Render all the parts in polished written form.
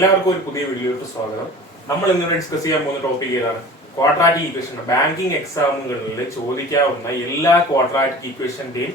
എല്ലാവർക്കും ഒരു പുതിയ വീഡിയോയിലേക്ക് സ്വാഗതം. നമ്മൾ ഇന്നിവിടെ ഡിസ്കസ് ചെയ്യാൻ പോകുന്ന ടോപ്പിക് ഏതാണ്? Quadratic equation. ബാങ്കിങ് എക്സാമുകളിൽ ചോദിക്കാവുന്ന എല്ലാ ക്വാഡ്രാറ്റിക് ഇക്വേഷന്റെയും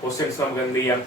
ക്വസ്റ്റ്യൻസ് നമുക്ക് എന്ത് ചെയ്യാം,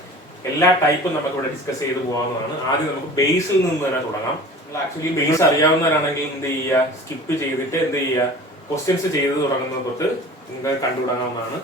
എല്ലാ ടൈപ്പും നമുക്ക് ഇവിടെ ഡിസ്കസ് ചെയ്ത് പോകാവുന്നതാണ്. ആദ്യം നമുക്ക് ബേസിൽ നിന്ന് തന്നെ തുടങ്ങാം. നമ്മൾ ആക്ച്വലി ബേസ് അറിയാവുന്നവരാണെങ്കിൽ എന്ത് ചെയ്യുക, സ്കിപ്പ് ചെയ്തിട്ട് എന്ത് ചെയ്യുക, ക്വസ്റ്റ്യൻസ് ചെയ്ത് തുടങ്ങുന്നത് തൊട്ട് നിങ്ങൾക്ക് കണ്ടു തുടങ്ങാവുന്നതാണ്.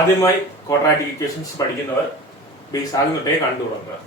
ആദ്യമായി ക്വാഡ്രാറ്റിക് ഇക്വേഷൻസ് പഠിക്കുന്നവർ ബേസ് ആദ്യം തൊട്ടേ കണ്ടു തുടങ്ങുക.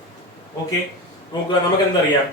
ഓക്കെ, നോക്കുക. നമുക്ക് എന്തറിയാം,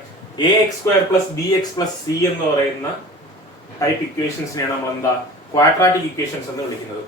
a x square plus b x plus c എന്ന് പറയുന്ന ടൈപ്പ് ഇക്വേഷൻസിനെയാണ് നമ്മൾ എന്താ ക്വാഡ്രാറ്റിക് ഇക്വേഷൻസ് എന്ന് വിളിക്കുന്നത്.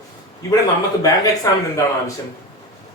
ഇവിടെ നമുക്ക് ബാങ്ക് എക്സാമിന് എന്താണ് ആവശ്യം?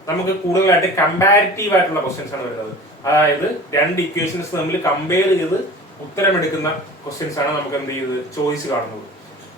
നമുക്ക് കൂടുതലായിട്ട് കമ്പാരിറ്റീവ് ആയിട്ടുള്ള ക്വസ്റ്റ്യൻസ് ആണ് വരുന്നത്. അതായത് രണ്ട് ഇക്വേഷൻസ് തമ്മിൽ കമ്പയർ ചെയ്ത് ഉത്തരമെടുക്കുന്ന ക്വസ്റ്റ്യൻസ് ആണ് നമുക്ക് എന്ത് ചെയ്ത് ചോയ്സ് കാണുന്നത്.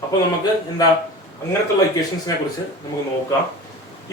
അപ്പൊ നമുക്ക് എന്താ അങ്ങനത്തുള്ള ഇക്വേഷൻസിനെ കുറിച്ച് നമുക്ക് നോക്കാം.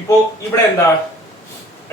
ഇപ്പോ ഇവിടെ എന്താ,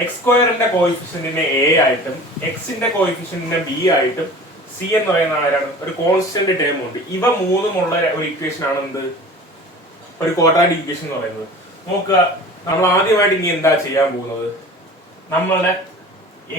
എക്സ് സ്ക്വയറിന്റെ കോഎഫിഷ്യന്റിനെ എ ആയിട്ടും എക്സിന്റെ കോഎഫിഷ്യന്റിനെ ബി ആയിട്ടും സി എന്ന് പറയുന്ന ആരാണ്, ഒരു കോൺസ്റ്റന്റ് ടേം ഉണ്ട്. ഇവ മൂന്നുമുള്ള ഒരു ഇക്വേഷൻ ആണ് എന്ത്, ഒരു ക്വാഡ്രാറ്റിക് ഇക്വേഷൻ എന്ന് പറയുന്നത്. നോക്കുക, നമ്മൾ ആദ്യമായിട്ട് ഇനി എന്താ ചെയ്യാൻ പോകുന്നത്, നമ്മളുടെ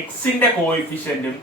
എക്സിന്റെ കോഎഫിഷ്യന്റും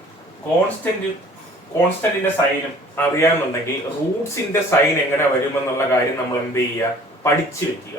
കോൺസ്റ്റന്റിന്റെ സൈനും അറിയാമെന്നുണ്ടെങ്കിൽ റൂട്ട്സിന്റെ സൈൻ എങ്ങനെ വരുമെന്നുള്ള കാര്യം നമ്മൾ എന്ത് ചെയ്യുക, പഠിച്ചു വെക്കുക.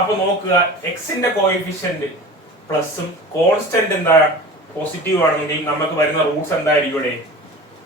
അപ്പൊ നോക്കുക, എക്സിന്റെ കോഎഫിഷ്യന്റ് പ്ലസും കോൺസ്റ്റന്റ് എന്താ പോസിറ്റീവ് ആണെങ്കിൽ നമുക്ക് വരുന്ന റൂട്ട്സ് എന്തായിരിക്കും, ഇവിടെ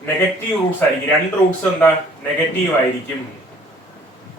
നെഗറ്റീവ് റൂട്ട്സ് ആയിരിക്കും. രണ്ട് റൂട്ട്സ് എന്താ നെഗറ്റീവ് ആയിരിക്കും.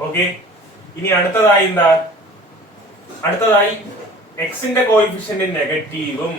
ഓക്കെ, ഇനി അടുത്തതായി എന്താ, അടുത്തതായി എക്സിന്റെ കോഎഫിഷ്യന്റ് നെഗറ്റീവും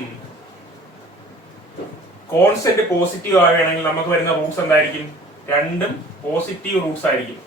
കോൺസ്റ്റന്റ് പോസിറ്റീവ് ആവുകയാണെങ്കിൽ നമുക്ക് വരുന്ന റൂട്ട്സ് എന്തായിരിക്കും, രണ്ടും പോസിറ്റീവ് റൂട്ട്സ് ആയിരിക്കും.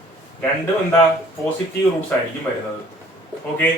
രണ്ടും എന്താ പോസിറ്റീവ് റൂട്ട്സ് ആയിരിക്കും വരുന്നത്. ഓക്കെ,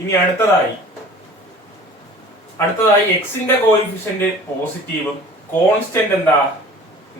ഇനി അടുത്തതായി എക്സിന്റെ കോഎഫിഷ്യന്റ് പോസിറ്റീവും കോൺസ്റ്റന്റ് എന്താ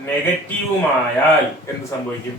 നെഗറ്റീവുമായാൽ എന്ത് സംഭവിക്കും?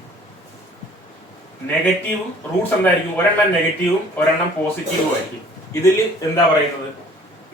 നെഗറ്റീവും റൂട്ട്സ് എന്തായിരിക്കും, ഒരെണ്ണം നെഗറ്റീവും ഒരെണ്ണം പോസിറ്റീവും ആയിരിക്കും. ഇതിൽ എന്താ പറയുന്നത്,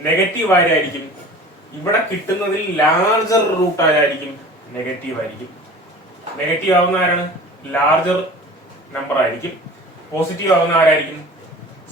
നെഗറ്റീവ് ആരായിരിക്കും, ഇവിടെ കിട്ടുന്നതിൽ ലാർജർ റൂട്ട് ആരായിരിക്കും, നെഗറ്റീവ് ആയിരിക്കും. നെഗറ്റീവ് ആവുന്ന ആരാണ്, ലാർജർ നമ്പർ ആയിരിക്കും. പോസിറ്റീവ് ആവുന്ന ആരായിരിക്കും,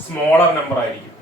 സ്മോളർ നമ്പർ ആയിരിക്കും.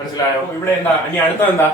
മനസ്സിലായോ? ഇവിടെ എന്താ, ഇനി അടുത്തത് എന്താ,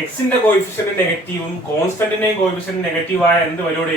എക്സിന്റെ കോഎഫിഷ്യന്റ് നെഗറ്റീവും കോൺസ്റ്റന്റിന്റെയും കോഎഫിഷ്യന്റ് നെഗറ്റീവ് ആയ എന്ത് വരും,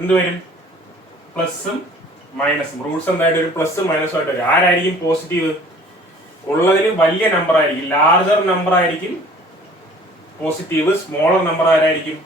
എന്ത് വരും, പ്ലസും മൈനസും. റൂട്ട്സ് എന്തായിട്ട് ഒരു പ്ലസും മൈനസും ആയിട്ട് വരും. ആരായിരിക്കും പോസിറ്റീവ്? ഉള്ളതിൽ വലിയ നമ്പർ ആയിരിക്കും, ലാർജർ നമ്പർ ആയിരിക്കും പോസിറ്റീവ്. സ്മോളർ നമ്പർ ആരായിരിക്കും,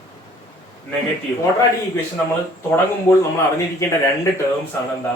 നെഗറ്റീവ്. ക്വാഡ്രാറ്റിക് ഇക്വേഷൻ നമ്മൾ തുടങ്ങുമ്പോൾ നമ്മൾ അറിഞ്ഞിരിക്കേണ്ട രണ്ട് ടേംസ് ആണ് എന്താ,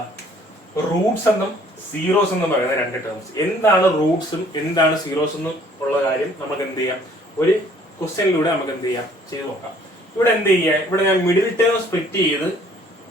റൂട്ട്സ് എന്നും സീറോസ് എന്നും പറയുന്ന രണ്ട് ടേംസ്. എന്താണ് റൂട്ട്സും എന്താണ് സീറോസ് എന്നും ഉള്ള കാര്യം നമുക്ക് എന്ത് ചെയ്യാം, ഒരു ക്വസ്റ്റ്യനിലൂടെ നമുക്ക് എന്ത് ചെയ്യാം, ചെയ്ത് നോക്കാം. ഇവിടെ എന്ത് ചെയ്യുക, ഇവിടെ ഞാൻ മിഡിൽ ടേം സ്പ്ലിറ്റ് ചെയ്ത്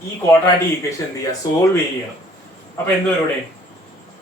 ഈ ക്വാഡ്രാറ്റിക് ഇക്വേഷൻ എന്ത് ചെയ്യുക, സോൾവ് ചെയ്യണം. അപ്പൊ എന്ത് വരും,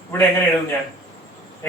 ഇവിടെ എങ്ങനെ എഴുതും ഞാൻ,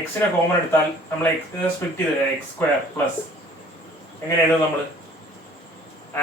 എക്സിനെ കോമൺ എടുത്താൽ നമ്മൾ എക്സിനെ സ്പ്ലിറ്റ് ചെയ്ത് എക്സ് സ്ക്വയർ പ്ലസ് എങ്ങനെ എഴുതും, നമ്മൾ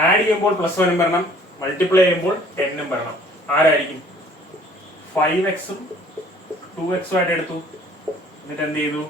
ആഡ് ചെയ്യുമ്പോൾ പ്ലസ് 1 വരണം, മൾട്ടിപ്ലൈ ചെയ്യുമ്പോൾ 10 വരണം. ആരായിരിക്കും, 5x ഉം 2x ആയിട്ട് എടുത്തു. എന്നിട്ട് എന്ത് ചെയ്തു,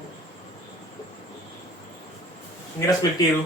ഇങ്ങനെ സ്പ്ലിറ്റ് ചെയ്തു.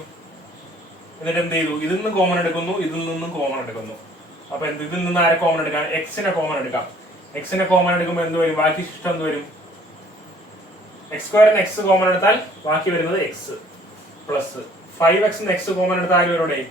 എന്നിട്ട് എന്ത് ചെയ്തു, ഇതിൽ നിന്ന് കോമൺ എടുക്കുന്നു, ഇതിൽ നിന്നും കോമൺ എടുക്കുന്നു. അപ്പൊ എന്ത്, ഇതിൽ നിന്ന് ആരെ കോമൺ എടുക്കാം, എക്സിനെ കോമൺ എടുക്കാം. എക്സിനെ കോമൺ എടുക്കുമ്പോൾ എന്ത് വരും, ബാക്കി ശിഷ്ടം എന്ത് വരും, എക്സ് സ്ക്വയറിന് എക്സ് കോമൺ എടുത്താൽ ബാക്കി വരുന്നത് X plus 5x X common എടുത്താൽ ആര് വരും,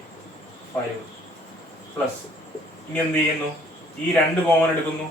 5 പ്ലസ്. ഇനി എന്ത് ചെയ്യുന്നു, ഈ രണ്ട് കോമൺ എടുക്കുന്നു.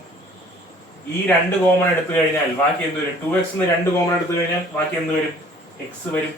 ഈ രണ്ട് കോമൺ എടുത്തു കഴിഞ്ഞാൽ ബാക്കി എന്ത് വരും, 2x രണ്ട് കോമൺ എടുത്തു കഴിഞ്ഞാൽ ബാക്കി എന്ത് വരും, എക്സ് വരും.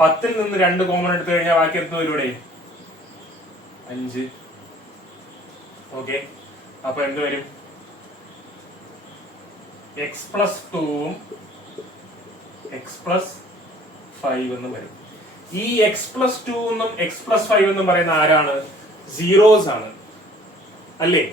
10 നിന്ന് രണ്ട് കോമൺ എടുത്തു കഴിഞ്ഞാൽ ബാക്കി എന്ത് വരും, 5. ഓക്കെ, അപ്പൊ എന്ത് വരും, എക്സ് പ്ലസ് 2ഉം എക്സ് പ്ലസ് 5 എന്നും വരും. ഈ എക്സ് പ്ലസ് 2 എന്നും എക്സ് പ്ലസ് 5 എന്നും പറയുന്ന ആരാണ്, സീറോസ് ആണ് അല്ലേ,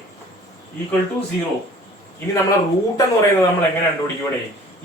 ഈക്വൽ ടു 0. ഇനി നമ്മളെ റൂട്ട് എന്ന് പറയുന്നത് നമ്മൾ എങ്ങനെ കണ്ടുപിടിക്കും, ഇവിടെ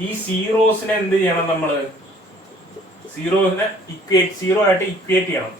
ഈ സീറോസിനെ എന്ത് ചെയ്യണം, നമ്മള് സീറോസിനെ സീറോ ആയിട്ട് ഇക്വേറ്റ് ചെയ്യണം.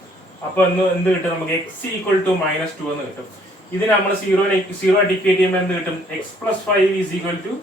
അപ്പൊ എന്ത് കിട്ടും നമുക്ക്, എക്സ് ഈക്വൽ ടു -2 എന്ന് കിട്ടും. ഇതിന് നമ്മൾ സീറോ ആയിട്ട് ഇക്വേറ്റ് ചെയ്യുമ്പോൾ എന്ത് കിട്ടും, x plus 5 is equal to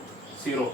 0,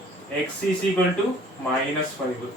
x is equal to -5.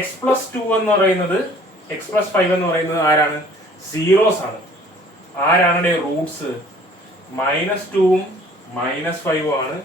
X plus 2 എന്ന് പറയുന്നത്, എക്സ് പ്ലസ് 5 എന്ന് പറയുന്നത് ആരാണ്, സീറോസ് ആണ്. ആരാണ് റൂട്ട്സ്, -2ഉം -5ഉം ആണ്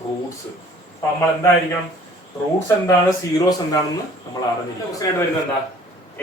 റൂട്ട്സ്. അപ്പൊ നമ്മൾ എന്തായിരിക്കണം, റൂട്ട്സ് എന്താണ് സീറോസ് എന്താണെന്ന് നമ്മൾ അറിഞ്ഞിരിക്കും. ക്വസ്റ്റ്യൻ ആയിട്ട് വരുന്നത് എന്താ,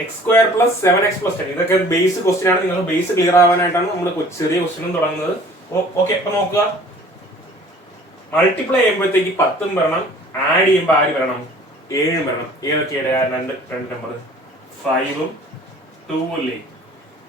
എക്സ് സ്ക്വയർ പ്ലസ് 7x+10 ഇതൊക്കെ ബേസ് ക്വസ്റ്റ്യൻ ആണ്. നിങ്ങൾക്ക് ബേസ് ക്ലിയർ ആവാനായിട്ടാണ് നമ്മൾ ചെറിയ ക്വസ്റ്റ്യനും തുടങ്ങുന്നത്. ഓക്കെ, അപ്പൊ നോക്കുക, മൾട്ടിപ്ലൈ ചെയ്യുമ്പോഴത്തേക്ക് 10 വരണം, ആഡ് ചെയ്യുമ്പോൾ ആര് വരണം, 7 വരണം. ഏതൊക്കെയാണ് രണ്ട് നമ്പർ, 5ഉം 2ഉം അല്ലേ.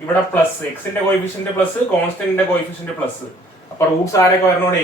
ഇവിടെ പ്ലസ് എക്സിന്റെ കോയിഫിഷ്യന്റ് പ്ലസ് കോൺസ്റ്റന്റിന്റെ കോയിഫിഷ്യന്റ് പ്ലസ്. അപ്പൊ റൂട്ട്സ് ആരൊക്കെ വരണോടെ,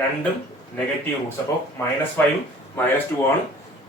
രണ്ടും നെഗറ്റീവ് റൂട്ട്സ്. അപ്പൊ -5ഉം -2 ആണ്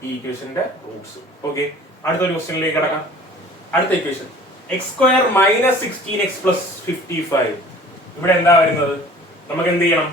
ഈ ഇക്വേഷന്റെ റൂട്ട്സ്. ഓക്കെ, അടുത്തൊരു ക്വസ്റ്റ്യനിലേക്ക് കിടക്കാം. അടുത്ത ഇക്വേഷൻ x² - 16x + 55. ഇവിടെ എന്താ വരുന്നത്, നമുക്ക് എന്ത് ചെയ്യണം,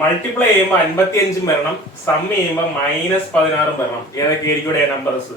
മൾട്ടിപ്ലൈ ചെയ്യുമ്പോൾ 55 വരണം, സം ചെയ്യുമ്പോൾ -16 വരണം. ഏതൊക്കെ ആയിരിക്കും ഇവിടെ നമ്പേഴ്സ്,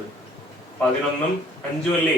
11ഉം 5ഉം അല്ലേ,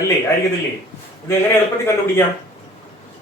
അല്ലേ, ആയിരിക്കത്തില്ലേ? ഇത് എങ്ങനെ എളുപ്പത്തിൽ കണ്ടുപിടിക്കാം,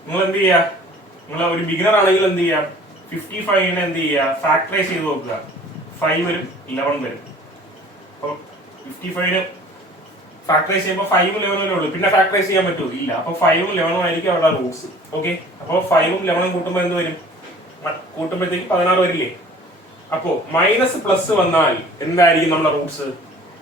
നിങ്ങൾ എന്ത് ചെയ്യാ, നിങ്ങൾ ഒരു ബിഗിനർ ആണെങ്കിൽ എന്ത് ചെയ്യാം, 55നെ എന്ത് ചെയ്യുക, ഫാക്ടറൈസ് ചെയ്ത് നോക്കുക. 5 വരും, 11 വരും. അപ്പൊ 55ന് ഫാക്ടറൈസ് ചെയ്യുമ്പോൾ 5ഉം 11ഉം ഉള്ളൂ, പിന്നെ ഫാക്ടറൈസ് ചെയ്യാൻ പറ്റൂ, ഇല്ല. അപ്പൊ 5ഉം 11ഉം ആയിരിക്കും അവിടെ റൂട്ട്സ്. ഓക്കെ, അപ്പൊ 5ഉം 11ഉം കൂട്ടുമ്പോൾ എന്ത് വരും, കൂട്ടുമ്പോഴത്തേക്ക് 16 വരില്ലേ. അപ്പോ മൈനസ് പ്ലസ് വന്നാൽ എന്തായിരിക്കും നമ്മുടെ റൂട്ട്സ്,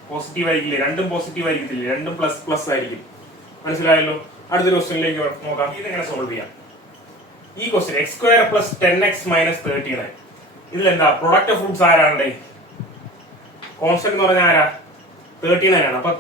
പോസിറ്റീവ് ആയിരിക്കില്ലേ, രണ്ടും പോസിറ്റീവ് ആയിരിക്കത്തില്ലേ, രണ്ടും പ്ലസ് ആയിരിക്കും. മനസ്സിലായല്ലോ. അടുത്തൊരു ക്വസ്റ്റ്യനിലേക്ക് നോക്കാം. ഇതെങ്ങനെ സോൾവ് ചെയ്യാം. ഈ ക്വസ്റ്റ്യൻ x² + 10x - 39. ഇതിലെന്താ പ്രൊഡക്റ്റ് ഓഫ് റൂട്ട്സ് ആരാണ്ടേ, കോൺസ്റ്റന്റ് എന്ന് പറഞ്ഞാൽ ആരാ, 39 ആണ്. അപ്പൊ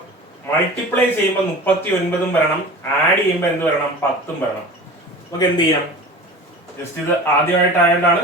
മൾട്ടിപ്ലൈ ചെയ്യുമ്പോൾ 39ഉം വരണം, ആഡ് ചെയ്യുമ്പോൾ എന്ത് വരണം, 10ഉം വരണം. നമുക്ക് എന്ത് ചെയ്യാം, ജസ്റ്റ് ഇത് ആദ്യമായിട്ടായതുകൊണ്ടാണ്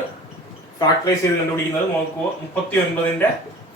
ഫാക്ടറൈസ് ചെയ്ത് കണ്ടുപിടിക്കുന്നത്. നോക്കുവോ, 39ന്റെ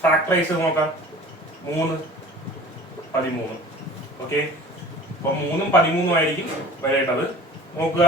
ഫാക്ടറൈസ് നോക്കാം, 3 13. ഓക്കെ, അപ്പൊ 3ഉം 13ഉം ആയിരിക്കും വരേണ്ടത്. നോക്കുക,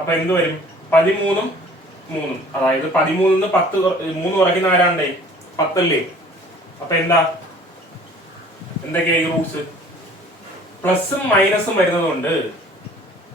അപ്പൊ എന്ത് വരും, 13ഉം 3ഉം, അതായത് 13ന്ന് 10 3 കുറയ്ക്കുന്ന ആരാണ്ടേ, 10 അല്ലേ. അപ്പൊ എന്തൊക്കെയായി റൂട്ട്സ്, പ്ലസും മൈനസും വരുന്നതുകൊണ്ട്,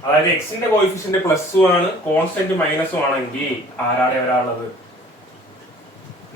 അതായത് എക്സിന്റെ കോയിഫിഷ്യന്റ് പ്ലസും ആണ്, കോൺസ്റ്റന്റ് മൈനസും ആണെങ്കിൽ ആരാടെ വരാനുള്ളത്,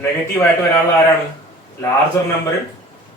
നെഗറ്റീവ് ആയിട്ട് വരാനുള്ളത് ആരാണ്, ലാർജർ നമ്പറും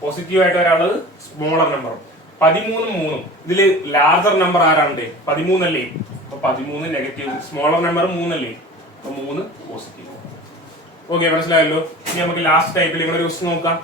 പോസിറ്റീവ് ആയിട്ട് വരാനുള്ളത് സ്മോളർ നമ്പറും. 13ഉം 3ഉം ഇതില് ലാർജർ നമ്പർ ആരാണ്ട്, 13 അല്ലേ. അപ്പൊ 13 നെഗറ്റീവ്, സ്മോളർ നമ്പർ 3 അല്ലേ, അപ്പൊ 3 പോസിറ്റീവ്. ഓക്കെ, മനസ്സിലായല്ലോ. ഇനി നമുക്ക് ലാസ്റ്റ് ടൈപ്പിൽ ഒരു ക്വസ്റ്റ്യൻ നോക്കാം.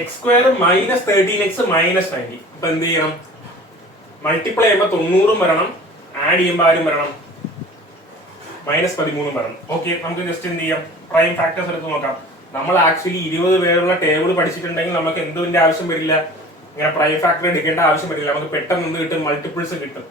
x² - 13x - 90. അപ്പൊ എന്ത് ചെയ്യണം, മൾട്ടിപ്ലൈ ചെയ്യുമ്പോൾ 90ഉം വരണം, ആഡ് ചെയ്യുമ്പോൾ ആരും വരണം, -13ഉം വരണം. ഓക്കെ, നമുക്ക് ജസ്റ്റ് എന്ത് ചെയ്യാം, പ്രൈം ഫാക്ടേഴ്സ് എടുത്ത് നോക്കാം. നമ്മൾ ആക്ച്വലി 20 പേരുള്ള ടേബിൾ പഠിച്ചിട്ടുണ്ടെങ്കിൽ നമുക്ക് എന്തിന്റെ ആവശ്യം വരില്ല, ഇങ്ങനെ പ്രൈം ഫാക്ടർ എടുക്കേണ്ട ആവശ്യം വരില്ല. നമുക്ക് പെട്ടെന്ന് എന്ത് കിട്ടും, മൾട്ടിപ്പിൾസ് കിട്ടും.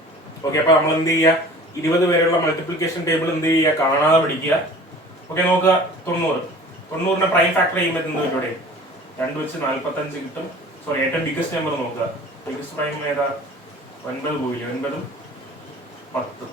ഓക്കെ, അപ്പൊ നമ്മൾ എന്ത് ചെയ്യുക, 20 പേരുള്ള മൾട്ടിപ്ലിക്കേഷൻ ടേബിൾ എന്ത് ചെയ്യുക, കാണാതെ പഠിക്കുക. ഓക്കെ, നോക്കുക, 90നെ പ്രൈം ഫാക്ടർ ചെയ്യുമ്പോൾ എന്ത് കിട്ടും, ഇവിടെ 2 വെച്ച് 45 കിട്ടും. സോറി, ഏറ്റവും ബിഗസ്റ്റ് നമ്പർ നോക്കുക, ബിഗസ്റ്റ് പ്രൈം ഏതാ, 9 പോയില്ലേ, 9ഉം 10.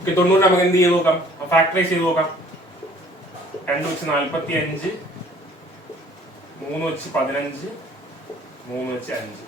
ഓക്കെ, 90 നമുക്ക് എന്ത് ചെയ്ത് നോക്കാം, ഫാക്ടറൈസ് ചെയ്ത് നോക്കാം. 2 വെച്ച് 45, 3 വെച്ച് 15, 3 വെച്ച് 5.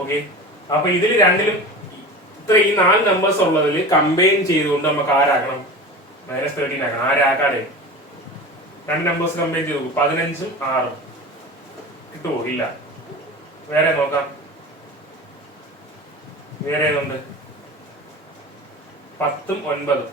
ഓക്കെ, അപ്പൊ ഇതിൽ രണ്ടിലും ഈ 4 നമ്പേഴ്സ് ഉള്ളതിൽ കമ്പൈൻ ചെയ്തുകൊണ്ട് നമുക്ക് ആരാക്കണം, -13 ആക്കണം. ആരാക്കാടെ, 2 നമ്പേഴ്സ് കമ്പൈൻ ചെയ്ത് നോക്കും, 15ഉം 6ഉം കിട്ടുമോ, ഇല്ല. വേറെ നോക്കാം, വേറെ ഏതുണ്ട്, 10ഉം 9ഉം,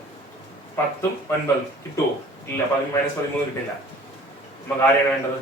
10ഉം 9ഉം കിട്ടുമോ, ഇല്ല. -13 കിട്ടില്ല. നമുക്ക് ആരെയാണ് വേണ്ടത്,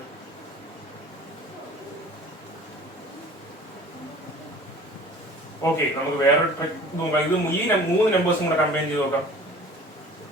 ഓക്കെ, നമുക്ക് വേറൊരു ട്രിക്ക് നോക്കാം. ഇത് ഈ 3 നമ്പേഴ്സും കൂടെ കമ്പൈൻ ചെയ്ത് നോക്കാം.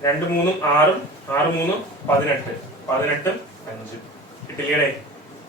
2 3ഉം 6ഉം, 6 3ഉം 18, 18ഉം 5 കിട്ടില്ലേ.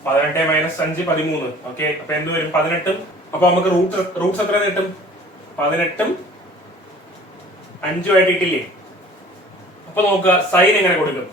18 - 5 13. ഓക്കെ, അപ്പൊ എന്ത് വരും, 18ഉം. അപ്പൊ നമുക്ക് റൂട്ട്സ് എത്ര കിട്ടും, 18ഉം 5ഉം ആയിട്ട് കിട്ടില്ലേ. അപ്പൊ നോക്കുക, സൈൻ എങ്ങനെ കൊടുക്കും,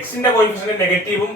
എക്സിന്റെ കോയിഫിഷ്യന്റ് നെഗറ്റീവും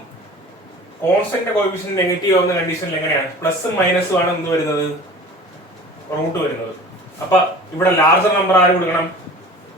കോൺസ്റ്റന്റ് കോയിഫിഷ്യന്റ് നെഗറ്റീവ് ആവുന്ന കണ്ടീഷനിൽ എങ്ങനെയാണ്, പ്ലസും മൈനസും ആണ് എന്ത് വരുന്നത്, റൂട്ട് വരുന്നത്. അപ്പൊ ഇവിടെ ലാർജർ നമ്പർ ആര് കൊടുക്കണം,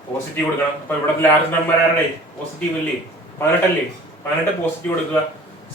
പോസിറ്റീവ് കൊടുക്കണം. അപ്പൊ ഇവിടെ ലാർജർ നമ്പർ ആരുടെ, പോസിറ്റീവ് അല്ലേ, 18 അല്ലേ, 18 പോസിറ്റീവ് കൊടുക്കുക.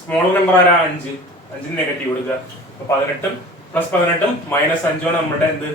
സ്മോളർ നമ്പർ ആരാ, 5, 5ന് നെഗറ്റീവ് കൊടുക്കുക. അപ്പൊ 18ഉം +18ഉം -5ഉം ആണ് നമ്മുടെ എന്ത്,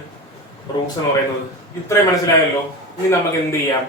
റൂട്ട്സ് എന്ന് പറയുന്നത്. ഇത്രയും മനസ്സിലായല്ലോ. ഇനി നമുക്ക് എന്ത് ചെയ്യാം,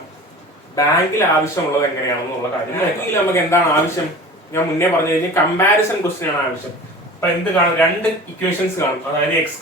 ബാങ്കിൽ ആവശ്യമുള്ളത് എങ്ങനെയാണെന്നുള്ള കാര്യം. ബാങ്കിൽ നമുക്ക് എന്താണ് ആവശ്യം, ഞാൻ മുന്നേ പറഞ്ഞു കഴിഞ്ഞാൽ കമ്പാരിസൺ ക്വസ്റ്റ്യൻ ആണ് ആവശ്യം. അപ്പൊ എന്ത് കാണും, 2 ഇക്വേഷൻസ് കാണും. അതായത് x²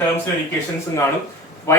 ടേംസിൽ ഒരു ഇക്വേഷൻസും കാണും, y²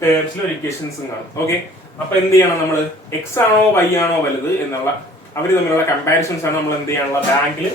ടേംസിൽ ഒരു ഇക്വേഷൻസും കാണും. ഓക്കെ, അപ്പൊ എന്ത് ചെയ്യണം, നമ്മൾ x ആണോ y ആണോ വലുത് എന്നുള്ള അവർ തമ്മിലുള്ള കമ്പാരിസൺസ് ആണ് നമ്മൾ എന്ത് ചെയ്യാനുള്ള ബാങ്കിൽ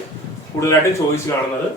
കൂടുതലായിട്ടും ചോദിച്ചു കാണുന്നത്.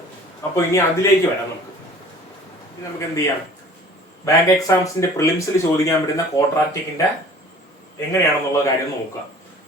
അപ്പോൾ ഇനി അതിലേക്ക് വരാം. നമുക്ക് എന്ത് ചെയ്യാം, ബാങ്ക് എക്സാംസിന്റെ പ്രിലിംസിൽ ചോദിക്കാൻ പറ്റുന്ന ക്വാഡ്രാറ്റിക്കിന്റെ എങ്ങനെയാണെന്നുള്ള കാര്യം നോക്കുക.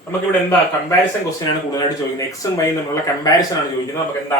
നമുക്കിവിടെ എന്താ കമ്പാരിസൺ ക്വസ്റ്റ്യൻ ആണ് കൂടുതലായിട്ട് ചോദിക്കുന്നത്. എക്സും വൈയും തമ്മിലുള്ള കമ്പാരിസൺ ആണ് ചോദിക്കുന്നത്. നമുക്ക് എന്താ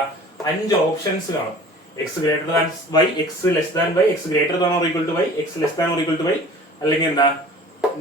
5 ഓപ്ഷൻസ് കാണും. X greater than y, x less than y, x greater than or equal to y, x less than or equal to y, അല്ലെങ്കിൽ എന്താ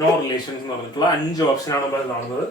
നോ റിലേഷൻസ് എന്ന് പറഞ്ഞിട്ടുള്ള 5 ഓപ്ഷൻ ആണ് നമ്മൾ കാണുന്നത്.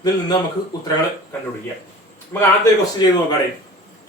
ഇതിൽ നിന്ന് നമുക്ക് ഉത്തരങ്ങൾ കണ്ടുപിടിക്കാം. നമുക്ക് ആദ്യത്തെ ഒരു ക്വസ്റ്റ്യൻ ചെയ്ത് നോക്കാടേ.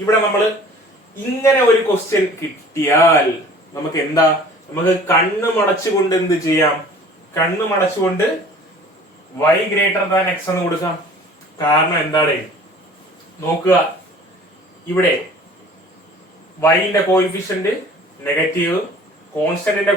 ഇവിടെ നമ്മൾ ഇങ്ങനെ ഒരു ക്വസ്റ്റ്യൻ കിട്ടിയാൽ നമുക്ക് എന്താ, നമുക്ക് കണ്ണ് മടച്ചുകൊണ്ട് എന്ത് ചെയ്യാം, കണ്ണ് മടച്ചുകൊണ്ട് y ഗ്രേറ്റർ ദാൻ എക്സ് എന്ന് കൊടുക്കാം. കാരണം എന്താണ്, നോക്കുക, ഇവിടെ വൈന്റെ കോയിഫിഷ്യന്റ് നെഗറ്റീവ്, കോൺസ്റ്റന്റിന്റെ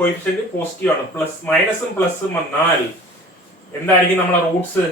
കോയിഫിഷ്യന്റ് പോസിറ്റീവ് ആണ്. പ്ലസ് മൈനസും പ്ലസും വന്നാൽ എന്തായിരിക്കും നമ്മളെ റൂട്ട്സ്,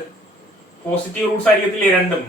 പോസിറ്റീവ് റൂട്ട്സ് ആയിരിക്കത്തില്ലേ രണ്ടും.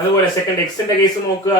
അതുപോലെ സെക്കൻഡ് എക്സിന്റെ കേസ് നോക്കുക,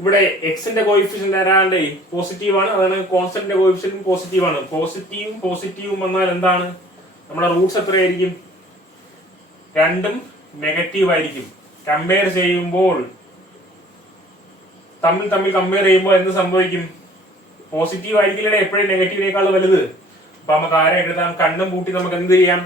ഇവിടെ എക്സിന്റെ കോയിഫിഷ്യന്റ് ആരാണ്ട് പോസിറ്റീവ് ആണ്, അതാണ് കോൺസ്റ്റന്റിന്റെ കോയിഫിഷ്യന്റ് പോസിറ്റീവ് ആണ്. പോസിറ്റീവും പോസിറ്റീവും വന്നാൽ എന്താണ്, നമ്മുടെ റൂട്ട്സ് എത്രയായിരിക്കും, രണ്ടും നെഗറ്റീവ് ആയിരിക്കും. കമ്പയർ ചെയ്യുമ്പോൾ തമ്മിൽ കമ്പയർ ചെയ്യുമ്പോൾ എന്ത് സംഭവിക്കും, പോസിറ്റീവ് ആയിരിക്കില്ലേ എപ്പോഴും നെഗറ്റീവിനേക്കാൾ വലുത്. അപ്പൊ നമുക്ക് ആരെ എഴുതാം, കണ്ണും കൂട്ടി നമുക്ക് എന്ത് ചെയ്യാം,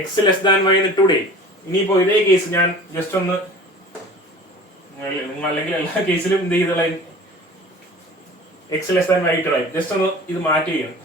എക്സ് ലെസ് ദാൻ വൈ ഇട്ടൂടെ. ഇനിയിപ്പോ ഇതേ കേസ് ഞാൻ ജസ്റ്റ് ഒന്ന്, അല്ലെങ്കിൽ എല്ലാ കേസിലും എന്ത് ചെയ്തോളാം, എക്സ് ലെസ് ദാൻ വൈ ഇട്ടോളാം. ജസ്റ്റ് ഒന്ന് ഇത് മാറ്റി ചെയ്യണം.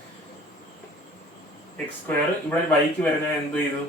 എക്സ് സ്ക്വയർ ഇവിടെ വൈക്ക് വരെ ഞാൻ എന്ത് ചെയ്തു,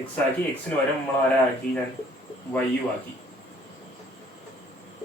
എക്സ് ആക്കി, എക്സിന് വരെ നമ്മൾ ആരാക്കി, ഞാൻ വൈയും ആക്കി.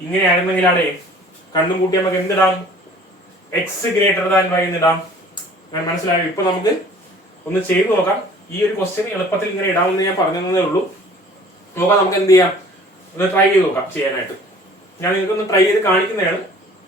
ഇങ്ങനെയായിരുന്നെങ്കിലാടെ കണ്ണും കൂട്ടി നമുക്ക് എന്തിടാം, എക്സ് ഗ്രേറ്റർ ദാൻ വൈ എന്നിടാം. ഞാൻ മനസ്സിലായോ? ഇപ്പൊ നമുക്ക് ഒന്ന് ചെയ്തു നോക്കാം. ഈ ഒരു ക്വസ്റ്റ്യൻ എളുപ്പത്തിൽ ഇങ്ങനെ ഇടാമെന്ന് ഞാൻ പറഞ്ഞതേ ഉള്ളൂ. നോക്കാം, നമുക്ക് എന്ത് ചെയ്യാം, ഒന്ന് ട്രൈ ചെയ്ത് നോക്കാം ചെയ്യാനായിട്ട്. ഞാൻ നിങ്ങൾക്ക് ഒന്ന് ട്രൈ ചെയ്ത് കാണിക്കുന്നതാണ്.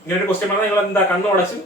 ഇങ്ങനെ ഒരു ക്വസ്റ്റ്യൻ പറഞ്ഞാൽ നിങ്ങൾ എന്താ കണ്ണു അടച്ച്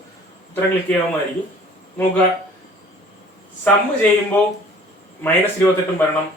ഉത്തരം ക്ലിക്ക് ചെയ്യാവുന്നതായിരിക്കും. നോക്കുക, സമ്മ് ചെയ്യുമ്പോൾ -28 വരണം,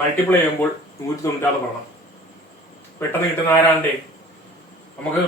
മൾട്ടിപ്ലൈ ചെയ്യുമ്പോൾ 196 വരണം. പെട്ടെന്ന് കിട്ടുന്ന ആരാണ്ടേ, നമുക്ക്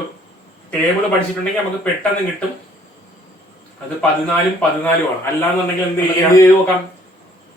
ടേബിൾ പഠിച്ചിട്ടുണ്ടെങ്കിൽ നമുക്ക് പെട്ടെന്ന് കിട്ടും. അത് 14 14 ആണ്. അല്ലാന്നുണ്ടെങ്കിൽ എന്ത് ചെയ്ത് നോക്കാം,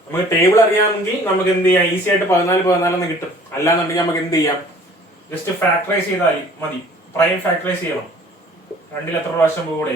നമുക്ക് ടേബിൾ അറിയാമെങ്കിൽ നമുക്ക് എന്ത് ചെയ്യാം, ഈസി ആയിട്ട് 14 14 എന്ന് കിട്ടും. അല്ലാന്നുണ്ടെങ്കിൽ നമുക്ക് എന്ത് ചെയ്യാം, ജസ്റ്റ് ഫാക്ടറൈസ് ചെയ്താൽ മതി. പ്രൈം ഫാക്ടറൈസ് ചെയ്യണം. 2 എത്ര പ്രാവശ്യം പോകൂടെ,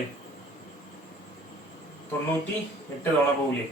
98 തവണ പോകില്ലേ,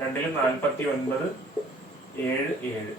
2 49 7 7.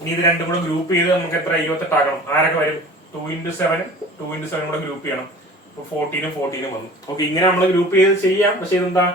ഇനി ഇത് രണ്ടും കൂടെ ഗ്രൂപ്പ് ചെയ്ത് നമുക്ക് എത്ര 28 ആക്കണം. ആരൊക്കെ വരും, 2 into 7 2 into 7 കൂടെ ഗ്രൂപ്പ് ചെയ്യണം. ഇപ്പൊ 14 14 വന്നു. ഓക്കെ, ഇങ്ങനെ നമ്മൾ ഗ്രൂപ്പ് ചെയ്ത് ചെയ്യാം. പക്ഷെ ഇതെന്താ,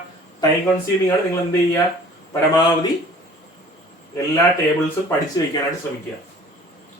ടൈം കൺസ്യൂമിംഗ് ആണ്. നിങ്ങൾ എന്ത് ചെയ്യുക, പരമാവധി എല്ലാ ടേബിൾസും പഠിച്ചു വെക്കാനായിട്ട് ശ്രമിക്കുക.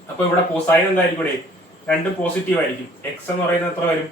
അപ്പൊ ഇവിടെ സൈൻ എന്തായിരിക്കും, ഇവിടെ രണ്ടും പോസിറ്റീവ് ആയിരിക്കും. എക്സ് എന്ന് പറയുന്നത് എത്ര വരും,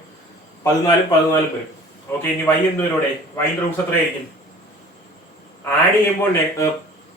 14 14 വരും. ഓക്കെ, ഇനി വൈ എന്ത് വരും, ഇവിടെ വൈൻ്റെ റൂട്ട്സ് എത്രയായിരിക്കും, ആഡ് ചെയ്യുമ്പോൾ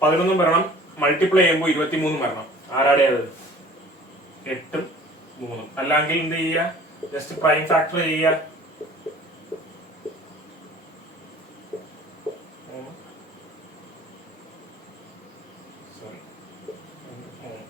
11 വരണം, മൾട്ടിപ്ലൈ ചെയ്യുമ്പോൾ 23 വരണം. ആരാടെ അത്, 8 3. അല്ലെങ്കിൽ എന്ത് ചെയ്യുക, ജസ്റ്റ് പ്രൈം ഫാക്ടർ ചെയ്യുക.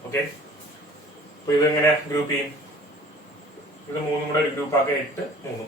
ഓക്കെ, അപ്പൊ ഇതെങ്ങനെ ഗ്രൂപ്പ് ചെയ്യും, ഇത് 3 കൂടെ ഒരു ഗ്രൂപ്പ് ആക്കുക, 8 3.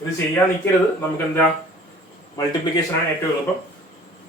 ഇത് ചെയ്യാൻ നിൽക്കരുത്. നമുക്ക് എന്താ, മൾട്ടിപ്ലിക്കേഷൻ ആണ് ഏറ്റവും എളുപ്പം.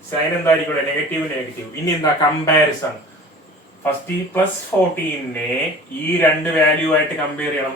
സൈൻ എന്തായിരിക്കും, നെഗറ്റീവ് നെഗറ്റീവ്. ഇനി എന്താ, കമ്പാരിസൺ. ഫസ്റ്റ് ഈ +14നെ ഈ രണ്ട് വാല്യൂ ആയിട്ട് കമ്പയർ ചെയ്യണം.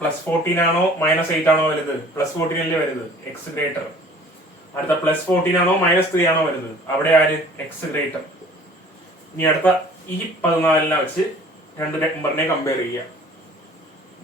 +14 ആണോ -8 ആണോ വലുത്, +14 അല്ലേ വലുത്, എക്സ് ഗ്രേറ്റർ. അടുത്ത +14 ആണോ -3 ആണോ വലുത്, അവിടെ ആര്, എക്സ് ഗ്രേറ്റർ. ഇനി അടുത്ത ഈ 14നെ വെച്ച് രണ്ട് നമ്പറിനെ കമ്പയർ ചെയ്യുക.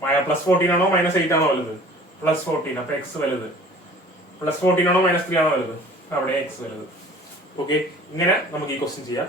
+14 ആണോ -8 ആണോ വലുത്, +14, അപ്പൊ എക്സ് വലുത്. +14 ആണോ -3 ആണോ വലുത്, അവിടെ എക്സ് വലുത്. ഓക്കെ, ഇങ്ങനെ നമുക്ക് ഈ ക്വസ്റ്റ്യൻ ചെയ്യാം.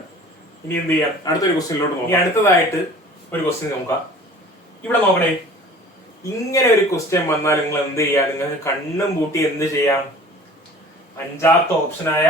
ഇനി എന്ത് ചെയ്യാം, അടുത്തൊരു ക്വസ്റ്റ്യനിലോട്ട് നോക്കാം. ഇനി അടുത്തതായിട്ട് ഒരു ക്വസ്റ്റ്യൻ നോക്കാം. ഇവിടെ നോക്കണേ, ഇങ്ങനെ ഒരു ക്വസ്റ്റ്യൻ വന്നാൽ നിങ്ങൾ എന്ത് ചെയ്യാം, നിങ്ങൾക്ക് കണ്ണും പൂട്ടി എന്ത് ചെയ്യാം, 5ാമത്തെ ഓപ്ഷനായ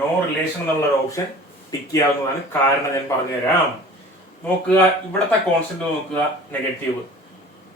നോ റിലേഷൻ എന്നുള്ള ഒരു ഓപ്ഷൻ ടിക്ക് ചെയ്യാവുന്നതാണ്. കാരണം ഞാൻ പറഞ്ഞുതരാം. നോക്കുക, ഇവിടത്തെ കോൺസ്റ്റന്റ് നോക്കുക, നെഗറ്റീവ്.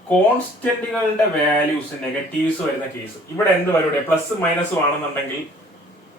കോൺസ്റ്റന്റുകളുടെ വാല്യൂസ് നെഗറ്റീവ്സ് വരുന്ന കേസ് ഇവിടെ എന്ത് വരും, പ്ലസ് മൈനസും ആണെന്നുണ്ടെങ്കിൽ,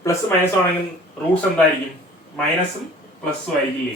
പ്ലസ് മൈനസും ആണെങ്കിൽ റൂട്ട്സ് എന്തായിരിക്കും, മൈനസും പ്ലസും ആയിരിക്കില്ലേ.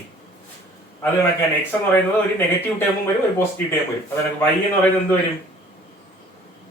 അത് കണക്കാൻ എക്സ് എന്ന് പറയുന്നത് ഒരു നെഗറ്റീവ് ടേമും വരും, ഒരു പോസിറ്റീവ് ടേം വരും. അത് കണക്ക് വൈ എന്ന് പറയുന്നത് എന്ത് വരും,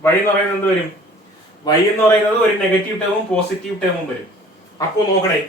വൈ എന്ന് പറയുന്നത് ഒരു നെഗറ്റീവ് ടേമും പോസിറ്റീവ് ടേമും വരും. അപ്പോ നോക്കണേ,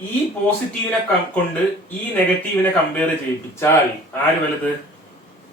ഈ പോസിറ്റീവിനെ കൊണ്ട് ഈ നെഗറ്റീവിനെ കമ്പയർ ചെയ്യിപ്പിച്ചാൽ ആര് വലുത്?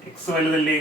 എക്സ് വലുതല്ലേ?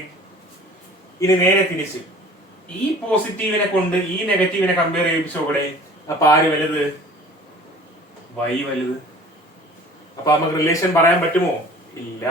ഇനി നേരെ തിരിച്ച് ഈ പോസിറ്റീവിനെ കൊണ്ട് ഈ നെഗറ്റീവിനെ കമ്പയർ ചെയ്യിപ്പിച്ചോടെ, അപ്പൊ ആര് വലുത്? വൈ വലുത്. അപ്പൊ നമുക്ക് റിലേഷൻ പറയാൻ പറ്റുമോ? ഇല്ല.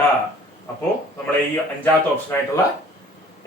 അപ്പോ നമ്മളെ ഈ അഞ്ചാമത്തെ ഓപ്ഷൻ ആയിട്ടുള്ള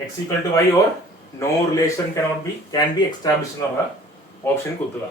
x equal to y or no relation can be establish എന്നുള്ള ഓപ്ഷൻ കുത്തുക.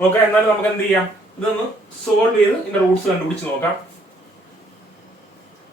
നോക്കാം. എന്നാലും നമുക്ക് എന്ത് ചെയ്യാം, ഇതൊന്ന് സോൾവ് ചെയ്ത് ഇതിന്റെ റൂട്ട്സ് കണ്ടുപിടിച്ച് നോക്കാം.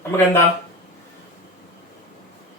നമുക്ക് എന്താ,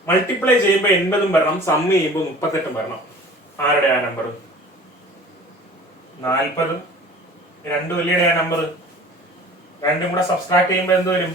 മൾട്ടിപ്ലൈ ചെയ്യുമ്പോൾ 80 വരണം, സം ചെയ്യുമ്പോൾ 38 വരണം. ആരുടെ ആ നമ്പർ? 40. രണ്ടു വലിയുടെ ആ നമ്പർ. രണ്ടും കൂടെ സബ്സ്ട്രാക്ട് ചെയ്യുമ്പോൾ എന്ത് വരും?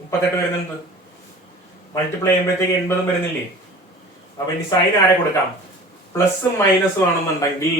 38 വരുന്നുണ്ട്. മൾട്ടിപ്ലൈ ചെയ്യുമ്പോഴത്തേക്ക് 80 വരുന്നില്ലേ? അപ്പൊ ഇനി സൈൻ ആരെ കൊടുക്കാം? പ്ലസും മൈനസും ആണെന്നുണ്ടെങ്കിൽ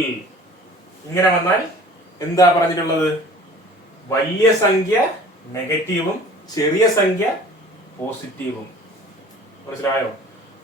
ഇങ്ങനെ വന്നാൽ എന്താ പറഞ്ഞിട്ടുള്ളത്? വലിയ സംഖ്യ നെഗറ്റീവും ചെറിയ സംഖ്യ പോസിറ്റീവും. മനസ്സിലായോ?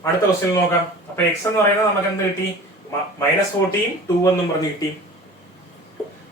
അടുത്ത ക്വസ്റ്റ്യൻ നോക്കാം. അപ്പൊ എക്സ് എന്ന് പറയുന്നത് നമുക്ക് എന്ത് കിട്ടി? -14 2 എന്നും പറഞ്ഞ് കിട്ടി.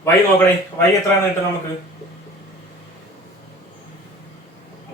വൈ നോക്കണേ, വൈ എത്രയാന്ന് കിട്ടും നമുക്ക്?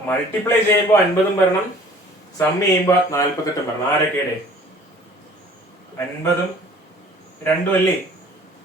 മൾട്ടിപ്ലൈ ചെയ്യുമ്പോ 50 വരണം, സം ചെയ്യുമ്പോ 48 വരണം. ആരൊക്കെയുടെ? 50 2 അല്ലേ?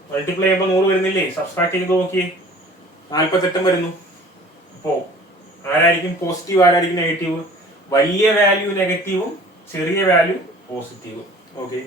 മൾട്ടിപ്ലൈ ചെയ്യുമ്പോ 100 വരുന്നില്ലേ? സബ്സ്ട്രാക്ട് ചെയ്ത് നോക്കിയേ, 48 വരുന്നു. അപ്പോ ആരായിരിക്കും പോസിറ്റീവ്, ആരായിരിക്കും നെഗറ്റീവ്? വലിയ വാല്യൂ നെഗറ്റീവും ചെറിയ വാല്യൂ പോസിറ്റീവും. ഓക്കെ.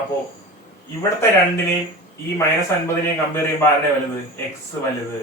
അപ്പോ ഇവിടുത്തെ രണ്ടിനെയും ഈ -50നെയും കമ്പയർ ചെയ്യുമ്പോൾ ആരുടെ വലുത്? എക്സ് വലുത്.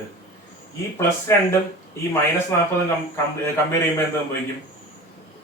ഈ +2ഉം ഈ -40 കമ്പയർ ചെയ്യുമ്പോൾ എന്ത് സംഭവിക്കും?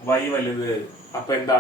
വൈ വലുത്. അപ്പൊ എന്താ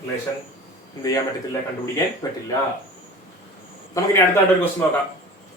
റിലേഷൻ എന്ത് ചെയ്യാൻ പറ്റത്തില്ല, കണ്ടുപിടിക്കാൻ പറ്റില്ല. നമുക്കിനി അടുത്തായിട്ട് ഒരു ക്വസ്റ്റ്യൻ നോക്കാം.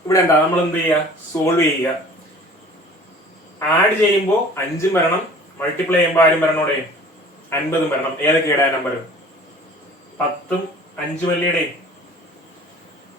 ഇവിടെ എന്താ നമ്മൾ എന്ത് ചെയ്യുക? സോൾവ് ചെയ്യുക. ആഡ് ചെയ്യുമ്പോൾ 5 വരണം, മൾട്ടിപ്ലൈ ചെയ്യുമ്പോൾ ആരും വരണോടെ? 50 വരണം. ഏതൊക്കെയുടെ നമ്പർ? 10ഉം 5 വല്ലിയുടെ.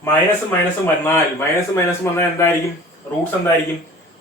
മൈനസും വന്നാൽ എന്തായിരിക്കും? റൂട്ട്സ് എന്തായിരിക്കും?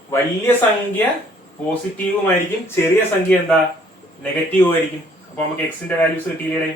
വലിയ സംഖ്യ പോസിറ്റീവുമായിരിക്കും, ചെറിയ സംഖ്യ എന്താ? നെഗറ്റീവ് ആയിരിക്കും. അപ്പൊ നമുക്ക് എക്സിന്റെ വാല്യൂസ് കിട്ടിയില്ലേ?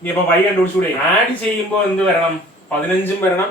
ഇനി അപ്പൊ വൈ കണ്ടുപിടിച്ചൂടെ? ആഡ് ചെയ്യുമ്പോൾ എന്ത് വരണം? 15 വരണം,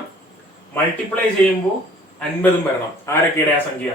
മൾട്ടിപ്ലൈ ചെയ്യുമ്പോൾ 50 വരണം. ആരൊക്കെയുടെ ആ സംഖ്യ?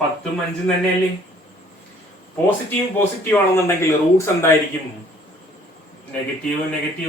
10ഉം 5ഉം തന്നെയല്ലേ? പോസിറ്റീവ് ആണെന്നുണ്ടെങ്കിൽ റൂട്ട്സ് എന്തായിരിക്കും? നെഗറ്റീവ്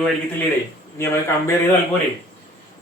ആയിരിക്കത്തില്ലേ? ഇനി നമ്മൾ കമ്പയർ ചെയ്താൽ പോലെ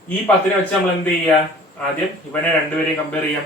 ഈ 10നെ വെച്ച് നമ്മൾ എന്ത് ചെയ്യുക? ആദ്യം ഇവനെ രണ്ടുപേരെയും കമ്പയർ ചെയ്യാം.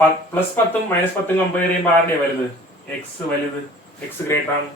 +10ഉം -10ഉം കമ്പയർ ചെയ്യുമ്പോൾ ആരുടെ വലുത്? എക്സ് വലുത്. എക്സ് ഗ്രേറ്റർ ആണ്.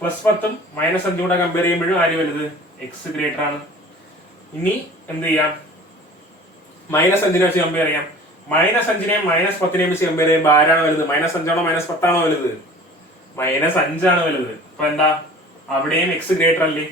+10ഉം -5ഉം കൂടെ കമ്പയർ ചെയ്യുമ്പോഴും ആര് വലുത്? എക്സ് ഗ്രേറ്റർ ആണ്. ഇനി എന്ത് ചെയ്യാം? -5നെ വെച്ച് കമ്പയർ ചെയ്യാം. -5നെയും -10നെയും വെച്ച് കമ്പയർ ചെയ്യുമ്പോൾ ആരാണ് വലുത്? -5ആണോ -10ആണോ വലുത്? -5 ആണ് വലുത്. അപ്പൊ എന്താ, അവിടെയും എക്സ് ഗ്രേറ്റർ അല്ലേ?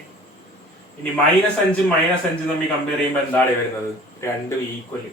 ഇനി -5ഉം -5ഉം തമ്മിൽ കമ്പയർ ചെയ്യുമ്പോൾ എന്താണ് വരുന്നത്? രണ്ടും ഈക്വൽ.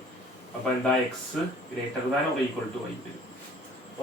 അപ്പൊ എന്താ, x greater than or equal to y വരും.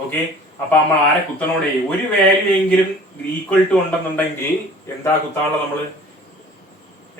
ഓക്കെ. അപ്പൊ നമ്മൾ ആരെ കുത്തണോടെ? ഒരു വാല്യൂ എങ്കിലും ഈക്വൽ ടു ഉണ്ടെന്നുണ്ടെങ്കിൽ എന്താ കുത്താനുള്ള? നമ്മള്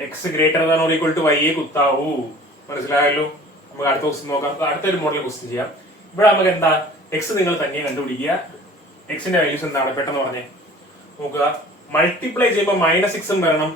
x greater than or equal to വൈയെ കുത്താവൂ. മനസ്സിലായല്ലോ? നമുക്ക് അടുത്ത ക്വസ്റ്റ്യൻ നോക്കാം. അടുത്തൊരു മോഡൽ ക്വസ്റ്റ്യൻ ചെയ്യാം. ഇവിടെ നമുക്ക് എന്താ, എക്സ് നിങ്ങൾ തന്നെ കണ്ടുപിടിക്കുക. എക്സിന്റെ വാല്യൂസ് എന്താണ്? പെട്ടെന്ന് പറഞ്ഞേ. നോക്കുക. മൾട്ടിപ്ലൈ ചെയ്യുമ്പോൾ -6ഉം വരണം,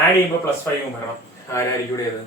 ആഡ് ചെയ്യുമ്പോൾ +5ഉം വരണം. ആരായിരിക്കും ഇവിടെ?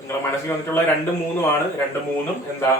നിങ്ങളെ മനസ്സിൽ വന്നിട്ടുള്ള 2ഉം 3ഉം ആണ്. 2ഉം 3ഉം എന്താ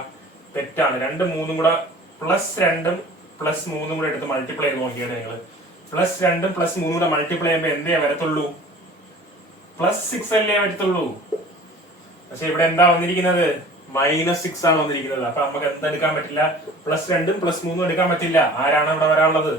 തെറ്റാണ്. 2ഉം 3ഉം കൂടെ +2ഉം +3ഉം കൂടെ എടുത്ത് മൾട്ടിപ്ലൈ ചെയ്ത് നോക്കിയാണ് നിങ്ങൾ. +2ഉം +3ഉം കൂടെ മൾട്ടിപ്ലൈ ചെയ്യുമ്പോൾ എന്തേ വരത്തുള്ളൂ? +6 അല്ലേ വരത്തുള്ളൂ. പക്ഷെ ഇവിടെ എന്താ വന്നിരിക്കുന്നത്? -6 ആണ് വന്നിരിക്കുന്നത്. അപ്പൊ നമുക്ക് എന്തെടുക്കാൻ പറ്റില്ല? +2ഉം +3ഉം എടുക്കാൻ പറ്റില്ല. ആരാണ് ഇവിടെ വരാനുള്ളത്?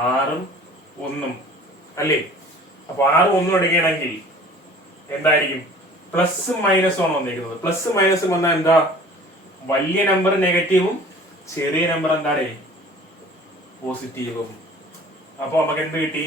6ഉം 1ഉം അല്ലേ? അപ്പൊ 6ഉം 1ഉം എടുക്കുകയാണെങ്കിൽ എന്തായിരിക്കും? പ്ലസും മൈനസും ആണ് വന്നിരിക്കുന്നത്. പ്ലസും മൈനസും വന്നാൽ എന്താ? വലിയ നമ്പർ നെഗറ്റീവും ചെറിയ നമ്പർ എന്താണ്? പോസിറ്റീവും. അപ്പൊ നമുക്ക് എന്ത് കിട്ടി?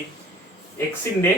എക്സിന്റെ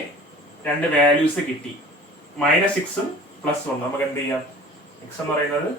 രണ്ട് വാല്യൂസ് കിട്ടി. -6ഉം +1. നമുക്ക് എന്ത് ചെയ്യാം? എക്സ് എന്ന് പറയുന്നത്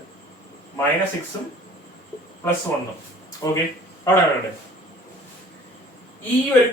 -6ഉം +1ഉം. ഓക്കെ. അവിടെ ഈ ഒരു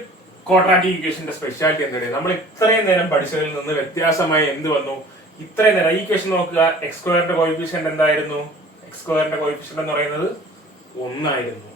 ക്വാഡ്രാറ്റിക് ഇക്വേഷന്റെ സ്പെഷ്യാലിറ്റി എന്താണ്? നമ്മൾ ഇത്രയും നേരം പഠിച്ചതിൽ നിന്ന് വ്യത്യാസമായി എന്ത് വന്നു? ഇത്രയും നേരം ഈ ഇക്വേഷൻ നോക്കുക. x² കോഎഫിഷ്യന്റ് എന്തായിരുന്നു? x² കോഎഫിഷ്യന്റ് എന്ന് പറയുന്നത് 1 ആയിരുന്നു.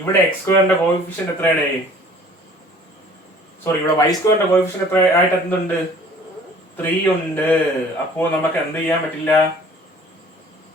ഇവിടെ x² കോഎഫിഷ്യന്റ് എത്രയാണ്? സോറി, ഇവിടെ y² കോഎഫിഷ്യന്റ് എത്ര ആയിട്ട് എന്തുണ്ട്? 3 ഉണ്ട്. അപ്പോ നമുക്ക് എന്ത് ചെയ്യാൻ പറ്റില്ല?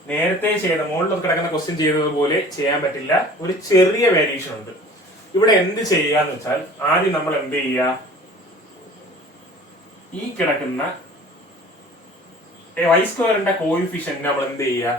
നേരത്തെ ചെയ്ത മുകളിൽ കിടക്കുന്ന ക്വസ്റ്റ്യൻ ചെയ്തതുപോലെ ചെയ്യാൻ പറ്റില്ല. ഒരു ചെറിയ വേരിയേഷൻ ഉണ്ട്. ഇവിടെ എന്ത് ചെയ്യുക എന്ന് വെച്ചാൽ ആദ്യം നമ്മൾ എന്ത് ചെയ്യുക, ഈ കിടക്കുന്ന വൈ സ്ക്വയറിന്റെ കോയിഫിഷ്യന്റ് നമ്മൾ എന്ത് ചെയ്യുക,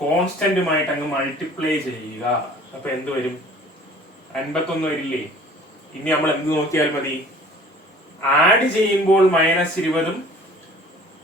കോൺസ്റ്റന്റുമായിട്ട് അങ്ങ് മൾട്ടിപ്ലൈ ചെയ്യുക. അപ്പൊ എന്ത് വരും, 51 വരില്ലേ. ഇനി നമ്മൾ എന്ത് നോക്കിയാൽ മതി, ആഡ് ചെയ്യുമ്പോൾ -20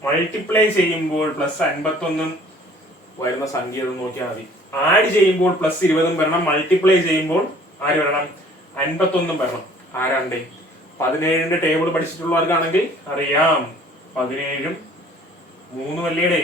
മൾട്ടിപ്ലൈ ചെയ്യുമ്പോൾ +51 വരുന്ന സംഖ്യ നോക്കിയാൽ മതി. ആഡ് ചെയ്യുമ്പോൾ +20 വരണം, മൾട്ടിപ്ലൈ ചെയ്യുമ്പോൾ ആര് വരണം, 51 വരണം. ആരാണ്ടേ 17ന്റെ ടേബിൾ പഠിച്ചിട്ടുള്ളവർക്കാണെങ്കിൽ അറിയാം, 17ഉം 3 അല്ലേടേ.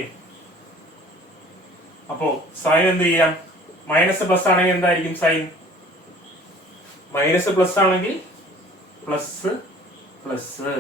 അപ്പോ സൈൻ എന്ത് ചെയ്യാം, മൈനസ് പ്ലസ് ആണെങ്കിൽ എന്തായിരിക്കും സൈൻ, മൈനസ് പ്ലസ് ആണെങ്കിൽ പ്ലസ് പ്ലസ്.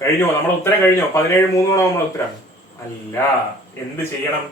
കഴിഞ്ഞോ, നമ്മുടെ ഉത്തരം കഴിഞ്ഞോ? 17 3 ആണോ നമ്മളെ ഉത്തരം? അല്ല. എന്ത് ചെയ്യണം,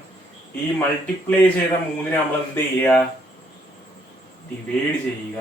ഈ മൾട്ടിപ്ലൈ ചെയ്ത 3നെ നമ്മൾ എന്ത് ചെയ്യുക, ഡിവൈഡ് ചെയ്യുക.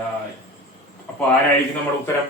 അപ്പൊ ആരായിരിക്കും നമ്മുടെ ഉത്തരം,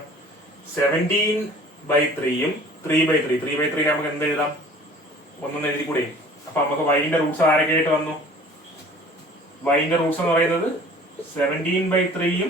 17/3 3/3. 3/3 നമുക്ക് എന്ത് എഴുതാം, ഒന്നൊന്ന് എഴുതി കൂടെ. അപ്പൊ നമുക്ക് വൈന്റെ റൂട്ട്സ് ആരൊക്കെ ആയിട്ട് വന്നു, വൈന്റെ റൂട്ട്സ് എന്ന് പറയുന്നത് 17/3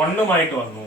1 വന്നു.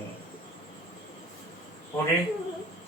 ഓക്കെ,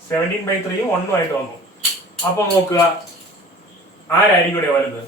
17/3 1 വന്നു. അപ്പൊ നോക്കുക ആരായിരിക്കും ഇവിടെ വലുത്,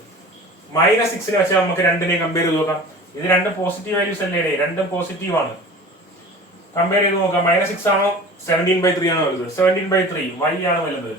-6നെ വെച്ചാൽ നമുക്ക് രണ്ടിനെ കമ്പയർ ചെയ്ത് നോക്കാം. ഇത് രണ്ടും പോസിറ്റീവ് വാല്യൂസ് അല്ലേ, രണ്ടും പോസിറ്റീവ് ആണ്. കമ്പയർ ചെയ്ത് നോക്കാം, -6 ആണോ 17/3 ആണോ വലുത്, 17/3 വൈ ആണ് വലുത്.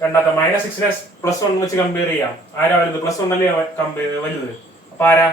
രണ്ടാമത്തെ -6നെ +1 വെച്ച് കമ്പയർ ചെയ്യാം, ആരാ വലുത്, +1 അല്ലേ വലുത്. അപ്പൊ ആരാ,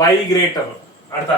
വൈ ഗ്രേറ്റർ. അടുത്ത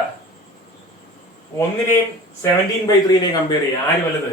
1നെയും 17/3നെയും കമ്പയർ ചെയ്യാം, ആര് വലുത്,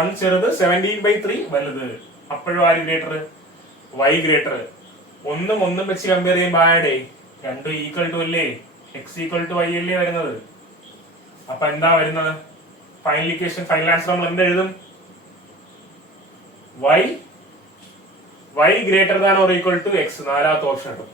1 ചെറുത് 17/3 വലുത്. അപ്പോഴും ആര് ഗ്രേറ്റർ, വൈ ഗ്രേറ്റർ. 1ഉം 1ഉം വെച്ച് കമ്പയർ ചെയ്യുമ്പോ ആരുടെ, രണ്ടും ഈക്വൽ ടു അല്ലേ, x = y അല്ലേ വരുന്നത്. അപ്പൊ എന്താ വരുന്നത്, ഫൈനൽ ഇക്വേഷൻ, ഫൈനൽ ആൻസർ നമ്മൾ എന്ത് എഴുതും, y greater than or equal to x. നാലാമത്തെ ഓപ്ഷൻ ഇടും.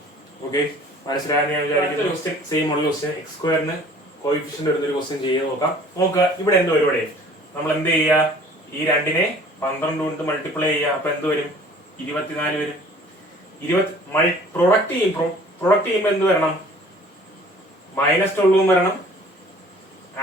ഓക്കെ, മനസ്സിലായെന്ന് ഞാൻ വിചാരിക്കുന്നു. ക്വസ്റ്റ്യൻ സെയിം ഉള്ള ക്വസ്റ്റ്യൻ, x² കോയിഫിഷ്യന്റ് എടുത്തൊരു ക്വസ്റ്റ്യൻ ചെയ്ത് നോക്കാം. നോക്കുക ഇവിടെ എന്ത് വരും, ഇവിടെ നമ്മൾ എന്ത് ചെയ്യുക, ഈ രണ്ടിനെ 12 കൊണ്ട് മൾട്ടിപ്ലൈ ചെയ്യുക. അപ്പൊ എന്ത് വരും, 24 വരും. പ്രൊഡക്റ്റ് ചെയ്യുമ്പോ എന്ത് വരണം, -12 വരണം.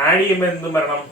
ആഡ് ചെയ്യുമ്പോ എന്തും വരണം,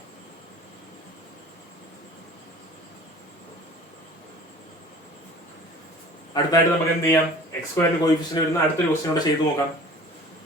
അടുത്തായിട്ട് നമുക്ക് എന്ത് ചെയ്യാം, x² കോയിഫിഷ്യന്റ് വരുന്ന അടുത്തൊരു ക്വസ്റ്റ്യൻ കൂടെ ചെയ്ത് നോക്കാം.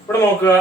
ഇവിടെ നോക്കുക,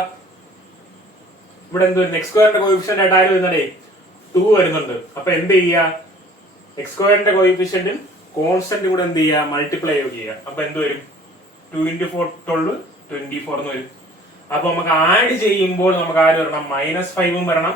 ഇവിടെ എന്ത് വരുന്നത്, x² കോയിഫിഷ്യന്റ് ആയിട്ട് ആര് വരുന്നതേ, 2 വരുന്നുണ്ട്. അപ്പൊ എന്ത് ചെയ്യുക, x² കോയിഫിഷ്യന്റും കോൺസ്റ്റന്റും കൂടെ എന്ത് ചെയ്യുക, മൾട്ടിപ്ലൈ ചെയ്യുക. അപ്പൊ എന്ത് വരും, 2 × 4 12 24 എന്ന് വരും. അപ്പൊ നമുക്ക് ആഡ് ചെയ്യുമ്പോൾ നമുക്ക് ആര് വരണം, -5 വരണം.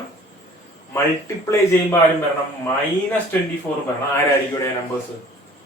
മൾട്ടിപ്ലൈ ചെയ്യുമ്പോൾ ആരും വരണം, -24 വരണം. ആരായിരിക്കും ഇവിടെ നമ്പേഴ്സ്,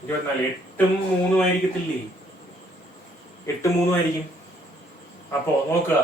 24. 8ഉം 3ഉം ആയിരിക്കത്തില്ലേ, 8ഉം 3ഉം ആയിരിക്കും. അപ്പോ നോക്കുക,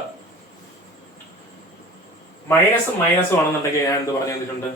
മൈനസും മൈനസും ആണെന്നുണ്ടെങ്കിൽ ഞാൻ എന്ത് പറഞ്ഞു തന്നിട്ടുണ്ട്,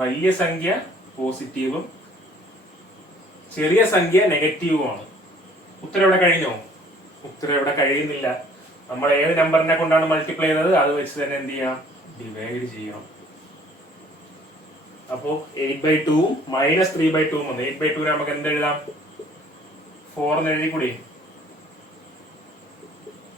വലിയ സംഖ്യ പോസിറ്റീവും ചെറിയ സംഖ്യ നെഗറ്റീവുമാണ്. ഉത്തരം ഇവിടെ കഴിഞ്ഞോ, ഉത്തരം ഇവിടെ കഴിയുന്നില്ല. നമ്മൾ ഏത് നമ്പറിനെ കൊണ്ടാണ് മൾട്ടിപ്ലൈ ചെയ്തത് അത് വെച്ച് തന്നെ എന്ത് ചെയ്യാം, ഡിവൈഡ് ചെയ്യണം. അപ്പോ 8/2 -3/2 വന്നു. 8/2 നമുക്ക് എന്ത് എഴുതാം, 4 എന്ന് എഴുതി കൂടി.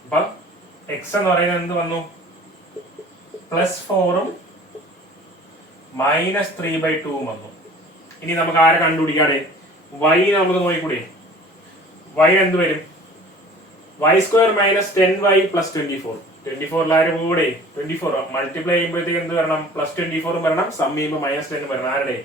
അപ്പൊ x എന്ന് പറയുന്നത് എന്ത് വന്നു, +4ഉം -3/2 വന്നു. ഇനി നമുക്ക് ആരെ കണ്ടുപിടിക്കാതെ, y നമുക്ക് നോക്കിക്കൂടെ. y എന്ത് വരും, y² - 10y + 24. 24 ആര് കൂടെ, 24 മൾട്ടിപ്ലൈ ചെയ്യുമ്പോഴത്തേക്ക് എന്ത് വരണം, +24 വരണം. സം ചെയ്യുമ്പോൾ -10 വരണം. ആരുടെ,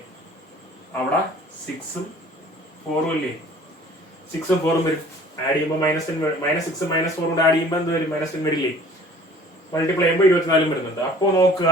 അവിടെ 6ഉം 4ഉം ഇല്ലേ, 6ഉം 4ഉം വരും. ആഡ് ചെയ്യുമ്പോൾ -6 -4 കൊണ്ട് ആഡ് ചെയ്യുമ്പോൾ എന്ത് വരും, -10 വരില്ലേ. മൾട്ടിപ്ലൈ ചെയ്യുമ്പോൾ 24 വരുന്നുണ്ട്. അപ്പോ നോക്കുക,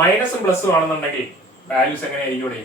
മൈനസും പ്ലസും ആണെന്നുണ്ടെങ്കിൽ വാല്യൂസ് എങ്ങനെയായിരിക്കും, ഇവിടെ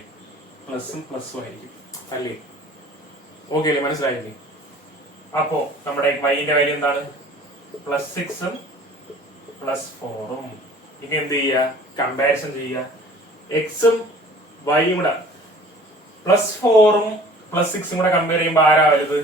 പ്ലസും പ്ലസും ആയിരിക്കും അല്ലേ. ഓക്കെ അല്ലേ, മനസ്സിലായില്ലേ. അപ്പോ നമ്മുടെ വൈന്റെ വാല്യൂ എന്താണ്, +6ഉം +4ഉം. ഇനി എന്ത് ചെയ്യുക, കമ്പാരിസൺ ചെയ്യുക. എക്സും വൈയും കൂടെ +4ഉം +6ഉം കൂടെ കമ്പയർ ചെയ്യുമ്പോൾ ആരാ വലുത്,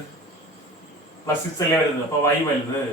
+6 അല്ലേ വലുത്. അപ്പൊ y വലുത്.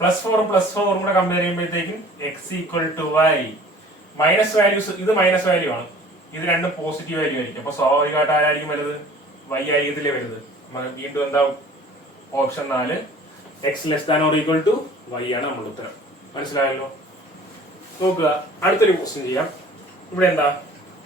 +4ഉം +4ഉം കൂടെ കമ്പയർ ചെയ്യുമ്പോഴത്തേക്കും x = y. മൈനസ് വാല്യൂസ്, ഇത് മൈനസ് വാല്യൂ ആണ്, ഇത് രണ്ടും പോസിറ്റീവ് വാല്യൂ ആയിരിക്കും. അപ്പൊ സ്വാഭാവികമായിട്ട് ആരായിരിക്കും വലുത്, y ആയിരിക്കത്തില്ലേ വലുത്. വീണ്ടും എന്താ option 4 x less than or equal to y ആണ് നമ്മുടെ ഉത്തരം. മനസ്സിലായല്ലോ? നോക്കുക, അടുത്തൊരു ക്വസ്റ്റ്യൻ ചെയ്യാം. ഇവിടെ എന്താ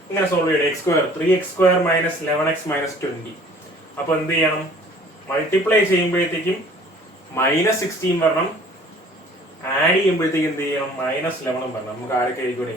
ഇങ്ങനെ സോൾവ് ചെയ്യണം. X square 3x² minus 11x minus 20. അപ്പൊ എന്ത് ചെയ്യണം? മൾട്ടിപ്ലൈ ചെയ്യുമ്പോഴത്തേക്കും -16 വരണം, ആഡ് ചെയ്യുമ്പോഴത്തേക്ക് എന്ത് ചെയ്യണം? -11 വരണം. നമുക്ക് ആരൊക്കെ ആയിക്കൂടെ?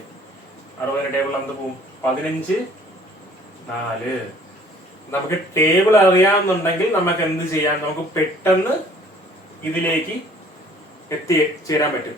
60 ടേബിൾ എന്ത് പോവും? 15 4. നമുക്ക് ടേബിൾ അറിയാമെന്നുണ്ടെങ്കിൽ നമുക്ക് എന്ത് ചെയ്യാം? നമുക്ക് പെട്ടെന്ന് ഇതിലേക്ക് എത്തിച്ചേരാൻ പറ്റും.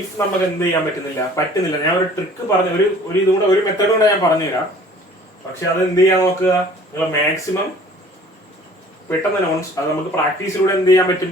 ഇഫ് നമുക്ക് എന്ത് ചെയ്യാൻ പറ്റുന്നില്ല, ഞാൻ ഒരു ട്രിക്ക് പറഞ്ഞു, ഒരു ഇതും കൂടെ, ഒരു മെത്തേഡ് കൂടെ ഞാൻ പറഞ്ഞുതരാം. പക്ഷെ അത് എന്ത് ചെയ്യാൻ നോക്കുക, നിങ്ങൾ മാക്സിമം പെട്ടെന്ന് തന്നെ അത് നമുക്ക് പ്രാക്ടീസിലൂടെ എന്ത് ചെയ്യാൻ പറ്റും?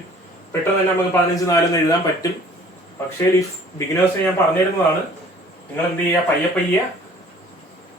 പെട്ടെന്ന് തന്നെ നമുക്ക് 15 4 എന്ന് എഴുതാൻ പറ്റും. പക്ഷേ ഇഫ് ബിഗിനേഴ്സിന് ഞാൻ പറഞ്ഞു തരുന്നതാണ്, നിങ്ങൾ എന്ത് ചെയ്യുക, പയ്യെ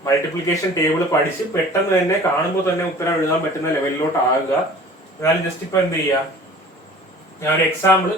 മൾട്ടിപ്ലിക്കേഷൻ ടേബിൾ പഠിച്ച് പെട്ടെന്ന് തന്നെ കാണുമ്പോൾ തന്നെ ഉത്തരം എഴുതാൻ പറ്റുന്ന ലെവലിലോട്ട് ആകുക. എന്നാലും ജസ്റ്റ് ഇപ്പൊ എന്ത് ചെയ്യുക, ഞാൻ ഒരു എക്സാമ്പിൾ,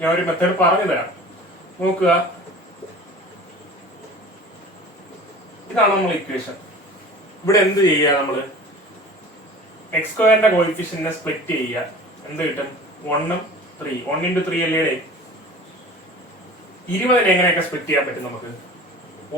ഞാൻ ഒരു മെത്തേഡ് പറഞ്ഞു തരാം. നോക്കുക, ഇതാണ് നമ്മൾ ഇക്വേഷൻ. ഇവിടെ എന്ത് ചെയ്യുക, നമ്മള് എക്സ് സ്ക്വയറിന്റെ കോഎഫിഷ്യന്റിനെ സ്പ്ലിറ്റ് ചെയ്യുക. എന്ത് കിട്ടും? 1 3. 1 into 3 അല്ലേ? 20 എങ്ങനെയൊക്കെ സ്പ്ലിറ്റ് ചെയ്യാൻ പറ്റും നമുക്ക്?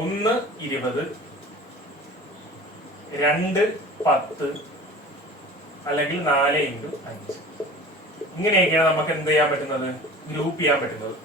1 20, 2 10, അല്ലെങ്കിൽ 4 into 5. ഇങ്ങനെയൊക്കെയാണ് നമുക്ക് എന്ത് ചെയ്യാൻ പറ്റുന്നത്? ഗ്രൂപ്പ് ചെയ്യാൻ പറ്റുന്നത്.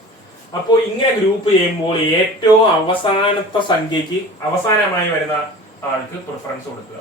അപ്പോ ഇങ്ങനെ ഗ്രൂപ്പ് ചെയ്യുമ്പോൾ ഏറ്റവും അവസാനത്തെ സംഖ്യക്ക്, അവസാനമായി വരുന്ന ആൾക്ക് പ്രിഫറൻസ് കൊടുക്കുക.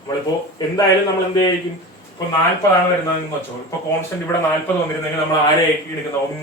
നമ്മളിപ്പോ എന്തായാലും നമ്മൾ എന്ത് ചെയ്യും? ഇപ്പൊ 40 ആണ് വരുന്നതെന്ന് വെച്ചോ. ഇപ്പൊ കോൺസ്റ്റന്റ് ഇവിടെ 40 വന്നിരുന്നെങ്കിൽ നമ്മൾ ആരെ എടുക്കുന്ന? 1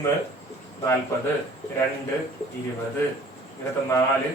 40, 2 20, ഇങ്ങനത്തെ 4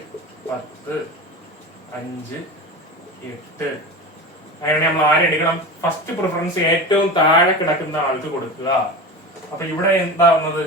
10, 5 8. അങ്ങനെ നമ്മൾ ആരെ എടുക്കണം? ഫസ്റ്റ് പ്രിഫറൻസ് ഏറ്റവും താഴെ കിടക്കുന്ന ആൾക്ക് കൊടുക്കുക. അപ്പൊ ഇവിടെ എന്താ വന്നത്?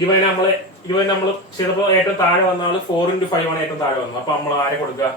20 നമ്മൾ ചെയ്തപ്പോ ഏറ്റവും താഴെ വന്ന ആള് 4 into 5 ആണ് ഏറ്റവും താഴെ വന്നത്. അപ്പൊ നമ്മൾ ആരെ കൊടുക്കുക?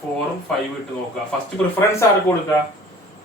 4 ഉം 5 ഇട്ട് നോക്കുക. ഫസ്റ്റ് പ്രിഫറൻസ് ആർക്ക് കൊടുക്കുക?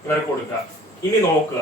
ഇവർക്ക് കൊടുക്കുക. ഇനി നോക്കുക,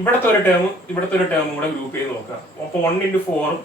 ഇവിടത്തെ ഒരു ടേമും കൂടെ ഗ്രൂപ്പ് ചെയ്ത് നോക്കുക. അപ്പൊ 1 into 4 ഉം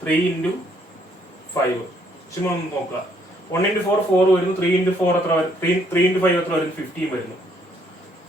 3 into 5. ചുമ്മാ നോക്കുക. 1 into 4 4 വരുന്നു, 3 into 4 എത്ര വരും? 3 into 5 എത്ര വരുന്നു? 15 വരുന്നു.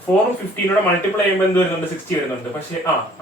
4 ഉം 15 മൾട്ടിപ്ലൈ ചെയ്യുമ്പോൾ എന്ത് വരുന്നുണ്ട്? 60 വരുന്നുണ്ട്. പക്ഷെ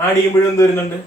ആഡ് ചെയ്യുമ്പോഴും എന്ത് വരുന്നുണ്ട്?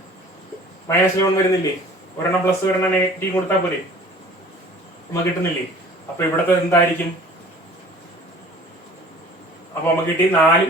-11 വരുന്നില്ലേ? ഒരെണ്ണം പ്ലസ് ഒരെണ്ണം നെഗറ്റീവ് കൊടുത്താൽ പോരെ, നമുക്ക് കിട്ടുന്നില്ലേ? അപ്പൊ ഇവിടത്തെ എന്തായിരിക്കും? അപ്പൊ നമുക്ക് കിട്ടി 4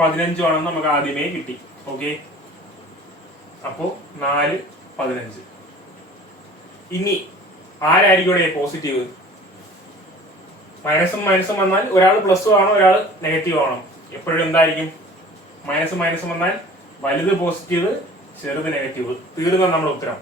15 ആണെന്ന് നമുക്ക് ആദ്യമേ കിട്ടി. ഓക്കെ, അപ്പോ 4 15. ഇനി ആരായിരിക്കും പോസിറ്റീവ്? മൈനസും വന്നാൽ ഒരാൾ പ്ലസ് ആണോ, ഒരാൾ നെഗറ്റീവ് ആണോ? എപ്പോഴും എന്തായിരിക്കും? മൈനസും വന്നാൽ വലുത് പോസിറ്റീവ്, ചെറുത് നെഗറ്റീവ്. തീർന്ന നമ്മുടെ ഉത്തരം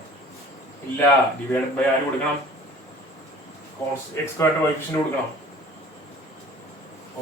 ഇല്ല. ഡിവൈഡ് ബൈ ആര് കൊടുക്കണം? എക്സ് സ്ക്വയറിന്റെ കോഎഫിഷ്യന്റ് കൊടുക്കണം.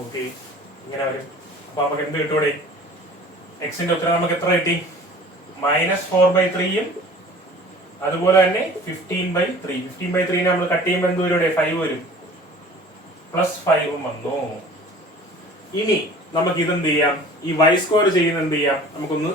ഓക്കെ, ഇങ്ങനെ വരും. അപ്പൊ നമുക്ക് എന്ത് കിട്ടൂടെ? എക്സിന്റെ ഉത്തരം നമുക്ക് എത്ര കിട്ടി? -4/3 അതുപോലെ തന്നെ 15/3. 15/3 നമ്മൾ കട്ട് ചെയ്യുമ്പോൾ എന്ത് വരും? 5 വരും. +5 വന്നു. ഇനി നമുക്ക് ഇതെന്ത് ചെയ്യാം? ഈ y സ്ക്വയർ ചെയ്യുന്ന എന്ത് ചെയ്യാം? നമുക്കൊന്ന്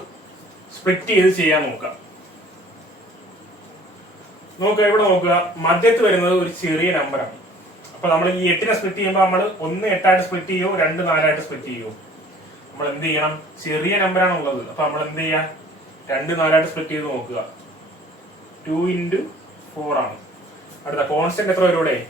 സ്പ്ലിറ്റ് ചെയ്ത് ചെയ്യാൻ നോക്കാം. ഇവിടെ നോക്കുക, മധ്യത്ത് വരുന്നത് ഒരു ചെറിയ നമ്പറാണ്. അപ്പൊ നമ്മൾ ഈ 8നെ സ്പ്ലിറ്റ് ചെയ്യുമ്പോൾ നമ്മൾ 1 8 ആയിട്ട് സ്പ്ലിറ്റ് ചെയ്യോ, 2 4 ആയിട്ട് സ്പ്ലിറ്റ് ചെയ്യോ? നമ്മൾ എന്ത് ചെയ്യണം? ചെറിയ നമ്പറാണ് ഉള്ളത്. അപ്പൊ നമ്മൾ എന്ത് ചെയ്യാം? 2 4 ആയിട്ട് സ്പ്ലിറ്റ് ചെയ്ത് നോക്കുക. 2 into 4 ആണ്. അടുത്ത കോൺസ്റ്റന്റ് എത്ര വരും?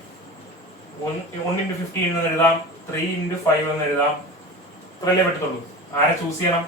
1 into 15 എന്ന് എഴുതാം, 3 into 5 എന്ന് എഴുതാം. ഇത്രയല്ലേ പറ്റത്തുള്ളൂ. ആരെ ചൂസ് ചെയ്യണം?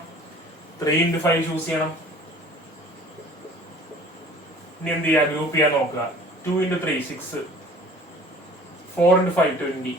3 into 5 ചൂസ് ചെയ്യണം. ഇനി എന്ത് ചെയ്യാ? ഗ്രൂപ്പ് ചെയ്യാൻ നോക്കുക. 2 into 3 6, 4 into 5 20.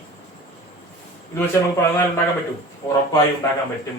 ഇത് വെച്ച് നമുക്ക് 14 ഉണ്ടാക്കാൻ പറ്റും? ഉറപ്പായി ഉണ്ടാക്കാൻ പറ്റും.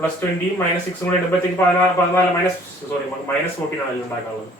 +20 -6 കൂടെ ഇടുമ്പോഴത്തേക്ക് -14 ആണല്ലോ ഉണ്ടാക്കാനുള്ളത്.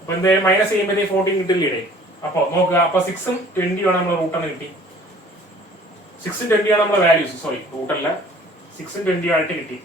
അപ്പൊ എന്തായാലും മൈനസ് ചെയ്യുമ്പോഴത്തേക്ക് 14 കിട്ടില്ലേ? അപ്പൊ നോക്കുക, അപ്പൊ 6 ഉം 20 ആണ് നമ്മുടെ റൂട്ടെന്ന് കിട്ടി. 6 ഉം 20 ആണ് നമ്മുടെ വാല്യൂസ്, സോറി റൂട്ടല്ല, 6 ഉം 20 ആയിട്ട് കിട്ടി.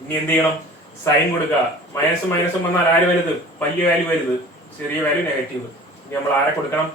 ഇനി എന്ത് ചെയ്യണം? സൈൻ കൊടുക്കുക. മൈനസും വന്നാൽ ആര് വലുത്? വലിയ വാല്യൂ വലുത്, ചെറിയ വാല്യൂ നെഗറ്റീവ്. ഇനി നമ്മൾ ആരെ കൊടുക്കണം?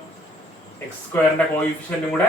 എക്സ് സ്ക്വയറിന്റെ കോഎഫിഷ്യന്റും കൂടെ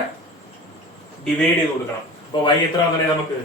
ഡിവൈഡ് ചെയ്ത് കൊടുക്കണം. അപ്പൊ y എത്ര വന്നേ നമുക്ക്?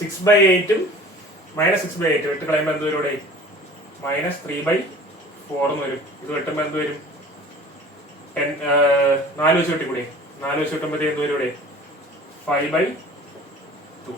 6/8 ഉം -6/8 വെട്ട് കളയുമ്പോൾ എന്ത് വരും? -3/4 എന്ന് വരും. ഇത് വെട്ടുമ്പോ എന്ത് വരും? 4 വെച്ച് വെട്ടിക്കൂടെ? 4 വെച്ച് വെട്ടുമ്പോഴത്തേക്ക് എന്ത് വരും? 5/2.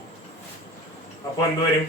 അപ്പൊ എന്ത് വരും?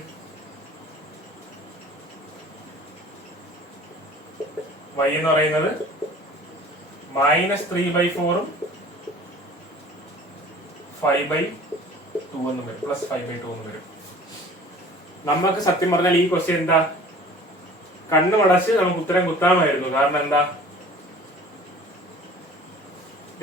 y എന്ന് പറയുന്നത് -3/4 5/2 എന്ന് വരും, +5/2 എന്ന് വരും. നമുക്ക് സത്യം പറഞ്ഞാൽ ഈ ക്വസ്റ്റ്യൻ എന്താ, കണ്ണു അടച്ച് നമുക്ക് ഉത്തരം കുത്താമായിരുന്നു. കാരണം എന്താ,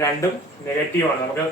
രണ്ടും നെഗറ്റീവാണ്. നമുക്ക്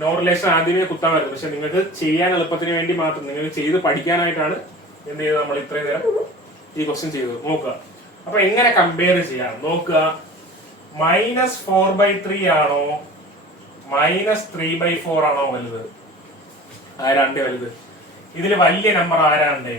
നോ റിലേഷൻ ആദ്യമേ കുത്താമായിരുന്നു. പക്ഷെ നിങ്ങൾക്ക് ചെയ്യാൻ എളുപ്പത്തിന് വേണ്ടി മാത്രം, നിങ്ങൾക്ക് ചെയ്ത് പഠിക്കാനായിട്ടാണ് എന്ത് ചെയ്തത്, നമ്മൾ ഇത്രയും നേരം ഈ ക്വസ്റ്റ്യൻ ചെയ്തത്. നോക്കുക, അപ്പൊ എങ്ങനെ കമ്പയർ ചെയ്യാം നോക്കുക. -4/3 ആണോ -3/4 ആണോ വലുത്? ആരാണ്ടേ വലുത്? ഇതില് വലിയ നമ്പർ ആരാണ്ടേ?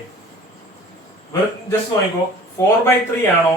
ജസ്റ്റ് നോക്കിക്കോ, 4/3 ആണോ?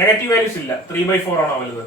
നെഗറ്റീവ് വാല്യൂസ് ഇല്ല. 3/4 ആണോ വലുത്?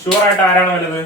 ഷുവർ ആയിട്ട് ആരാണ് വലുത്?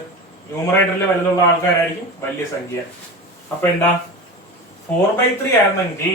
ന്യൂമറേറ്ററിൽ വലുതുള്ള ആൾക്കാരായിരിക്കും വലിയ സംഖ്യ. അപ്പൊ എന്താ, 4/3 ആയിരുന്നെങ്കിൽ,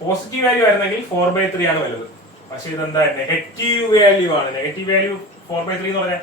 പോസിറ്റീവ് വാല്യൂ ആയിരുന്നെങ്കിൽ 4/3 ആണ് വലുത്. പക്ഷെ ഇതെന്താ, നെഗറ്റീവ് വാല്യൂ ആണ്. നെഗറ്റീവ് വാല്യൂ 4/3 എന്ന് പറഞ്ഞാൽ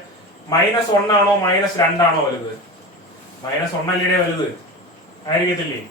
-1 ആണോ -2 ആണോ വലുത്? -1 അല്ലേ വലുത്? ആയിരിക്കത്തില്ലേ?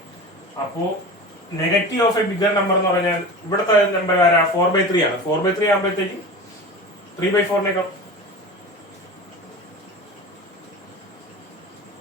അപ്പോ negative of A bigger number എന്ന് പറഞ്ഞാൽ ഇവിടുത്തെ നമ്പർ ആരാ? 4/3 ആണ്. 4/3 ആകുമ്പോഴത്തേക്കും 3/4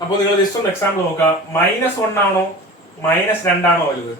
അപ്പൊ നിങ്ങൾ ജസ്റ്റ് ഒന്ന് എക്സാമ്പിൾ നോക്കാം. -1 ആണോ -2 ആണോ വലുത്?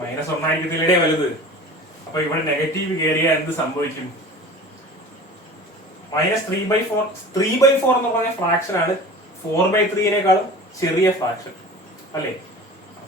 -1 ആയിരിക്കത്തില്ലേ വലുത്? അപ്പൊ ഇവിടെ നെഗറ്റീവ് കയറിയ എന്ത് സംഭവിക്കും? -3/4 എന്ന് പറഞ്ഞ ഫ്രാക്ഷൻ ആണ് 4/3-നേക്കാളും ചെറിയ ഫ്രാക്ഷൻ അല്ലേ?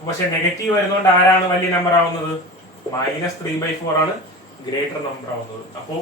പക്ഷെ നെഗറ്റീവ് വരുന്നതുകൊണ്ട് ആരാണ് വലിയ നമ്പർ ആവുന്നത്? -3/4 ആണ് ഗ്രേറ്റർ നമ്പർ ആവുന്നത്. അപ്പോ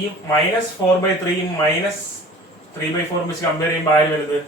ഈ -4/3 -3/4 വെച്ച് കമ്പയർ ചെയ്യുമ്പോൾ ആര് വലുത്?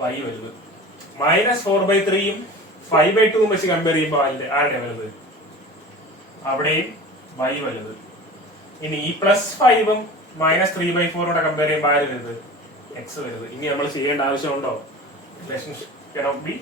y വലുത്. -4/3 5/2 വെച്ച് കമ്പയർ ചെയ്യുമ്പോൾ ആരുടെ വലുത്? അവിടെയും y വലുത്. ഇനി ഈ +5 -3/4 കമ്പയർ ചെയ്യുമ്പോൾ ആര് വലുത്? x വലുത്. ഇനി നമ്മൾ ചെയ്യേണ്ട ആവശ്യമുണ്ടോ? Relationship cannot be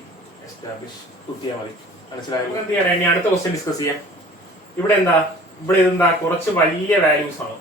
established. കുത്തിയാൽ മതി. മനസ്സിലായോ? എന്ത് ചെയ്യാൻ? ഇനി അടുത്ത ക്വസ്റ്റ്യൻ ഡിസ്കസ് ചെയ്യാം. ഇവിടെ ഇതെന്താ, കുറച്ച് വലിയ വാല്യൂസ് ആണ്.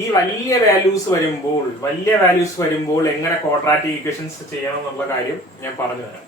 ഈ വലിയ വാല്യൂസ് വരുമ്പോൾ എങ്ങനെ ക്വാഡ്രാറ്റിക് ഇക്വേഷൻസ് ചെയ്യണം എന്നുള്ള കാര്യം ഞാൻ പറഞ്ഞു തരാം.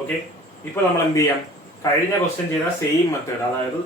ഓക്കെ, ഇപ്പൊ നമ്മൾ എന്ത് ചെയ്യാം, കഴിഞ്ഞ ക്വസ്റ്റ്യൻ ചെയ്ത സെയിം മെത്തേഡ്, അതായത്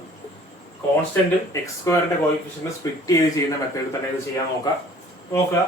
കോൺസ്റ്റന്റും x² കോഎഫിഷ്യന്റ് സ്പ്ലിറ്റ് ചെയ്ത് ചെയ്യുന്ന മെത്തേഡ് തന്നെ ഇത് ചെയ്യാൻ നോക്കുക.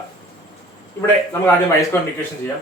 ഇവിടെ നമുക്ക് ആദ്യം y² ഇക്വേഷൻ ചെയ്യാം.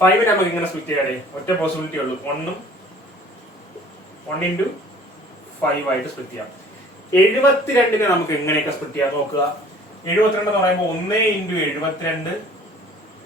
5 നമുക്ക് ഇങ്ങനെ സ്പ്ലിറ്റ് ചെയ്യാതെ ഒറ്റ പോസിബിലിറ്റി ഉള്ളൂ, 1 × 5 ആയിട്ട് സ്പ്ലിറ്റ് ചെയ്യാം. 72 നമുക്ക് എങ്ങനെയൊക്കെ സ്പ്ലിറ്റ് ചെയ്യാൻ നോക്കുക. 72 എന്ന് പറയുമ്പോൾ 1 × 72, 2 ×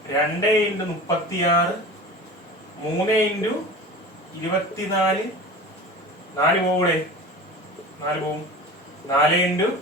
36, 3 × 24, 4 പോകൂടെ? 4 പോവും. 4 ×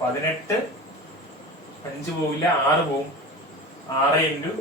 18, 5 പോവില്ല, 6 പോവും. 6 ×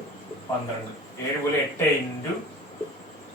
12, 7 പോലെ 8 ×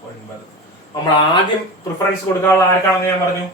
9. നമ്മൾ ആദ്യം പ്രിഫറൻസ് കൊടുക്കാനുള്ള ആർക്കാണെന്ന് ഞാൻ പറഞ്ഞു?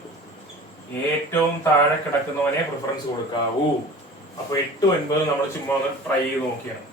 ഏറ്റവും താഴെ കിടക്കുന്നവനെ പ്രിഫറൻസ് കൊടുക്കാവൂ. അപ്പൊ 8, 9 നമ്മൾ ചുമ്മാ ഒന്ന് ട്രൈ ചെയ്ത് നോക്കിയാണ്.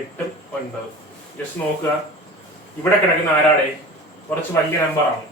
8, 9 ജസ്റ്റ് നോക്കുക. ഇവിടെ കിടക്കുന്ന ആരാടെ? കുറച്ച് വലിയ നമ്പർ ആണ്.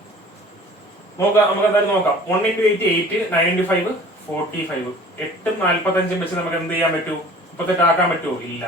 നോക്കാം, നമുക്ക് എന്തായാലും നോക്കാം. 1 × 8 8, 9 × 5 45. 8 45 വെച്ച് നമുക്ക് എന്ത് ചെയ്യാൻ പറ്റൂ? 38 ആക്കാൻ പറ്റുമോ? ഇല്ല.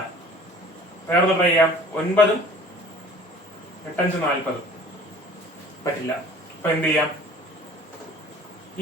വേറൊന്ന് ട്രൈ ചെയ്യാം. 9 8 5 40 പറ്റില്ല. അപ്പൊ എന്ത് ചെയ്യാം?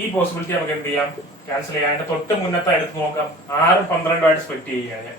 ഈ പോസിബിലിറ്റി നമുക്ക് എന്ത് ചെയ്യാം? ക്യാൻസൽ ചെയ്യാം. അതിന്റെ തൊട്ട് മുന്നത്തെ എടുത്ത് നോക്കാം. 6 12 ആയിട്ട് സ്പ്ലിറ്റ് ചെയ്യുകയാണ്.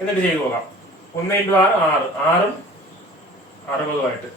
എന്നിട്ട് ചെയ്ത് നോക്കാം. 1 × 6 6, 6 60 ആയിട്ട്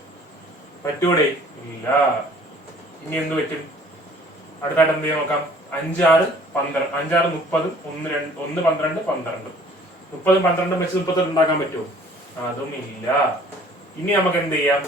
പറ്റൂടെ? ഇല്ല. ഇനി എന്ത് പറ്റും? അടുത്തായിട്ട് എന്ത് ചെയ്യാൻ നോക്കാം. 5 6 12, 5 6 30, 1 12 12. 30 12 വെച്ച് 38 ഉണ്ടാക്കാൻ പറ്റുമോ? അതും ഇല്ല. ഇനി നമുക്ക് എന്ത് ചെയ്യാം?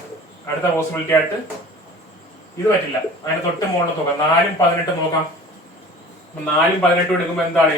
അടുത്ത പോസിബിലിറ്റി ആയിട്ട് ഇത് പറ്റില്ല. അതിന് തൊട്ട് മുകളിൽ നോക്കാം. 4 18 നോക്കാം. 4 18 എടുക്കുമ്പോ എന്താണ്?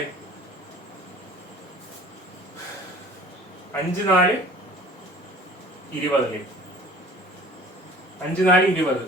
5 4 20 അല്ലേ? 5 4 20,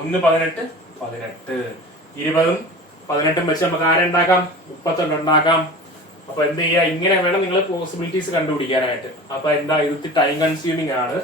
1 18 18. 20ഉം 18ഉം വെച്ച് നമുക്ക് ആരെ ഉണ്ടാക്കാം? 32 ഉണ്ടാക്കാം. അപ്പൊ എന്ത് ചെയ്യാ? ഇങ്ങനെ വേണം നിങ്ങൾ പോസിബിലിറ്റീസ് കണ്ടുപിടിക്കാനായിട്ട്. അപ്പൊ എന്താ, ഇത് ടൈം കൺസ്യൂമിംഗ് ആണ്.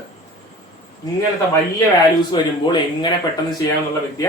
ഇങ്ങനത്തെ വലിയ വാല്യൂസ് വരുമ്പോൾ എങ്ങനെ പെട്ടെന്ന് ചെയ്യാമെന്നുള്ള വിദ്യ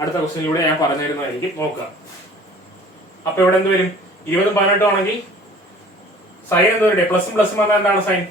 അടുത്ത ക്വസ്റ്റ്യനിലൂടെ ഞാൻ പറഞ്ഞു തരുന്നതായിരിക്കും. നോക്കുക. അപ്പൊ ഇവിടെ എന്ത് വരും? 20 18 ആണെങ്കിൽ സൈൻ എന്താ പറയുക? പ്ലസും പ്ലസും വന്നാൽ എന്താണ് സൈൻ?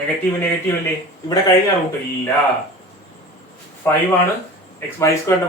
നെഗറ്റീവ് നെഗറ്റീവ് അല്ലേ? ഇവിടെ കഴിഞ്ഞ റൂട്ട് ഇല്ല. 5 ആണ് y²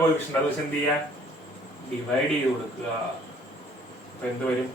കോഎഫിഷ്യന്റ്. അത് വെച്ച് എന്ത് ചെയ്യുക? ഡിവൈഡ് ചെയ്ത് കൊടുക്കുക. അപ്പൊ എന്ത് വരും?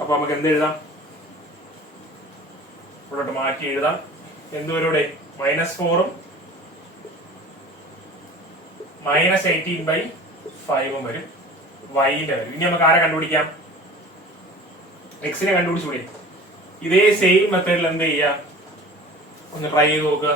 അപ്പൊ നമുക്ക് എന്ത് എഴുതാം? ഇവിടോട്ട് മാറ്റി എഴുതാം. എന്ത് വരും ഇവിടെ? -4ഉം -18/5 വരും. വൈന്റെ വരും. ഇനി നമുക്ക് ആരെ കണ്ടുപിടിക്കാം? എക്സിനെ കണ്ടുപിടിച്ചൂടെ? ഇതേ സെയിം മെത്തേഡിൽ എന്ത് ചെയ്യാ? ഒന്ന് ട്രൈ ചെയ്ത് നോക്കുക.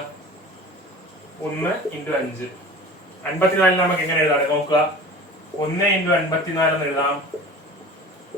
1 × 5 54 നമുക്ക് എങ്ങനെ എഴുതാം നോക്കുക. 1 × 54 എന്ന് എഴുതാം.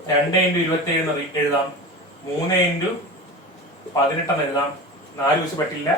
2 × 27 എന്ന് എഴുതാം. 3 × 18 എന്ന് എഴുതാം. 4 വെച്ച് പറ്റില്ല,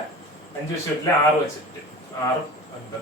5 വെച്ച് പറ്റില്ല, 6 വെച്ചിട്ട് 6 9.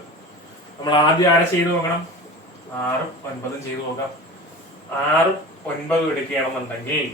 നമ്മൾ ആദ്യം ആരെ ചെയ്ത് നോക്കണം? 6 9 ചെയ്ത് നോക്കാം. 6 9 എടുക്കുകയാണെന്നുണ്ടെങ്കിൽ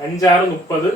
5 6 30,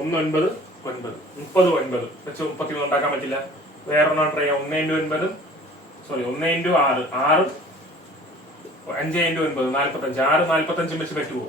1 9 9, 30 9 വെച്ച് 31 ഉണ്ടാക്കാൻ പറ്റില്ല. വേറൊരെണ്ണം ട്രൈ ചെയ്യാം. 1 × 9 സോറി 1 × 6 6 5 × 9 45. 6 45 വെച്ച് പറ്റുമോ?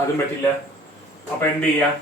അതും പറ്റില്ല. അപ്പൊ എന്ത് ചെയ്യാം?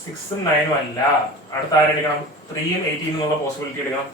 6ഉം 9ഉം അല്ല. അടുത്ത ആരെടുക്കണം? 3ഉം 18 എന്നുള്ള പോസിബിലിറ്റി എടുക്കണം.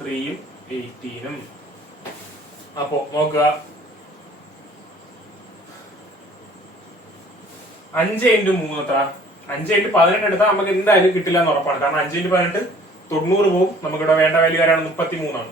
3ഉം 18ഉം. അപ്പോ നോക്കുക. 5 × 3 എത്ര? 5 × 18 എടുത്താൽ നമുക്ക് എന്തായാലും കിട്ടില്ല എന്ന് ഉറപ്പാണ്. കാരണം 5 × 18 90 പോകും. നമുക്കിവിടെ വേണ്ട വാല്യൂ ആരാണ്? 33 ആണ്.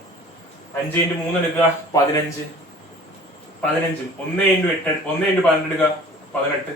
5 × 3 എടുക്കുക 15. 15 1 × 8 1 × 12 എടുക്കുക 18.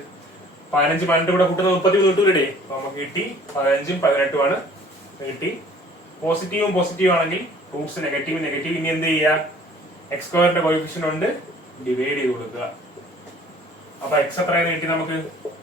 15 12 കൂടെ കൂട്ടുന്ന 33 കിട്ടൂലേ? നമുക്ക് കിട്ടി. 15ഉം 18ഉം ആണ് കിട്ടി. പോസിറ്റീവും പോസിറ്റീവ് ആണെങ്കിൽ റൂട്ട്സ് നെഗറ്റീവ് നെഗറ്റീവ്. ഇനി എന്ത് ചെയ്യുക? x² കോഎഫിഷ്യന്റ് കൊണ്ട് ഡിവൈഡ് ചെയ്ത് കൊടുക്കുക. അപ്പൊ x എത്രയെന്ന് കിട്ടി നമുക്ക്?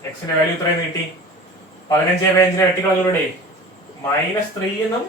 എക്സിന്റെ വാല്യൂ എത്രയെന്ന് കിട്ടി? 15/5 വെട്ടിക്കളഞ്ഞൂടെ? -3 എന്നും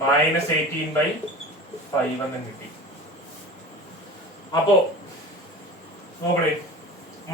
-18/5 എന്നും കിട്ടി. അപ്പോ നോക്കണേ,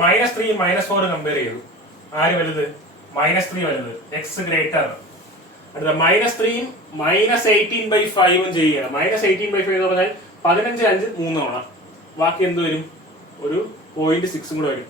-3 -4 കമ്പയർ ചെയ്തു. ആര് വലുത്? -3 വലുത്. X greater. അടുത്ത -3ഉം -18/5 ചെയ്യുകയാണ്. -18/5 എന്ന് പറഞ്ഞാൽ 15 5 3 തവണ. ബാക്കി എന്ത് വരും? ഒരു 0.6 കൂടെ വരും.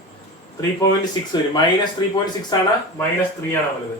3.6 വരും. -3.6 ആണ് -3 ആണ് വലുത്.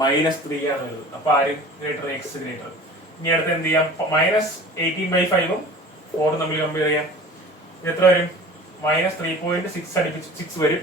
-3 ആണ് വലുത്. അപ്പൊ ആര് ഗ്രേറ്റർ? X greater. ഇനി അടുത്ത് എന്ത് ചെയ്യാം? -18/5ഉം 4 തമ്മിൽ കമ്പയർ ചെയ്യാം. എത്ര വരും? -3.6 അടുപ്പിച്ച് 6 വരും.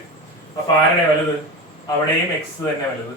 അപ്പൊ ആരുടെ വലുത്? അവിടെയും എക്സ് തന്നെ വലുത്.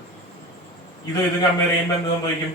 ഇതും കമ്പയർ ചെയ്യുമ്പോൾ എന്ത് സംഭവിക്കും?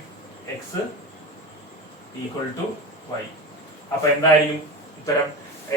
X equal to y. അപ്പൊ എന്തായിരിക്കും ഉത്തരം?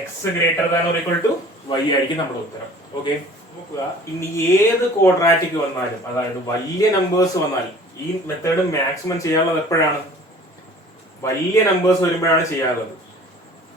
X greater than or equal to y ആയിരിക്കും നമ്മുടെ ഉത്തരം. ഓക്കെ, നോക്കുക. ഇനി ഏത് ക്വാഡ്രാറ്റിക് വന്നാലും, അതായത് വലിയ നമ്പേഴ്സ് വന്നാൽ, ഈ മെത്തേഡ് മാക്സിമം ചെയ്യാനുള്ളത് എപ്പോഴാണ്? വലിയ നമ്പേഴ്സ് വരുമ്പോഴാണ് ചെയ്യാറുള്ളത്.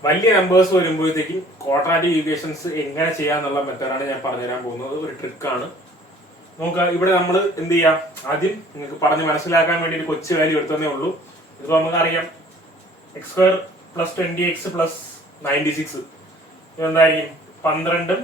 വലിയ നമ്പേഴ്സ് വരുമ്പോഴത്തേക്കും ക്വാഡ്രാറ്റിക് ഇക്വേഷൻസ് എങ്ങനെ ചെയ്യാന്നുള്ള മെത്തേഡാണ് ഞാൻ പറഞ്ഞുതരാൻ പോകുന്നത്. ഒരു ട്രിക്കാണ്. നോക്കുക, ഇവിടെ നമ്മൾ എന്ത് ചെയ്യാം? ആദ്യം നിങ്ങൾക്ക് പറഞ്ഞ് മനസ്സിലാക്കാൻ വേണ്ടി ഒരു കൊച്ചു വാല്യൂ എടുത്തതേ ഉള്ളൂ. ഇതിപ്പോ നമുക്കറിയാം x² + 20x + 96 ഇതെന്തായിരിക്കും? 12ഉം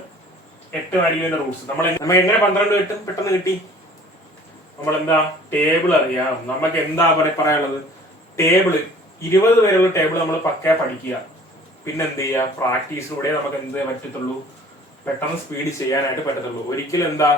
8ഉം ആയിരിക്കും റൂട്ട്സ്. നമ്മൾ എങ്ങനെ 12 8 പെട്ടെന്ന് കിട്ടി? നമ്മൾ എന്താ ടേബിൾ അറിയാം. നമുക്ക് എന്താ പറയാനുള്ളത്? ടേബിള് 20 വരെയുള്ള ടേബിൾ നമ്മൾ പക്ക പഠിക്കുക. പിന്നെ എന്ത് ചെയ്യുക? പ്രാക്ടീസിലൂടെ നമുക്ക് എന്ത് പറ്റത്തുള്ളൂ? പെട്ടെന്ന് സ്പീഡ് ചെയ്യാനായിട്ട് പറ്റത്തുള്ളൂ. ഒരിക്കലും എന്താ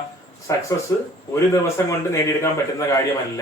സക്സസ് ഒരു ദിവസം കൊണ്ട് നേടിയെടുക്കാൻ പറ്റുന്ന കാര്യമല്ല.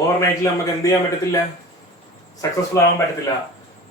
ഓവർനൈറ്റിൽ നമുക്ക് എന്ത് ചെയ്യാൻ പറ്റത്തില്ല? സക്സസ്ഫുൾ ആവാൻ പറ്റത്തില്ല.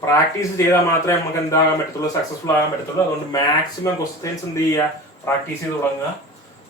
പ്രാക്ടീസ് ചെയ്താൽ മാത്രമേ നമുക്ക് എന്താകാൻ പറ്റത്തുള്ളൂ? സക്സസ്ഫുൾ ആകാൻ പറ്റത്തുള്ളൂ. അതുകൊണ്ട് മാക്സിമം ക്വസ്റ്റ്യൻസ് എന്ത് ചെയ്യുക? പ്രാക്ടീസ് ചെയ്ത് തുടങ്ങുക.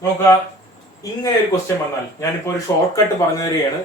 നോക്കുക, ഇങ്ങനെ ഒരു ക്വസ്റ്റ്യൻ വന്നാൽ, ഞാനിപ്പോ ഒരു ഷോർട്ട് കട്ട് പറഞ്ഞു തരികയാണ്.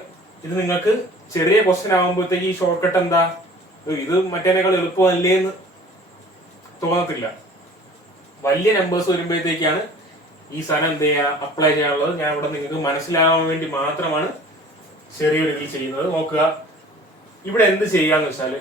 ഇത് നിങ്ങൾക്ക് ചെറിയ ക്വസ്റ്റ്യൻ ആകുമ്പോഴത്തേക്ക് ഈ ഷോർട്ട് കട്ട് എന്താ, ഇത് മറ്റേനേക്കാൾ എളുപ്പമല്ലേ എന്ന് തോന്നത്തില്ല. വലിയ നമ്പേഴ്സ് വരുമ്പോഴത്തേക്കാണ് ഈ സാധനം എന്ത് ചെയ്യുക? അപ്ലൈ ചെയ്യാനുള്ളത്. ഞാൻ ഇവിടെ നിങ്ങൾക്ക് മനസ്സിലാവാൻ വേണ്ടി മാത്രമാണ് ചെറിയൊരു ഇതിൽ ചെയ്യുന്നത്. നോക്കുക, ഇവിടെ എന്ത് ചെയ്യാന്ന് വെച്ചാല്,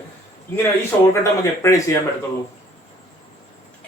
ഇങ്ങനെ ഈ ഷോർട്ട് കട്ട് നമുക്ക് എപ്പോഴേ ചെയ്യാൻ പറ്റത്തുള്ളൂ?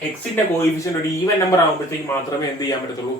എക്സിന്റെ കോഎഫിഷ്യന്റ് ഒരു ഈവൻ നമ്പർ ആകുമ്പോഴത്തേക്ക് മാത്രമേ എന്ത് ചെയ്യാൻ പറ്റത്തുള്ളൂ?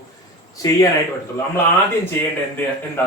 ചെയ്യാനായിട്ട് പറ്റത്തുള്ളൂ. നമ്മൾ ആദ്യം ചെയ്യേണ്ടത് എന്താ?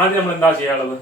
ആദ്യം നമ്മൾ എന്താ ചെയ്യാനുള്ളത്?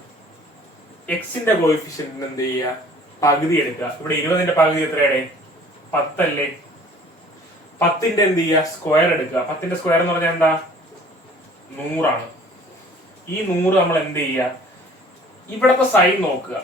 എക്സിന്റെ കോഎഫിഷ്യന്റിന് എന്ത് ചെയ്യുക? പകുതി എടുക്കുക. ഇവിടെ 20ന്റെ പകുതി എത്രയുടെ? 10 അല്ലേ? 10ന്റെ എന്ത് ചെയ്യുക? സ്ക്വയർ എടുക്കുക. 10ന്റെ സ്ക്വയർ എന്ന് പറഞ്ഞാൽ എന്താ? 100 ആണ്. ഈ 100 നമ്മൾ എന്ത് ചെയ്യുക? ഇവിടത്തെ സൈൻ നോക്കുക.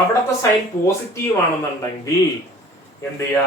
അവിടത്തെ സൈൻ പോസിറ്റീവ് ആണെന്നുണ്ടെങ്കിൽ എന്ത് ചെയ്യുക?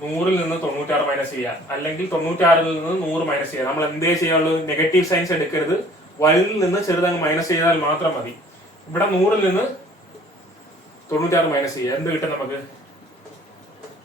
100-ൽ നിന്ന് 96 മൈനസ് ചെയ്യുക, അല്ലെങ്കിൽ 96-ൽ നിന്ന് 100 മൈനസ് ചെയ്യുക. നമ്മൾ എന്തേ ചെയ്യാനുള്ളൂ? നെഗറ്റീവ് സയൻസ് എടുക്കരുത്. വലുതിൽ നിന്ന് ചെറുതങ്ങ് മൈനസ് ചെയ്താൽ മാത്രം മതി. ഇവിടെ 100-ൽ നിന്ന് 96 മൈനസ് ചെയ്യുക. എന്ത് കിട്ടും? നമുക്ക്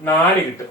4 കിട്ടും.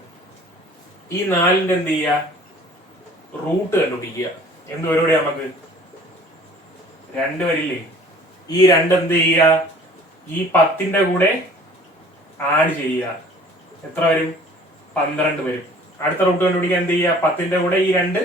ഈ 4-ന്റെ എന്ത് ചെയ്യുക? റൂട്ട് കണ്ടുപിടിക്കുക. എന്ത് പരിപാടിയാ? നമുക്ക് 2 വരില്ലേ? ഈ 2 എന്ത് ചെയ്യുക? ഈ 10-ന്റെ കൂടെ ആഡ് ചെയ്യുക. എത്ര വരും? 12 വരും. അടുത്ത റൂട്ട് കണ്ടുപിടിക്കാൻ എന്ത് ചെയ്യുക? 10-ന്റെ കൂടെ ഈ 2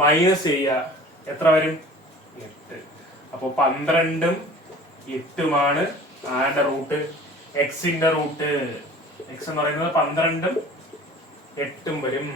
മൈനസ് ചെയ്യുക. എത്ര വരും? 8. അപ്പൊ 12-ഉം 8-ഉമാണ് ആരുടെ റൂട്ട്? എക്സിന്റെ റൂട്ട്. എക്സ് എന്ന് പറയുന്നത് 12-ഉം 8-ഉം വരും.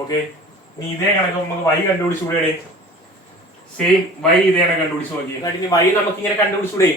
ഓക്കെ, ഇനി ഇതേ കണക്ക് നമുക്ക് y കണ്ടുപിടിച്ചുകൂടെ? സെയിം y ഇതേ കണക്ക് കണ്ടുപിടിച്ച് നോക്കി. ഇനി y നമുക്ക് ഇങ്ങനെ കണ്ടുപിടിച്ചൂടെ?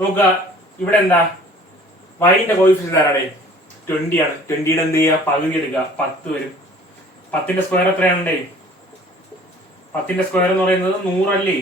നോക്കുക, ഇവിടെ എന്താ? y-ന്റെ കോയിഫിഷ്യന്റ് ആരാണ്? 20 ആണ്. 20-യുടെ എന്ത് ചെയ്യുക? പകുതി എടുക്കുക. 10 വരും. 10-ന്റെ സ്ക്വയർ എത്രയാണേ? 10-ന്റെ സ്ക്വയർ എന്ന് പറയുന്നത് 100 അല്ലേ?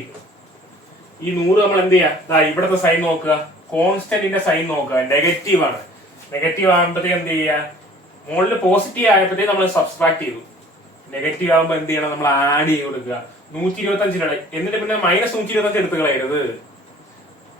ഈ 100 നമ്മൾ എന്ത് ചെയ്യുക? ഇവിടത്തെ സൈൻ നോക്കുക, കോൺസ്റ്റന്റിന്റെ സൈൻ നോക്കുക. നെഗറ്റീവ് ആണ്. നെഗറ്റീവ് ആകുമ്പോഴത്തേക്ക് എന്ത് ചെയ്യുക? മുകളിൽ പോസിറ്റീവ് ആയപ്പോഴത്തേക്ക് നമ്മൾ സബ്സ്ട്രാക്ട് ചെയ്തു. നെഗറ്റീവ് ആകുമ്പോൾ എന്ത് ചെയ്യണം? നമ്മൾ ആഡ് ചെയ്ത് കൊടുക്കുക. 125 എന്നിട്ട് പിന്നെ -125 എടുത്ത് കളയരുത്.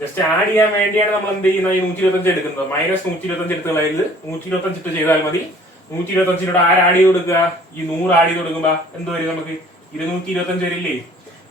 ജസ്റ്റ് ആഡ് ചെയ്യാൻ വേണ്ടിയാണ് നമ്മൾ എന്ത് ചെയ്യുന്നത്? ഈ 125 എടുക്കുന്നത്. -125 എടുത്ത് കളയരുത്. 125 ഇട്ട് ചെയ്താൽ മതി. 125-നോട് ആഡ് ചെയ്ത് കൊടുക്കുക? ഈ 100 ആഡ് ചെയ്ത് കൊടുക്കുമ്പോ എന്ത് വരും? നമുക്ക് 225 വരില്ലേ?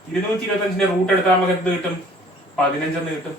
225-ന്റെ റൂട്ട് എടുത്താൽ നമുക്ക് എന്ത് കിട്ടും? 15 എന്ന് കിട്ടും.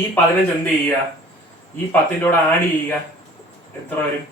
ഈ 15 എന്ത് ചെയ്യുക? ഈ 10-ന്റെ ആഡ് ചെയ്യുക. എത്ര വരും?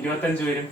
25 വരും.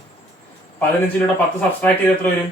15-ന്റെ 10 സബ്സ്ട്രാക്ട് ചെയ്ത് എത്ര വരും?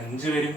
5 വരും.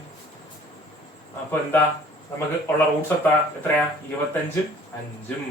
അപ്പൊ എന്താ നമുക്ക് ഉള്ള റൂട്ട്സ് എത്രയാ? 25-ഉം 5-ഉം.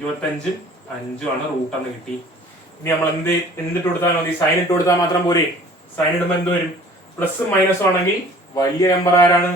25-ഉം 5-ഉം ആണ് റൂട്ട് എന്ന് കിട്ടി. ഇനി നമ്മൾ എന്തിട്ട് കൊടുത്താൽ മതി? സൈൻ ഇട്ട് കൊടുത്താൽ മാത്രം പോരെ? സൈൻ ഇടുമ്പോ എന്ത് വരും? പ്ലസും മൈനസും ആണെങ്കിൽ വലിയ നമ്പർ ആരാണ്?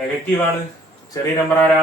നെഗറ്റീവ് ആണ്. ചെറിയ നമ്പർ ആരാ?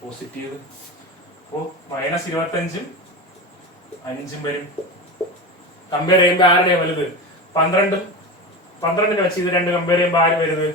പോസിറ്റീവ്. അപ്പോ -25-ഉം 5-ഉം വരും. കമ്പയർ ചെയ്യുമ്പോ ആരുടെയാ വലുത്? 12-നെ വെച്ച് ഇത് 2 കമ്പയർ ചെയ്യുമ്പോ ആര് വരുന്നത്?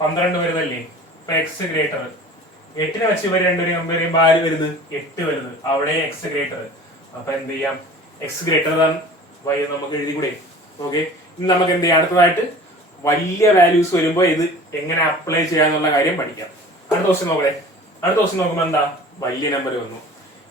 12 വരുന്നല്ലേ? ഇപ്പൊ എക്സ് ഗ്രേറ്റർ. 8-നെ വെച്ച് ഇവർ 2 കമ്പയർ ചെയ്യുമ്പോ ആര് വരുന്നത്? 8 വരുന്നത്. അവിടെ എക്സ് ഗ്രേറ്റർ. അപ്പൊ എന്ത് ചെയ്യാം? എക്സ് ഗ്രേറ്റർ ദാൻ വൈ നമുക്ക് എഴുതിക്കൂടെ? ഓക്കെ, ഇനി നമുക്ക് എന്ത് ചെയ്യാം? അടുത്തതായിട്ട് വലിയ വാല്യൂസ് വരുമ്പോ ഇത് എങ്ങനെ അപ്ലൈ ചെയ്യാന്നുള്ള കാര്യം പഠിക്കാം. അടുത്ത ദിവസം നോക്കണേ. അടുത്ത ദിവസം നോക്കുമ്പോ എന്താ? വലിയ നമ്പർ വന്നു.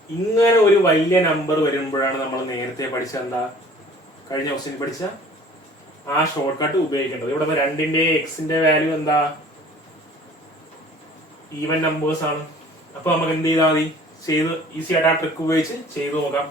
ഇങ്ങനെ ഒരു വലിയ നമ്പർ വരുമ്പോഴാണ് നമ്മൾ നേരത്തെ പഠിച്ച എന്താ? കഴിഞ്ഞ ക്വസ്റ്റ്യൻ പഠിച്ച ആ ഷോർട്ട് കട്ട് ഉപയോഗിക്കേണ്ടത്. ഇവിടെ 2-ന്റെ എക്സിന്റെ വാല്യൂ എന്താ? ഈവൻ നമ്പേഴ്സ് ആണ്. അപ്പൊ നമുക്ക് എന്ത് ചെയ്താൽ മതി? ചെയ്ത് ഈസി ആയിട്ട് ആ ട്രിക്ക് ഉപയോഗിച്ച് ചെയ്ത് നോക്കാം.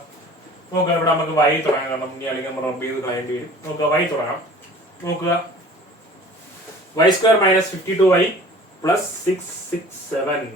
നോക്കുക, ഇവിടെ നമുക്ക് y തുടങ്ങാം. കാരണം ഇനി അല്ലെങ്കിൽ നമ്മൾ റബ്ബ് ചെയ്ത് കളയേണ്ടി വരും. നോക്കുക, y തുടങ്ങാം. നോക്കുക, y² - 52y + 667.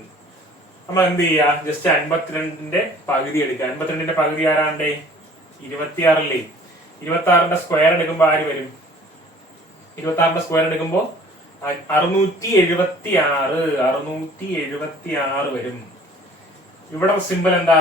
നമ്മൾ എന്ത് ചെയ്യുക? ജസ്റ്റ് 52-ന്റെ പകുതി എടുക്കുക. 52-ന്റെ പകുതി ആരാണ്ടേ? 26 അല്ലേ? 26-ന്റെ സ്ക്വയർ എടുക്കുമ്പോ ആര് വരും? 26-ന്റെ സ്ക്വയർ എടുക്കുമ്പോ 676 വരും. ഇവിടെ സിമ്പിൾ എന്താ?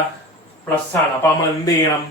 പ്ലസ് ആണ്. അപ്പൊ നമ്മൾ എന്ത് ചെയ്യണം?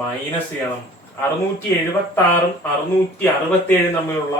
മൈനസ് ചെയ്യണം. 676-ഉം 667-ഉം തമ്മിലുള്ള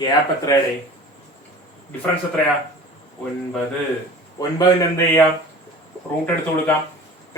ഗ്യാപ്പ് എത്രയുടെ? ഡിഫറൻസ് എത്രയാ? 9. 9-ന് എന്ത് ചെയ്യാം? റൂട്ട് എടുത്ത് കൊടുക്കാം.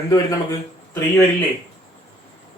എന്ത് വരും? നമുക്ക് 3 വരില്ലേ?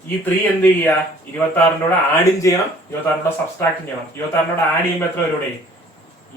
ഈ 3 എന്ത് ചെയ്യുക? 26-നോട് ആഡും ചെയ്യണം, 26-നോട് സബ്സ്ട്രാക്ട് ചെയ്യണം. 26-നോട് ആഡ് ചെയ്യുമ്പോ എത്ര വരും?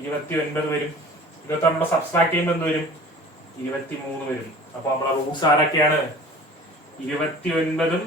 29 വരും. 26-നോട് സബ്സ്ട്രാക്ട് ചെയ്യുമ്പോ എന്ത് വരും? 23 വരും. അപ്പൊ നമ്മളെ റൂട്ട്സ് ആരൊക്കെയാണ്? 29-ഉം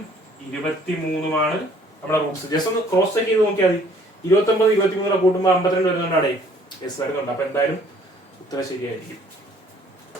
23-ഉമാണ് നമ്മളെ റൂട്ട്സ്. ജസ്റ്റ് ഒന്ന് ക്രോസ് ചെക്ക് ചെയ്ത് നോക്കിയാൽ മതി. 29 23 കൂട്ടുമ്പോ 52 വരുന്നുണ്ടാടേ. യെസ്, വരുന്നുണ്ട്. അപ്പൊ എന്തായാലും ഉത്തരം ശരിയായിരിക്കും.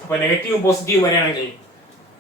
അപ്പൊ നെഗറ്റീവും പോസിറ്റീവും വരികയാണെങ്കിൽ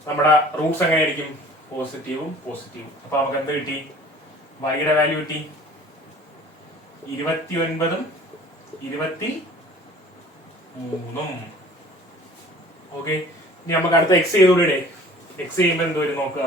നമ്മുടെ റൂട്ട്സ് എങ്ങനെയായിരിക്കും? പോസിറ്റീവും പോസിറ്റീവും. അപ്പൊ നമുക്ക് എന്ത് കിട്ടി? വൈയുടെ വാല്യൂ കിട്ടി 29-ഉം 23-ഉം. ഓക്കെ, ഇനി നമുക്ക് അടുത്ത എക്സ് ചെയ്തൂടെ? എക്സ് ചെയ്യുമ്പോ എന്ത് വരും നോക്കുക.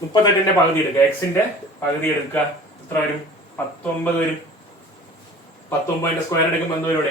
38-ന്റെ പകുതി എടുക്കുക. എക്സിന്റെ പകുതി എടുക്കുക. എത്ര വരും? 19 വരും. 19-ന്റെ സ്ക്വയർ എടുക്കുമ്പോ എന്ത് വരും?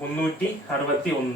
361.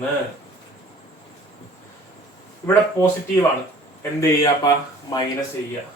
ഇവിടെ പോസിറ്റീവ് ആണ്. എന്ത് ചെയ്യാപ്പ? മൈനസ് ചെയ്യുക.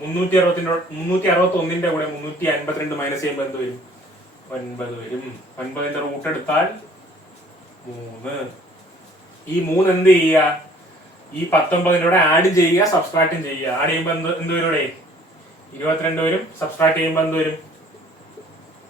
361-ന്റെ കൂടെ 352 മൈനസ് ചെയ്യുമ്പോ എന്ത് വരും? 9 വരും. 9-ന്റെ റൂട്ട് എടുത്താൽ 3. ഈ 3 എന്ത് ചെയ്യുക? ഈ 19 ആഡ് ചെയ്യുക, സബ്സ്ട്രാക്റ്റും ചെയ്യുക. ആഡ് ചെയ്യുമ്പോൾ എന്ത് വരും ഇവിടെ? 22 വരും. സബ്സ്ട്രാക്ട് ചെയ്യുമ്പോൾ എന്ത് വരും?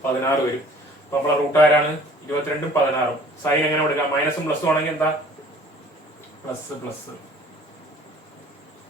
16 വരും. അപ്പൊ നമ്മളെ റൂട്ട് ആരാണ്? 22ഉം 16ഉം. സൈൻ എങ്ങനെ കൊടുക്കാം? മൈനസും പ്ലസും ആണെങ്കിൽ എന്താ? Plus plus.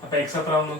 അപ്പൊ എക്സ് എത്ര വന്നു?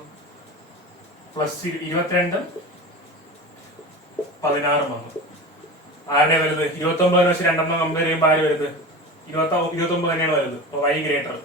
പ്ലസ് 22ഉം 16ഉം വന്നു. ആരുടെ വലുത്? 29 വെച്ച് രണ്ടെണ്ണം കമ്പയർ ചെയ്യുമ്പോൾ ആര് വലുത്? 29 തന്നെയാണ് വലുത്. അപ്പൊ വൈ ഗ്രേറ്റർ.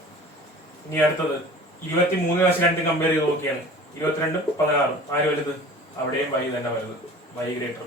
ഇനി അടുത്തത് 23 വെച്ച് 2 കമ്പയർ ചെയ്ത് നോക്കിയാണ്. 22ഉം 16ഉം ആര് വലുത്? അവിടെയും വൈ തന്നെ വലുത്. Y greater.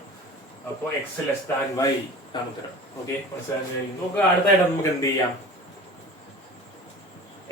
അപ്പോ എക്സ് ലെസ് ദാൻ വൈ ആണ് ഉത്തരം. ഓക്കെ, മനസ്സിലാക്കി. നമുക്ക് അടുത്തായിട്ട് നമുക്ക് എന്ത് ചെയ്യാം?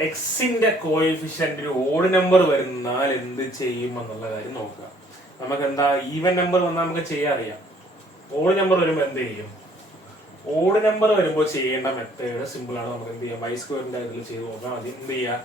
എക്സിന്റെ കോഎഫിഷ്യന്റ് ഒരു ഓഡ് നമ്പർ വരുന്നാൽ എന്ത് ചെയ്യും എന്നുള്ള കാര്യം നോക്കുക. നമുക്ക് എന്താ ഈവൻ നമ്പർ വന്നാൽ നമുക്ക് ചെയ്യാൻ അറിയാം. ഓഡ് നമ്പർ വരുമ്പോ എന്ത് ചെയ്യും? ഓഡ് നമ്പർ വരുമ്പോൾ ചെയ്യേണ്ട മെത്തേഡ് സിമ്പിൾ ആണ്. നമുക്ക് എന്ത് ചെയ്യാം? വൈ സ്ക്വയറിന്റെ ഇതിൽ ചെയ്ത് നോക്കാം. ആദ്യം എന്ത് ചെയ്യാ?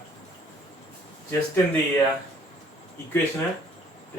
ജസ്റ്റ് എന്ത് ചെയ്യാ? ഇക്വേഷന്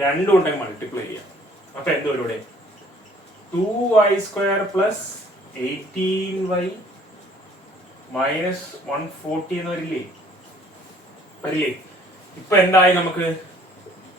2 ഉണ്ടെങ്കിൽ മൾട്ടിപ്ലൈ ചെയ്യാം. അപ്പൊ എന്ത് വരും ഇവിടെ? 2y² പ്ലസ് 18y മൈനസ് 140 എന്ന് വരില്ലേ? ഇപ്പൊ എന്തായി? നമുക്ക്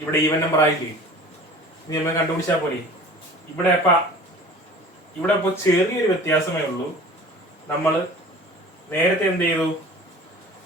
ഇവിടെ ഈവൻ നമ്പർ ആയില്ലേ? ഇനി നമ്മൾ കണ്ടുപിടിച്ചാൽ പോലെ. ഇവിടെ ഇപ്പൊ ചെറിയൊരു വ്യത്യാസമേ ഉള്ളൂ. നമ്മൾ നേരത്തെ എന്ത് ചെയ്തു?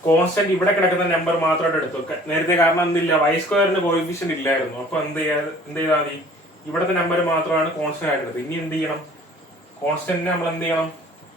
കോൺസ്റ്റന്റ് ഇവിടെ കിടക്കുന്ന നമ്പർ മാത്രമായിട്ട് എടുത്തു നേരത്തെ. കാരണം എന്തില്ല? y² കോഎഫിഷ്യന്റ് ഇല്ലായിരുന്നു. അപ്പൊ എന്ത് ചെയ്താൽ മതി? ഇവിടുത്തെ നമ്പർ മാത്രമാണ് കോൺസ്റ്റന്റ് ആയിട്ട് എടുത്തത്. ഇനി എന്ത് ചെയ്യണം? കോൺസ്റ്റന്റിനെ നമ്മൾ എന്ത് ചെയ്യണം?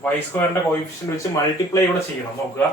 y² കോഎഫിഷ്യന്റ് വെച്ച് മൾട്ടിപ്ലൈ ഇവിടെ ചെയ്യണം. നോക്കുക.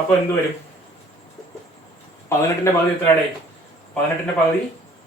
അപ്പൊ എന്ത് വരും? 18ന്റെ പകുതി എത്രയാടേ? 18ന്റെ പകുതി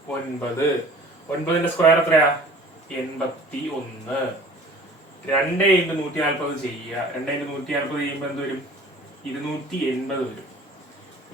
9. 9ന്റെ സ്ക്വയർ എത്രയാ? 81. 2 × 140 ചെയ്യുക. 2 × 140 ചെയ്യുമ്പോൾ എന്ത് വരും? 280 വരും.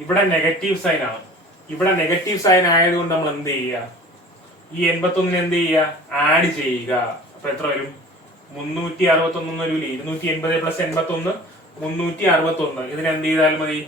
ഇവിടെ നെഗറ്റീവ് സൈൻ ആണ്. ഇവിടെ നെഗറ്റീവ് സൈൻ ആയതുകൊണ്ട് നമ്മൾ എന്ത് ചെയ്യുക? ഈ 81 എന്ത് ചെയ്യുക? ആഡ് ചെയ്യുക. അപ്പൊ എത്ര വരും? 361 വരൂലേ? 280 പ്ലസ് 81 361. ഇതിന് എന്ത് ചെയ്താൽ മതി?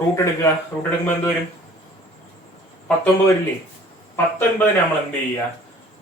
റൂട്ട് എടുക്കുക. റൂട്ട് എടുക്കുമ്പോൾ എന്ത് വരും? 19 വരില്ലേ? 19 നമ്മൾ എന്ത് ചെയ്യുക?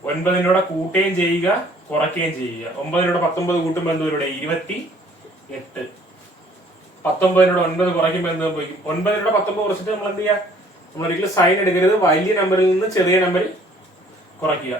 9 കൂട്ടുകയും ചെയ്യുക, കുറയ്ക്കുകയും ചെയ്യുക. 9 19 കൂട്ടുമ്പോൾ എന്ത് വരും? 28. 19 9 കുറയ്ക്കുമ്പോൾ എന്ത് സംഭവിക്കും? 9 19 കുറച്ചിട്ട് നമ്മൾ എന്ത് ചെയ്യുക? നമ്മൾ ഒരിക്കലും സൈൻ എടുക്കരുത്. വലിയ നമ്പറിൽ നിന്ന് ചെറിയ നമ്പറിൽ കുറയ്ക്കുക.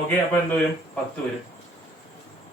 ഓക്കെ, അപ്പൊ എന്ത് വരും? 10 വരും.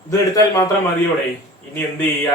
ഇത് എടുത്താൽ മാത്രം മതിയോടെ. ഇനി എന്ത് ചെയ്യുക?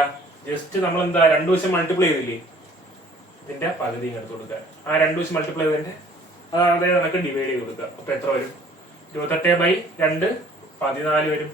ജസ്റ്റ് നമ്മൾ എന്താ 2 വശം മൾട്ടിപ്ലൈ ചെയ്തില്ലേ? ഇതിന്റെ പകുതി എടുത്ത് കൊടുക്കുക. ആ 2 വശം മൾട്ടിപ്ലൈ ചെയ്തതിന്റെ അതേ കണക്ക് ഡിവൈഡ് ചെയ്ത് കൊടുക്കുക. അപ്പൊ എത്ര വരും? 28/2 14 വരും.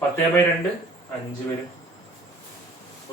10/2 5 വരും.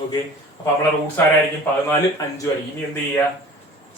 ഓക്കെ, അപ്പൊ നമ്മളെ റൂട്ട്സ് ആരായിരിക്കും? 14 5 ആയിരിക്കും. ഇനി എന്ത് ചെയ്യുക?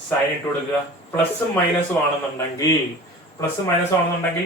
സൈൻ ഇട്ട് കൊടുക്കുക. പ്ലസും മൈനസും ആണെന്നുണ്ടെങ്കിൽ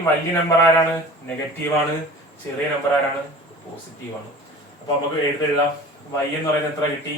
വലിയ നമ്പർ ആരാണ്? നെഗറ്റീവ് ആണ്. ചെറിയ നമ്പർ ആരാണ്? പോസിറ്റീവ് ആണ്. അപ്പൊ നമുക്ക് എഴുതാം. y എന്ന് പറയുന്നത് എത്ര കിട്ടി?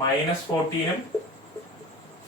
-14ഉം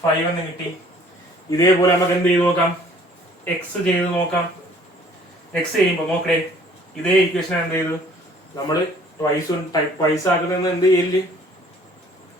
5 എന്ന് കിട്ടി. ഇതേപോലെ നമുക്ക് എന്ത് ചെയ്ത് നോക്കാം? എക്സ് ചെയ്ത് നോക്കാം. എക്സ് ചെയ്യുമ്പോ നോക്കണേ, ഇതേ ഇക്വേഷൻ എന്ത് ചെയ്തു? നമ്മള് ട്വൈസ് ആക്കുന്നത് എന്ത് ചെയ്യില്ല?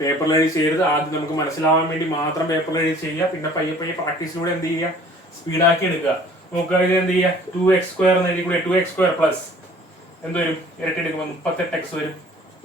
പേപ്പറിൽ എഴുതി ചെയ്യരുത്. ആദ്യം നമുക്ക് മനസ്സിലാവാൻ വേണ്ടി മാത്രം പേപ്പറിൽ എഴുതി ചെയ്യുക. പിന്നെ പയ്യെ പ്രാക്ടീസിലൂടെ എന്ത് ചെയ്യുക? സ്പീഡാക്കി എടുക്കുക. നോക്കുക. ഇത് എന്ത് ചെയ്യുക? 2x² എന്ന് എഴുതി കൂടെ. 2x² പ്ലസ് എന്ത് വരും? ഇരട്ടി എടുക്കുമ്പോൾ 38x വരും.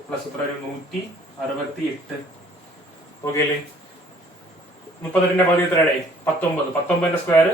പ്ലസ് എത്ര വരും? 168. ഓക്കെ അല്ലേ? 38ന്റെ പകുതി എത്രയുടെ? 19. 19ന്റെ സ്ക്വയർ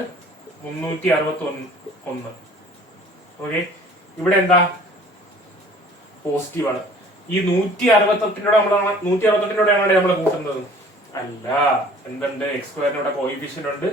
361. ഓക്കെ, ഇവിടെ എന്താ? പോസിറ്റീവ് ആണ്. ഈ 168 നമ്മൾ കൂട്ടുന്നത് അല്ല. എന്തുണ്ട്? x² കോഎഫിഷ്യന്റ് ഉണ്ട്.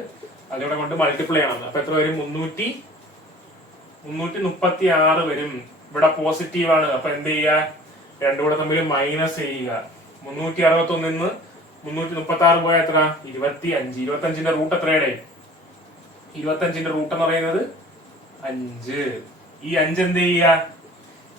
അതിവിടെ കൊണ്ട് മൾട്ടിപ്ലൈ ആണ്. അപ്പൊ എത്ര വരും? 336 വരും. ഇവിടെ പോസിറ്റീവ് ആണ്. അപ്പൊ എന്ത് ചെയ്യുക? രണ്ടും കൂടെ തമ്മിൽ മൈനസ് ചെയ്യുക. 361 336 പോയാൽ എത്ര? 25. 25ന്റെ റൂട്ട് എത്രയുടെ? 25ന്റെ റൂട്ട് എന്ന് പറയുന്നത് 5. ഈ 5 എന്ത് ചെയ്യുക?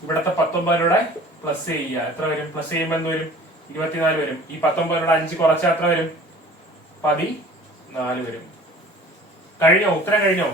ഇവിടത്തെ 19 പ്ലസ് ചെയ്യുക. എത്ര വരും? പ്ലസ് ചെയ്യുമ്പോൾ എന്ത് വരും? 24 വരും. ഈ 19 5 കുറച്ചാൽ എത്ര വരും? 14 വരും. കഴിഞ്ഞോ? ഉത്തരം കഴിഞ്ഞോ?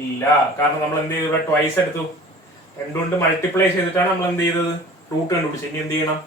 ഇല്ല. കാരണം നമ്മൾ എന്ത് ചെയ്തു? ഇവിടെ ട്വൈസ് എടുത്തു. 2 കൊണ്ട് മൾട്ടിപ്ലൈ ചെയ്തിട്ടാണ് നമ്മൾ എന്ത് ചെയ്തത്? റൂട്ട് കണ്ടുപിടിച്ചത്. ഇനി എന്ത് ചെയ്യണം?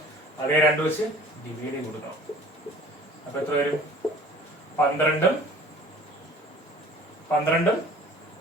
അതേ 2 വെച്ച് ഡിവൈഡ് ചെയ്ത് കൊടുക്കണം. അപ്പൊ എത്ര വരും? 12ഉം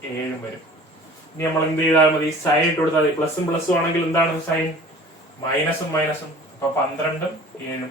7ഉം വരും. ഇനി നമ്മൾ എന്ത് ചെയ്താൽ മതി? സൈൻ ഇട്ട് കൊടുത്താൽ മതി. പ്ലസും പ്ലസും ആണെങ്കിൽ എന്താണ് സൈൻ? മൈനസും മൈനസും. അപ്പൊ 12ഉം 7ഉം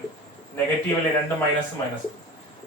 നെഗറ്റീവ് അല്ലേ? 2 മൈനസും മൈനസും.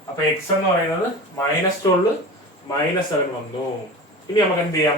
അപ്പൊ എക്സ് എന്ന് പറയുന്നത് -12 -7 വന്നു. ഇനി നമുക്ക് എന്ത് ചെയ്യാം,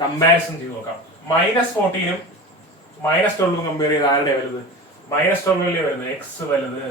കമ്പാരിസൺ ചെയ്ത് നോക്കാം. -14 -12 കമ്പയർ ചെയ്ത് ആരുടെ വലുത്? -12 വരുന്നത് എക്സ് വലുത്.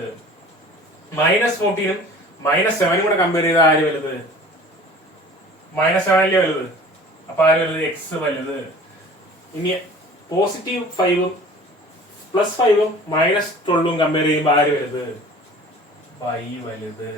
-14 -7 കൂടെ കമ്പയർ ചെയ്ത് ആര് വലുത്? -7 വലുത്. അപ്പൊ ആര് വലുത്? എക്സ് വലുത്. ഇനി +5 +5 -12 കമ്പയർ ചെയ്യുമ്പോൾ ആര് വലുത്? y വലുത്.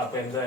അപ്പൊ എന്താ,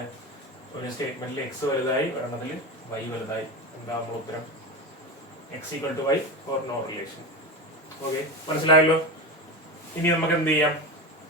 ഒരു സ്റ്റേറ്റ്മെന്റിൽ എക്സ് വലുതായി, ഒരെണ്ണത്തിൽ y വലുതായി. എന്താ നമ്മൾ ഉത്തരം? x = y or no relation. Okay, മനസ്സിലായല്ലോ. ഇനി നമുക്ക് എന്ത് ചെയ്യാം,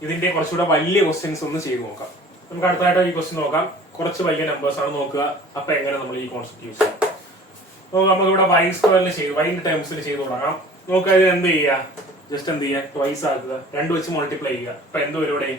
ഇതിന്റെ കുറച്ചുകൂടെ വലിയ ക്വസ്റ്റ്യൻസ് ഒന്ന് ചെയ്ത് നോക്കാം. നമുക്ക് അടുത്തായിട്ട് ഈ ക്വസ്റ്റ്യൻ നോക്കാം. കുറച്ച് വലിയ നമ്പേഴ്സ് ആണ് നോക്കുക. അപ്പൊ എങ്ങനെ നമ്മൾ ഈ കോൺസെപ്റ്റ് യൂസ് ചെയ്യാം? നമുക്ക് ഇവിടെ y² ചെയ്ത് y ടേംസിൽ ചെയ്ത് തുടങ്ങാം. നോക്കുക, ഇത് എന്ത് ചെയ്യുക, ജസ്റ്റ് എന്ത് ചെയ്യുക, ട്വൈസ് ആക്കുക, 2 വെച്ച് മൾട്ടിപ്ലൈ ചെയ്യുക. അപ്പൊ എന്ത് വരും ഇവിടെ?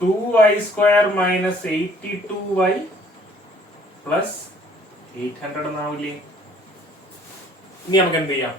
2y² - 82y + 800 എന്നാവില്ലേ? ഇനി നമുക്ക് എന്ത് ചെയ്യാം,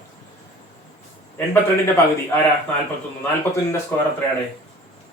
82ന്റെ പകുതി ആരാ? 41. 41ന്റെ സ്ക്വയർ എത്രയാണ്?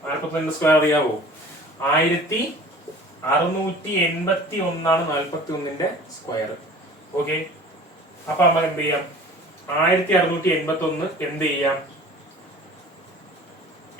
41ന്റെ സ്ക്വയർ അറിയാവോ? 1681 41ന്റെ സ്ക്വയർ. ഓക്കെ, അപ്പൊ നമ്മൾ എന്ത് ചെയ്യാം, 1681 എന്ത് ചെയ്യാം,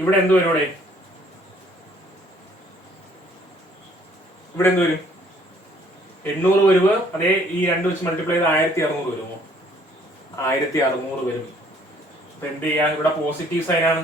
ഇവിടെ എന്ത് വരും? ഇവിടെ എന്ത് വരും? 800 വരുമോ? അതേ ഈ 2 വെച്ച് മൾട്ടിപ്ലൈ ചെയ്ത് 1600 വരുമോ? 1600 വരും. അപ്പൊ എന്ത് ചെയ്യാ, ഇവിടെ പോസിറ്റീവ് സൈൻ ആണ്.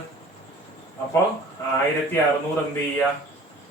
അപ്പൊ 1600 എന്ത് ചെയ്യുക,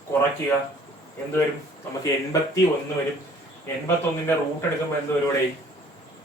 കുറയ്ക്കുക. എന്ത് വരും? നമുക്ക് 81 വരും. 81ന്റെ റൂട്ട് എടുക്കുമ്പോ എന്ത് വരും? ഇവിടെ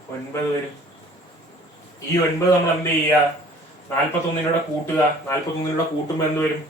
9 വരും. ഈ 9 നമ്മൾ എന്ത് ചെയ്യുക, 41 കൂട്ടുക. 41 കൂട്ടുമ്പോ എന്ത് വരും?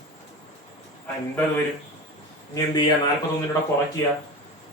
50 വരും. ഇനി എന്ത് ചെയ്യുക, 41 കുറയ്ക്കുക.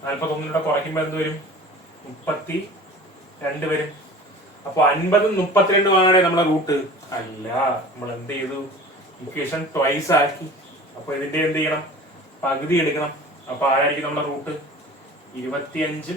41 കുറയ്ക്കുമ്പോ എന്ത് വരും? 32 വരും. അപ്പൊ 50 32 ആണേ നമ്മളെ റൂട്ട് അല്ല. നമ്മൾ എന്ത് ചെയ്തു, ഇക്വേഷൻ ട്വൈസ് ആക്കി. അപ്പൊ ഇതിന്റെ എന്ത് ചെയ്യണം, പകുതി എടുക്കണം. അപ്പൊ ആരായിരിക്കും നമ്മളെ റൂട്ട്? 25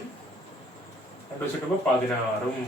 2 വെച്ചിട്ടുമ്പോ 16.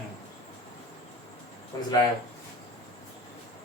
മനസ്സിലായോ?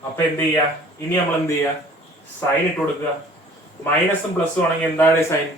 അപ്പൊ എന്ത് ചെയ്യാ, ഇനി നമ്മൾ എന്ത് ചെയ്യാ, സൈൻ ഇട്ട് കൊടുക്കുക. മൈനസും പ്ലസും ആണെങ്കിൽ എന്താണ് സൈൻ?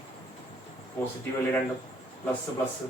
പോസിറ്റീവ് അല്ലേ രണ്ടും? Plus plus.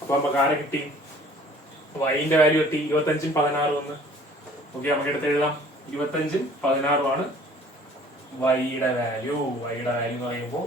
അപ്പൊ നമുക്ക് ആരെ കിട്ടി? വൈന്റെ വാല്യൂ കിട്ടി. 25 16 വന്ന്. ഓക്കെ, നമുക്ക് എടുത്ത് എഴുതാം. 25 16 ആണ് വൈയുടെ വാല്യൂ. വൈയുടെ വാല്യൂ എന്ന് പറയുമ്പോൾ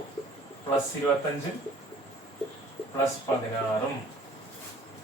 +25 +16.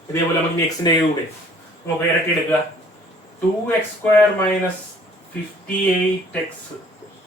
ഇതേപോലെ നമുക്ക് എക്സിന്റെ ചെയ്തുകൂടെ? നമുക്ക് ഇരട്ടി എടുക്കുക. 2x² - 58x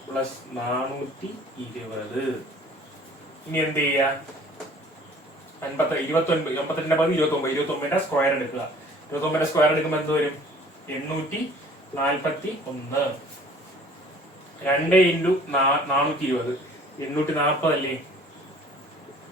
+ 420. ഇനി എന്ത് ചെയ്യാ, 28ന്റെ പകുതി 29. 29ന്റെ സ്ക്വയർ എടുക്കുക. 29ന്റെ സ്ക്വയർ എടുക്കുമ്പോ എന്ത് വരും? 841. 2 × 420 840 അല്ലേ?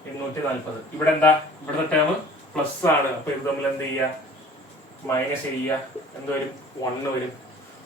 840. ഇവിടെ എന്താ, ഇവിടുത്തെ ടേം പ്ലസ് ആണ്. അപ്പൊ ഇത് നമ്മൾ എന്ത് ചെയ്യുക, മൈനസ് ചെയ്യുക. എന്ത് വരും? 1 വരും.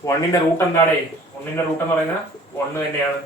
1ന്റെ റൂട്ട് എന്താണ്? 1ന്റെ റൂട്ട് എന്ന് പറയുന്നത് 1 തന്നെയാണ്.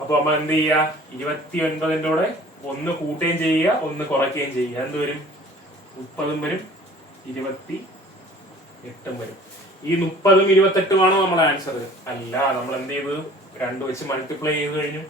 അപ്പൊ നമ്മൾ എന്ത് ചെയ്യുക, 29ന്റെ കൂടെ 1 കൂട്ടുകയും ചെയ്യുക, 1 കുറയ്ക്കുകയും ചെയ്യുക. എന്ത് വരും? 30 വരും, 28 വരും. ഈ 30 28 ആണോ നമ്മളെ ആൻസർ? അല്ല. നമ്മൾ എന്ത് ചെയ്തു, 2 വെച്ച് മൾട്ടിപ്ലൈ ചെയ്ത് കഴിഞ്ഞു.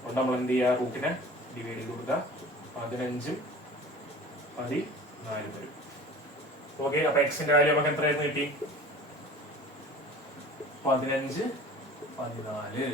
അതുകൊണ്ട് നമ്മൾ എന്ത് ചെയ്യുക, റൂട്ടിനെ ഡിവൈഡ് ചെയ്ത് കൊടുക്കുക. 15 14 വരും. ഓക്കെ, അപ്പൊ എക്സിന്റെ വാല്യൂ നമുക്ക് എത്രയായിരുന്നു കിട്ടി? 15 14.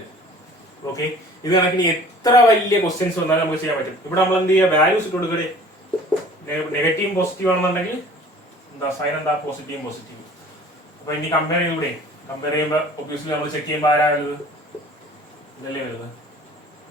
ഓക്കെ, ഇത് കണക്കിന് എത്ര വലിയ ക്വസ്റ്റ്യൻസ് വന്നാലും നമുക്ക് ചെയ്യാൻ പറ്റും. ഇവിടെ നമ്മൾ എന്ത് ചെയ്യുക, വാല്യൂസ് ഇട്ട് കൊടുക്കണേ. നെഗറ്റീവ് പോസിറ്റീവ് ആണെന്നുണ്ടെങ്കിൽ എന്താ സൈൻ? എന്താ? Positive positive. അപ്പൊ ഇനി കമ്പയർ ചെയ്യൂടെ? കമ്പയർ ചെയ്യുമ്പോൾ ഒബ്വിയസ്ലി നമ്മൾ ചെക്ക് ചെയ്യുമ്പോൾ ആരാ വലുത്? ഇതല്ലേ വലുത്?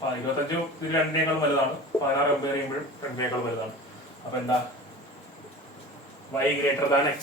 25 ഇത് 2നേക്കാളും വലുതാണ്. 16 കമ്പയർ ചെയ്യുമ്പോഴും 2നേക്കാളും വലുതാണ്. അപ്പൊ എന്താ, y > x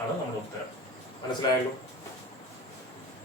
ആണ് നമ്മുടെ ഉത്തരം. മനസ്സിലായല്ലോ?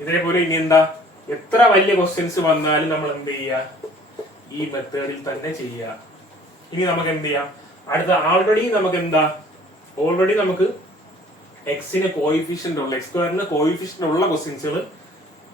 ഇതേപോലെ ഇനി എന്താ, എത്ര വലിയ ക്വസ്റ്റ്യൻസ് വന്നാലും നമ്മൾ എന്ത് ചെയ്യുക, ഈ മെത്തേഡിൽ തന്നെ ചെയ്യുക. ഇനി നമുക്ക് എന്ത് ചെയ്യാം, അടുത്ത ഓൾറെഡി നമുക്ക് എക്സിന് കോയിഫിഷ്യന്റ് ഉള്ള, x² കോയിഫിഷ്യന്റ് ഉള്ള ക്വസ്റ്റ്യൻസുകൾ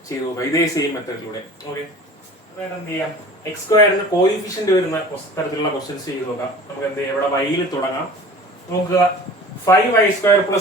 ചെയ്തു നോക്കാം ഇതേ സെയിം മെത്തേഡിലൂടെ. ഓക്കെ, അതായത് എന്ത് ചെയ്യാം, x² കോയിഫിഷ്യന്റ് വരുന്ന തരത്തിലുള്ള ക്വസ്റ്റ്യൻസ് ചെയ്ത് നോക്കാം. നമുക്ക് എന്ത് ചെയ്യാം, ഇവിടെ വൈയിൽ തുടങ്ങാം. നോക്കുക, 5y² +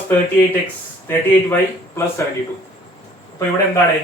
38y + 72. അപ്പൊ ഇവിടെ എന്താണ്,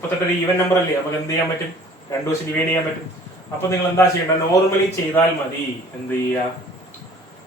38 ഒരു ഈവൻ നമ്പർ അല്ലേ? നമുക്ക് എന്ത് ചെയ്യാൻ പറ്റും? 2 വെച്ച് ഡിവൈഡ് ചെയ്യാൻ പറ്റും. അപ്പൊ നിങ്ങൾ എന്താ ചെയ്യേണ്ടത്? നോർമലി ചെയ്താൽ മതി. എന്ത് ചെയ്യുക?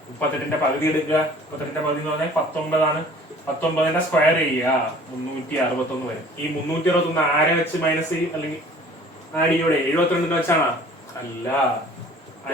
38ന്റെ പകുതി എടുക്കുക. 38ന്റെ പകുതി എന്ന് പറഞ്ഞാൽ 19 19ന്റെ സ്ക്വയർ ചെയ്യുക, 361 വരും. ഈ 361 ആരെ വെച്ച് മൈനസ് ചെയ്യും? അല്ലെങ്കിൽ ആഡ് ചെയ്യൂടെ? 72 വെച്ചാണോ? അല്ല,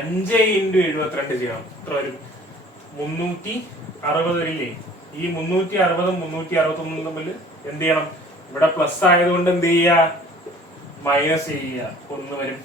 5 × 72 ചെയ്യണം. എത്ര വരും? 360 വരില്ലേ? ഈ 360 361 തമ്മിൽ എന്ത് ചെയ്യണം? ഇവിടെ പ്ലസ് ആയതുകൊണ്ട് എന്ത് ചെയ്യുക? മൈനസ് ചെയ്യുക. 1 വരും.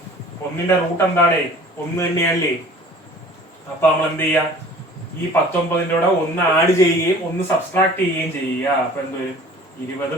1ന്റെ റൂട്ട് എന്താടേ? 1 തന്നെയല്ലേ? അപ്പൊ നമ്മൾ എന്ത് ചെയ്യുക? ഈ 19ന്റെ കൂടെ 1 ആഡ് ചെയ്യുകയും 1 സബ്സ്ട്രാക്ട് ചെയ്യുകയും ചെയ്യുക. അപ്പൊ എന്ത് വരും? 20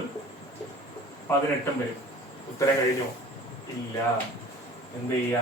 18 വരും. ഉത്തരം കഴിഞ്ഞോ? ഇല്ല. എന്ത് ചെയ്യുക?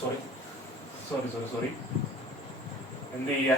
സോറി എന്ത് ചെയ്യുക?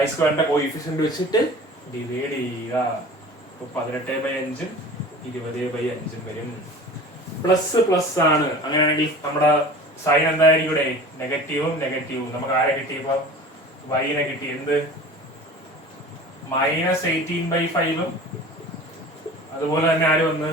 y സ്ക്വയറിന്റെ കോഎഫിഷ്യന്റ് വെച്ചിട്ട് ഡിവൈഡ് ചെയ്യുക. അപ്പൊ 18/5 20/5 വരും. പ്ലസ് പ്ലസ് ആണ്. അങ്ങനെയാണെങ്കിൽ നമ്മുടെ സൈൻ എന്തായിരിക്കും ഇവിടെ? നെഗറ്റീവും നെഗറ്റീവും. നമുക്ക് ആരെ കിട്ടിയപ്പോ? വൈനെ കിട്ടി. എന്ത്? -18/5 അതുപോലെ തന്നെ ആര് വന്ന്?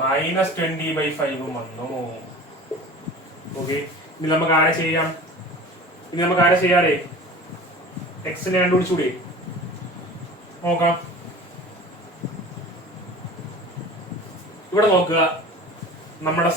-20/5 വന്നു. ഓക്കെ, ഇനി നമുക്ക് ആരെ ചെയ്യാം? ചെയ്യാറേ എക്സിനെ കണ്ടുപിടിച്ചൂടെ? നോക്കാം. ഇവിടെ നോക്കുക, നമ്മുടെ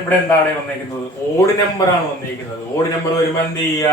ഇവിടെ എന്താണ് വന്നേക്കുന്നത്? ഓഡ് നമ്പർ ആണ് വന്നേക്കുന്നത്. ഓഡ് നമ്പർ വരുമ്പോ എന്ത് ചെയ്യുക?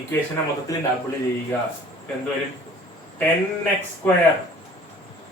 ഇക്വേഷനെ മൊത്തത്തിൽ ഡബിൾ ചെയ്യുക. എന്ത് വരും? 10x²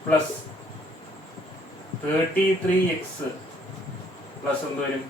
പ്ലസ് 33x പ്ലസ് എന്ത് വരും?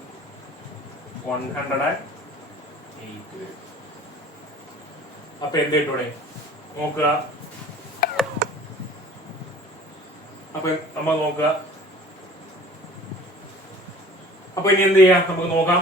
108 വരും. അപ്പൊ എന്ത് കിട്ടൂടെ? നോക്കുക. അപ്പൊ നമ്മൾ നോക്കുക. അപ്പൊ ഇനി എന്ത് ചെയ്യാം? നമുക്ക് നോക്കാം.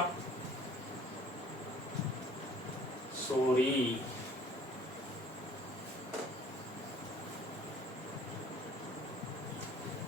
സോറി,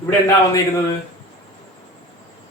ഇവിടെ എന്താ വന്നിരിക്കുന്നത്?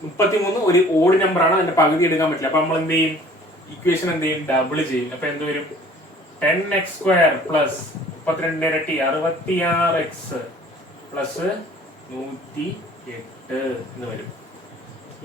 33 ഒരു ഓഡ് നമ്പർ ആണ്, അതിന്റെ പകുതി എടുക്കാൻ പറ്റില്ല. അപ്പൊ നമ്മൾ എന്ത് ചെയ്യും? ഇക്വേഷൻ എന്ത് ചെയ്യും? ഡബിൾ ചെയ്യും. അപ്പൊ എന്ത് വരും? 10x² പ്ലസ് 32 ഇരട്ടി 66x പ്ലസ് 108 എന്ന് വരും.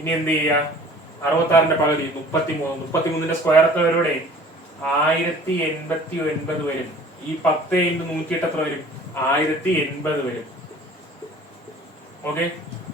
ഇനി എന്ത് ചെയ്യുക? 66ന്റെ പകുതി 33ന്റെ സ്ക്വയർ എത്ര വരും? 1089 വരും. ഈ 10 × 108 എത്ര വരും? 1080 വരും. ഓക്കെ,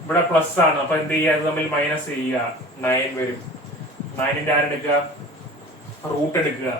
ഇവിടെ പ്ലസ് ആണ്. അപ്പൊ എന്ത് ചെയ്യുക? അത് തമ്മിൽ മൈനസ് ചെയ്യുക. 9 വരും. 9ന്റെ ആരെടുക്കുക? റൂട്ട് എടുക്കുക.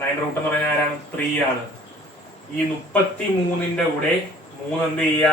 9 റൂട്ട് എന്ന് പറഞ്ഞാൽ ആരാണ്? 3 ആണ്. ഈ 33ന്റെ കൂടെ 3 എന്ത് ചെയ്യുക?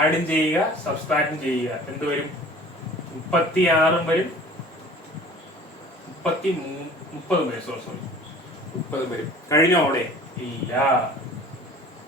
ആഡും ചെയ്യുക, സബ്സ്ട്രാക്റ്റും ചെയ്യുക. എന്ത് വരും? 36 വരും. 30 വരും. സോറി 30 വരും. കഴിഞ്ഞോ അവിടെ? ഇല്ല.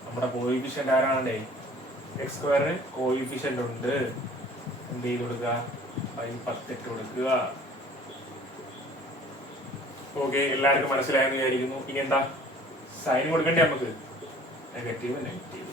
നമ്മുടെ കോഎഫിഷ്യന്റ് ആരാണേ? x² കോഎഫിഷ്യന്റ് ഉണ്ട്. എന്ത് ചെയ്ത് കൊടുക്കുക? 10 കൊടുക്കുക. ഓക്കെ, എല്ലാവർക്കും മനസ്സിലായെന്ന് വിചാരിക്കുന്നു. ഇനി എന്താ? സൈൻ കൊടുക്കണ്ടേ നമുക്ക്? Negative negative.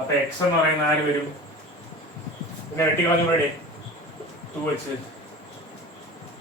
അപ്പൊ x എന്ന് പറയുന്ന ആര് വരും? പിന്നെ വെട്ടി കളഞ്ഞൂടെ? 2 വെച്ച്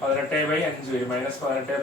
18/5 വരും. -18/5 -3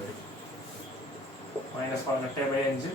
വരും. -18/5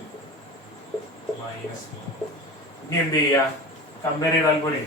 -3. ഇനി എന്ത് ചെയ്യാ? കമ്പയർ ചെയ്താൽ പോലെ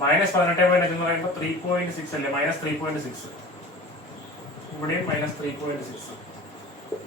-18/5 എന്ന് പറയുമ്പോൾ 3.6 അല്ലേ? -3.6. ഇവിടെയും -3.6.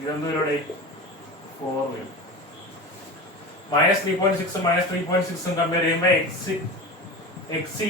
ഇതെന്ത് വരും? 4 വരും. -3.6 -3.6 കമ്പയർ ചെയ്യുമ്പോൾ x =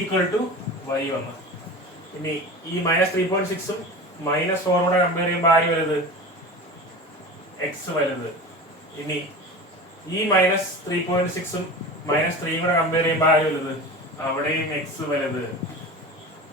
y വന്നു. ഇനി ഈ -3.6 -4 കൂടെ കമ്പയർ ചെയ്യുമ്പോൾ ആര് വലുത്? x വലുത്. ഇനി ഈ -3.6 -3 കൂടെ കമ്പയർ ചെയ്യുമ്പോൾ ആര് വലുത്? അവിടെയും x വലുത്.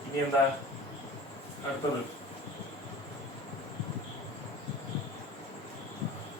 ഇനി എന്താ അടുത്തത്?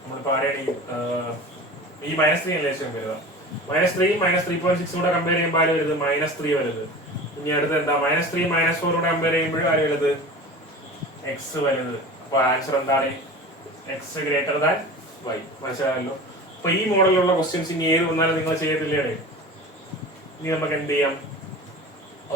നമ്മളിപ്പോ ആരെയാണ് ഈ -3 അല്ലേ വരിക? -3 -3.6 കൂടെ കമ്പയർ ചെയ്യുമ്പോൾ ആര് വലുത്? -3 വലുത്. ഇനി അടുത്ത് എന്താ? -3 -4 കൂടെ കമ്പയർ ചെയ്യുമ്പോൾ ആര് വലുത്? x വലുത്. അപ്പൊ ആൻസർ എന്താണ്? x > y. മനസ്സിലായല്ലോ? അപ്പൊ ഈ മോഡലിലുള്ള ക്വസ്റ്റ്യൻസ് ഇനി ഏത് വന്നാലും നിങ്ങൾ ചെയ്യത്തില്ലേ? ഇനി നമുക്ക് എന്ത് ചെയ്യാം?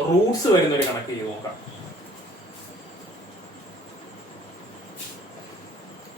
റൂട്ട്സ് വരുന്ന ഒരു കണക്ക് ചെയ്ത്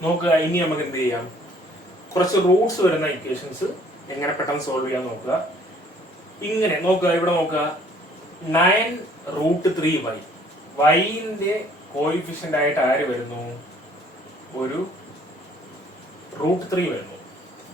നോക്കുക. ഇനി നമുക്ക് എന്ത് ചെയ്യാം? കുറച്ച് റൂട്ട്സ് വരുന്ന ഇക്വേഷൻസ് എങ്ങനെ പെട്ടെന്ന് സോൾവ് ചെയ്യാൻ നോക്കുക. ഇങ്ങനെ നോക്കുക. ഇവിടെ നോക്കുക. 9√3y. വൈന്റെ കോയിഫിഷ്യന്റ് ആയിട്ട് ആര് വരുന്നു? ഒരു √3 വരുന്നു.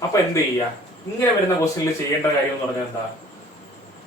അപ്പൊ എന്ത് ചെയ്യുക? ഇങ്ങനെ വരുന്ന ക്വസ്റ്റ്യനിൽ ചെയ്യേണ്ട കാര്യം എന്ന് പറഞ്ഞാൽ എന്താ?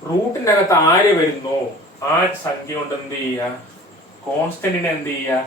റൂട്ടിന്റെ അകത്ത് ആര് വരുന്നോ ആ സംഖ്യ കൊണ്ട് എന്ത് ചെയ്യുക? കോൺസ്റ്റന്റിനെ എന്ത് ചെയ്യുക?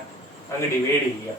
അങ്ങ് ഡിവൈഡ് ചെയ്യുക.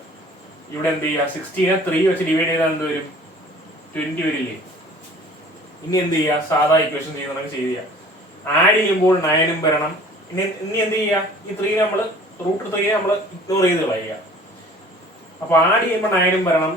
ഇവിടെ എന്ത് ചെയ്യുക? 16 3 വെച്ച് ഡിവൈഡ് ചെയ്താൽ എന്ത് വരും? 20 വരില്ലേ? ഇനി എന്ത് ചെയ്യുക? സാധാ ഇക്വേഷൻ ചെയ്യുന്നുണ്ടെങ്കിൽ ചെയ്യുക. ആഡ് ചെയ്യുമ്പോൾ 9 വരണം. ഇനി എന്ത് ചെയ്യുക? ഈ 3 നമ്മൾ √3 നമ്മൾ ഇഗ്നോർ ചെയ്ത് കളയുക. അപ്പൊ ആഡ് ചെയ്യുമ്പോൾ 9 വരണം.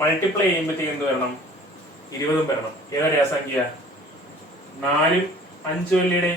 മൾട്ടിപ്ലൈ ചെയ്യുമ്പോഴത്തേക്ക് എന്ത് വരണം? 20 വരണം. ഏതാ സംഖ്യ? 4 5 അല്ലേ?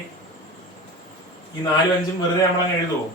ഈ 4 5 വെറുതെ നമ്മളങ്ങ് എഴുതുമോ?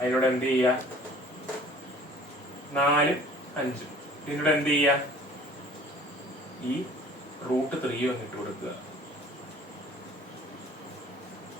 അതിലൂടെ എന്ത് ചെയ്യുക? 4 5 ഇതിലൂടെ എന്ത് ചെയ്യുക? ഈ √3 ഒന്ന് ഇട്ട് കൊടുക്കുക.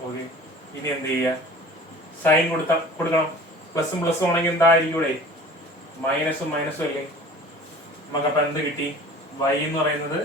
ഓക്കെ. ഇനി എന്ത് ചെയ്യുക? സൈൻ കൊടുക്കണം. പ്ലസും പ്ലസും ആണെങ്കിൽ എന്തായിരിക്കും ഇവിടെ? മൈനസും മൈനസും അല്ലേ? നമുക്കപ്പൊ എന്ത് കിട്ടി? y എന്ന് പറയുന്നത്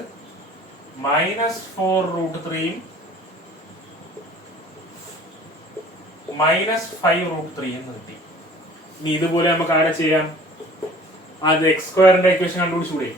-4√3 -5√3 എന്ന് കിട്ടി. ഇനി ഇതുപോലെ നമുക്ക് ആരെ ചെയ്യാം? അത് x² ഇക്വേഷൻ കണ്ടുപിടിച്ചൂടെ?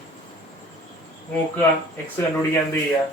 നോക്കുക. എക്സ് കണ്ടുപിടിക്കാൻ എന്ത് ചെയ്യുക?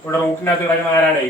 ഇവിടെ റൂട്ടിനകത്ത് കിടക്കുന്ന ആരാണ്?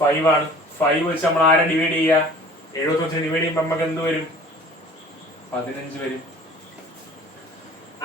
5 ആണ്. 5 വെച്ച് നമ്മൾ ആരെ ഡിവൈഡ് ചെയ്യുക? 75 ഡിവൈഡ് ചെയ്യുമ്പോൾ നമുക്ക് എന്ത് വരും? 15 വരും.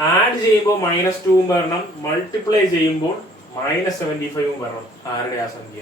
ആഡ് ചെയ്യുമ്പോൾ -2 വരണം. മൾട്ടിപ്ലൈ ചെയ്യുമ്പോൾ -75 വരണം. ആരുടെ ആ സംഖ്യ?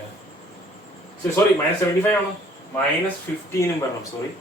സോറി, -75 ആണോ? -15 വരണം. സോറി,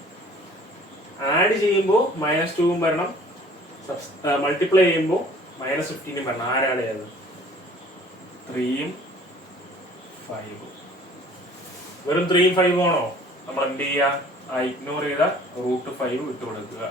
ആഡ് ചെയ്യുമ്പോൾ -2 വരണം. മൾട്ടിപ്ലൈ ചെയ്യുമ്പോൾ -15 വരണം. ആരാടെ അത്? 3ഉം 5ഉം. വെറും 3ഉം 5ഉം ആണോ? നമ്മൾ എന്ത് ചെയ്യുക? ആ ഇഗ്നോർ ചെയ്ത √5 ഇട്ട് കൊടുക്കുക.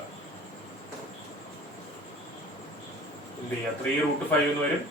എന്ത് ചെയ്യുക? 3√5 എന്ന് വരും.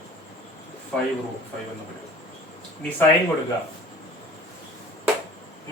5√5 എന്ന് വരും. ഇനി സൈൻ കൊടുക്കുക.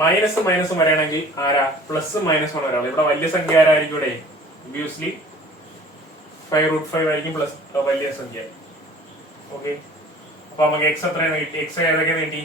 മൈനസും മൈനസും വരണമെങ്കിൽ ആരാ? പ്ലസും മൈനസും ആണ് ഒരാൾ. ഇവിടെ വലിയ സംഖ്യ ആരായിരിക്കും? ഇവിടെ ഒബ്വിയസ്ലി 5√5 ആയിരിക്കും പ്ലസ് വലിയ സംഖ്യ. ഓക്കെ. അപ്പൊ നമുക്ക് എക്സ് എത്രയാണ് കിട്ടി? എക്സ് ഏതൊക്കെയാണ് കിട്ടി?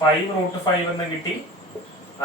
5√5 എന്ന് കിട്ടി.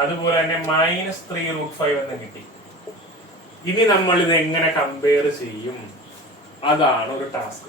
അതുപോലെ തന്നെ -3√5 എന്ന് കിട്ടി. ഇനി നമ്മൾ ഇത് എങ്ങനെ കമ്പയർ ചെയ്യും? അതാണ് ഒരു ടാസ്ക്.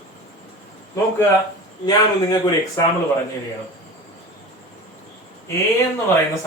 നോക്കുക, ഞാൻ നിങ്ങൾക്ക് ഒരു എക്സാമ്പിൾ പറഞ്ഞു തരികയാണ്. എ എന്ന് പറയുന്ന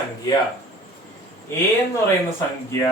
സംഖ്യ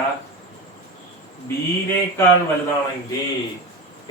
ബിനേക്കാൾ വലുതാണെങ്കിൽ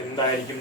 എന്തായിരിക്കും?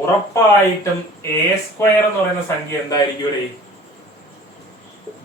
ഉറപ്പായിട്ടും a² എന്ന് പറയുന്ന സംഖ്യ എന്തായിരിക്കും? ഇവിടെ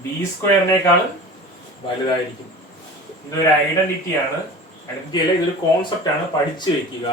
b²നേക്കാളും വലുതായിരിക്കും. ഇതൊരു ഐഡന്റിറ്റി ആണ്. ഐഡന്റിറ്റി അല്ല, ഇതൊരു കോൺസെപ്റ്റ് ആണ്. പഠിച്ചു വെക്കുക.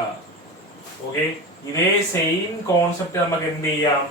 ഓക്കെ. ഇതേ സെയിം കോൺസെപ്റ്റ് നമുക്ക് എന്ത് ചെയ്യാം?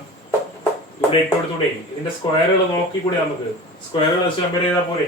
ഇവിടെ ഇട്ട് കൊടുത്തൂടെ? ഇതിന്റെ സ്ക്വയറുകൾ നോക്കിക്കൂടെ? നമുക്ക് സ്ക്വയറുകൾ വെച്ച് കമ്പയർ ചെയ്താൽ പോലെ.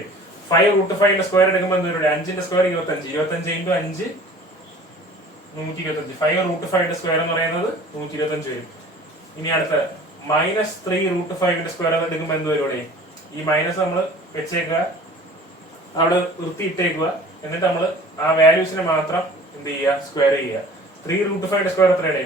5√5 സ്ക്വയർ എടുക്കുമ്പോൾ എന്ത് വരും? 5ന്റെ സ്ക്വയർ 25. 25 × 5 125. 5√5 സ്ക്വയർ എന്ന് പറയുന്നത് 125 വരും. ഇനി അടുത്ത -3√5 സ്ക്വയർ എടുക്കുമ്പോൾ എന്ത് വരും? ഇവിടെ ഈ മൈനസ് നമ്മൾ വെച്ചേക്കുക, അവിടെ നിർത്തിയിട്ടേക്കുക. എന്നിട്ട് നമ്മൾ ആ വാല്യൂസിനെ മാത്രം എന്ത് ചെയ്യുക? സ്ക്വയർ ചെയ്യുക. 3√5 സ്ക്വയർ എത്രയുടെ?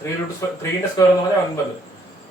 3ന്റെ സ്ക്വയർ എന്ന് പറഞ്ഞാൽ 9.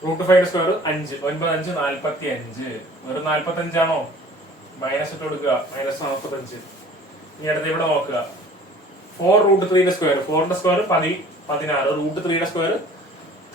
√5 സ്ക്വയർ 5. 9 5 45. വെറും 45 ആണോ? മൈനസ് ഇട്ട് കൊടുക്കുക. -45. ഇനി അടുത്ത് ഇവിടെ നോക്കുക. 4√3 സ്ക്വയർ. 4ന്റെ സ്ക്വയർ 16. √3 സ്ക്വയർ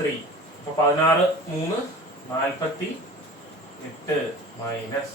3. അപ്പൊ 16 3 48 മൈനസ്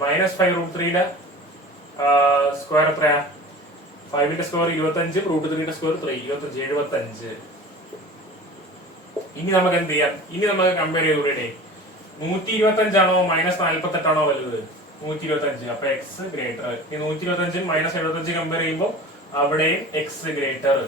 -5√3 സ്ക്വയർ എത്രയാ? 5ന്റെ സ്ക്വയർ 25. √3 സ്ക്വയർ 3 25 75. ഇനി നമുക്ക് എന്ത് ചെയ്യാം? ഇനി നമുക്ക് കമ്പയർ ചെയ്തൂടെ? 125 ആണോ -48 ആണോ വലുത്? 125. അപ്പൊ എക്സ് ഗ്രേറ്റർ. ഈ 125 -75 കമ്പയർ ചെയ്യുമ്പോൾ അവിടെയും എക്സ് ഗ്രേറ്റർ.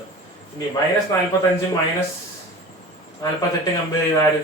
ഇനി -45 -48 കമ്പയർ ചെയ്താൽ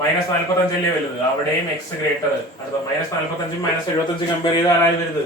-45 അല്ലേ വലുത്? അവിടെയും എക്സ് ഗ്രേറ്റർ. അടുത്ത -45 -75 കമ്പയർ ചെയ്താൽ ആര് വലുത്?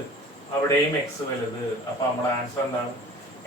അവിടെയും എക്സ് വലുത്. അപ്പൊ നമ്മുടെ ആൻസർ എന്താണ്?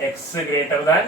എക്സ് ഗ്രേറ്റർ ദാൻ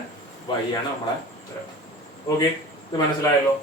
വൈ ആണ് നമ്മുടെ ഉത്തരം. ഓക്കെ, ഇത് മനസ്സിലായല്ലോ.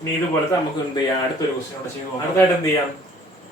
ഇനി ഇതുപോലത്തെ നമുക്ക് എന്ത് ചെയ്യാം? അടുത്തൊരു ക്വസ്റ്റ്യൻ ഇവിടെ ചെയ്ത് നോക്കാം. അടുത്തായിട്ട് എന്ത് ചെയ്യാം?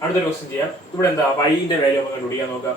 അടുത്തൊരു ക്വസ്റ്റ്യൻ ചെയ്യാം. ഇവിടെ എന്താ? വൈന്റെ വാല്യൂ നമുക്ക് കണ്ടുപിടിക്കാൻ നോക്കാം.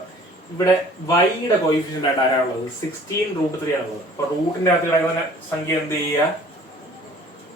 ഇവിടെ വൈയുടെ കോയിഫിഷ്യന്റ് ആയിട്ട് ആരാണുള്ളത്? 16√3 ആണുള്ളത്. അപ്പൊ റൂട്ടിന്റെ അകത്ത് കിടക്കുന്ന സംഖ്യ എന്ത് ചെയ്യുക?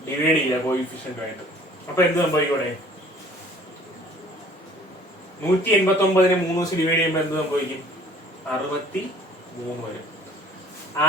ഡിവൈഡ് ചെയ്യുക കോയിഫിഷ്യന്റുമായിട്ട്. അപ്പൊ എന്ത് സംഭവിക്കൂടെ? 189 3 വെച്ച് ഡിവൈഡ് ചെയ്യുമ്പോൾ എന്ത് സംഭവിക്കും? 63 വരും.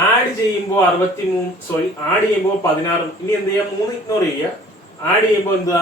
ആഡ് ചെയ്യുമ്പോൾ 16. ഇനി എന്ത് ചെയ്യാം? 3 ഇഗ്നോർ ചെയ്യുക. ആഡ് ചെയ്യുമ്പോൾ എന്താ?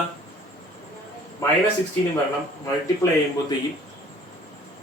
-16 വരണം. മൾട്ടിപ്ലൈ ചെയ്യുമ്പോഴത്തേക്കും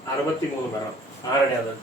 63 വരണം. ആരുടെ അത്?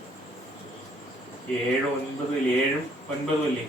7 9 7 9 അല്ലേ?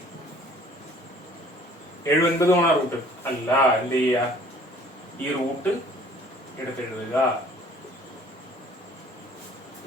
7 9 ആണോ റൂട്ട്? അല്ല. എന്ത് ചെയ്യുക? ഈ റൂട്ട് എടുത്തെഴുതുക.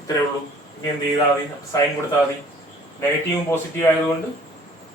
ഇത്രേ ഉള്ളൂ. ഇനി എന്ത് ചെയ്താൽ മതി? സൈൻ കൊടുത്താൽ മതി. നെഗറ്റീവും പോസിറ്റീവ് ആയതുകൊണ്ട്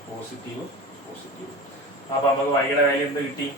പോസിറ്റീവ്. അപ്പൊ നമുക്ക് വൈയുടെ വാല്യൂ എന്ത് കിട്ടി?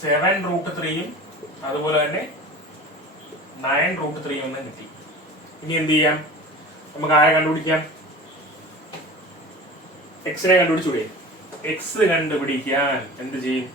7√3 അതുപോലെ തന്നെ 9√3 ഒന്നും കിട്ടി. ഇനി എന്ത് ചെയ്യാം? നമുക്ക് ആരെ കണ്ടുപിടിക്കാം? എക്സിനെ കണ്ടുപിടിച്ചൂടെ? എക്സ് കണ്ടുപിടിക്കാൻ എന്ത് ചെയ്യും?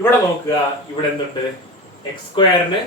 ഇവിടെ നോക്കുക. ഇവിടെ എന്തുണ്ട്? എക്സ് സ്ക്വയറിന്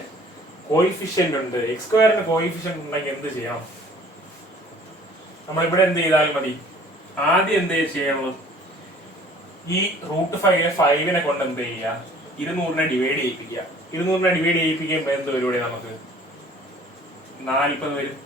കോയിഫിഷ്യന്റ് ഉണ്ട്. എക്സ് സ്ക്വയറിന് കോയിഫിഷ്യന്റ് ഉണ്ടെങ്കിൽ എന്ത് ചെയ്യണം? നമ്മൾ ഇവിടെ എന്ത് ചെയ്താലും മതി. ആദ്യം എന്ത് ചെയ്യണം? ഈ √5 കൊണ്ട് എന്ത് ചെയ്യുക? 200 ഡിവൈഡ് ചെയ്യിപ്പിക്കുക. 200 ഡിവൈഡ് ചെയ്യിപ്പിക്കുമ്പോൾ എന്ത് വരും? നമുക്ക് 40 വരും.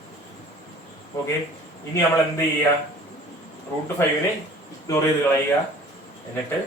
ഓക്കെ. ഇനി നമ്മൾ എന്ത് ചെയ്യുക? √5 ഇഗ്നോർ ചെയ്ത് കളയുക. എന്നിട്ട്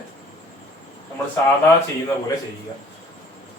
നമ്മൾ സാധാ ചെയ്യുന്ന പോലെ ചെയ്യുക.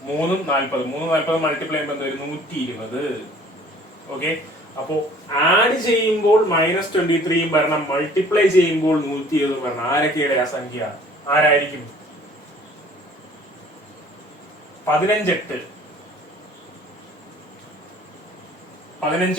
3 40 മൾട്ടിപ്ലൈ ചെയ്യുമ്പോൾ എന്ത് വരും? 120. ഓക്കെ. അപ്പോ ആഡ് ചെയ്യുമ്പോൾ -23 വരണം. മൾട്ടിപ്ലൈ ചെയ്യുമ്പോൾ 120 വരണം. ആരൊക്കെയുടെ ആ സംഖ്യ? ആരായിരിക്കും? 15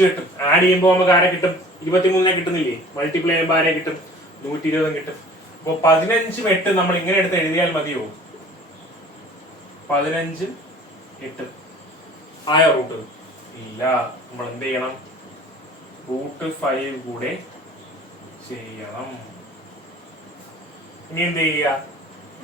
കിട്ടും. ആഡ് ചെയ്യുമ്പോൾ നമുക്ക് ആരെ കിട്ടും? 23 കിട്ടുന്നില്ലേ? മൾട്ടിപ്ലൈ ചെയ്യുമ്പോൾ ആരെ കിട്ടും? 120 കിട്ടും. അപ്പൊ 15 8 നമ്മൾ ഇങ്ങനെ എടുത്ത് എഴുതിയാൽ മതിയോ? 15 8 ആയ റൂട്ട് ഇല്ല. നമ്മൾ എന്ത് ചെയ്യണം? √5 കൂടെ ചെയ്യണം. ഇനി എന്ത് ചെയ്യുക?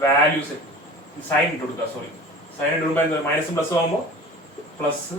വാല്യൂസ് സൈൻ ഇട്ട് കൊടുക്കുക. സൈൻ ഇട്ട് കൊടുക്കുമ്പോൾ എന്താ? മൈനസും പ്ലസും ആകുമ്പോൾ പ്ലസ്.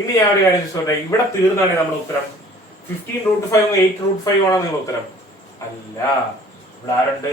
ഇനി ഞാൻ ഒരു കാര്യം ചോദിച്ചോട്ടെ. ഇവിടെ തീർന്നാണ് നമ്മുടെ ഉത്തരം 15√5 8√5 ആണോ നിങ്ങളുടെ ഉത്തരം? അല്ല. ഇവിടെ ആരുണ്ട്?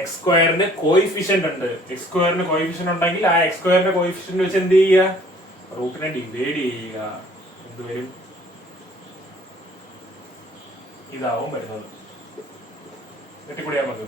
എക്സ് സ്ക്വയറിന് കോയിഫിഷ്യന്റ് ഉണ്ട്. എക്സ് സ്ക്വയറിന് കോയിഫിഷ്യന്റ് ഉണ്ടെങ്കിൽ ആ എക്സ് സ്ക്വയറിന്റെ കോയിഫിഷ്യന്റ് വെച്ച് എന്ത് ചെയ്യുക? റൂട്ടിനെ ഡിവൈഡ് ചെയ്യുക. എന്ത് വരും? ഇതാവും വരുന്നത്. വെട്ടിക്കൂടിയാ മതി.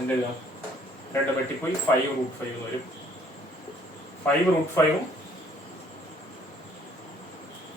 എന്ത് എഴുതാം? 2 വെട്ടിപ്പോയി 5√5 വരും. 5√5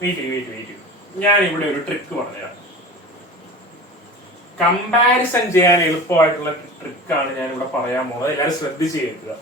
വെയിറ്റ്. ഞാൻ ഇവിടെ ഒരു ട്രിക്ക് പറഞ്ഞുതരാം. കമ്പാരിസൺ ചെയ്യാൻ എളുപ്പമായിട്ടുള്ള ട്രിക്കാണ് ഞാൻ ഇവിടെ പറയാൻ പോകുന്നത്. എല്ലാവരും ശ്രദ്ധിച്ച് കേൾക്കുക.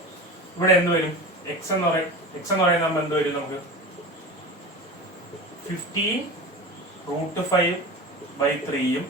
ഇവിടെ എന്ത് വരും? എക്സ് എന്ന് പറയുന്ന നമ്മൾ എന്ത് വരും? നമുക്ക് 15√5/3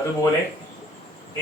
അതുപോലെ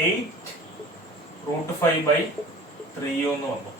8√5/3 എന്ന് വന്നു.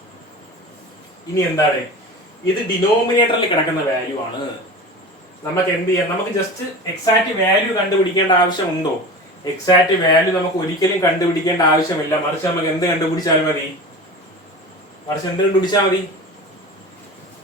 ഇനി എന്താണ്? ഇത് ഡിനോമിനേറ്ററിൽ കിടക്കുന്ന വാല്യൂ ആണ്. നമുക്ക് എന്ത് ചെയ്യാം? നമുക്ക് ജസ്റ്റ് എക്സാക്ട് വാല്യൂ കണ്ടുപിടിക്കേണ്ട ആവശ്യമുണ്ടോ? എക്സാക്ട് വാല്യൂ നമുക്ക് ഒരിക്കലും കണ്ടുപിടിക്കേണ്ട ആവശ്യമില്ല. മറിച്ച് നമുക്ക് എന്ത് കണ്ടുപിടിച്ചാൽ മതി?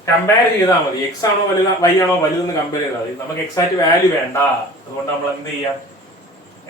കമ്പയർ ചെയ്താൽ മതി. എക്സ് ആണോ വലുത് വൈ ആണോ വലുതെന്ന് കമ്പയർ ചെയ്താൽ മതി. നമുക്ക് എക്സാക്ട് വാല്യൂ വേണ്ട. അതുകൊണ്ട് നമ്മൾ എന്ത് ചെയ്യാം?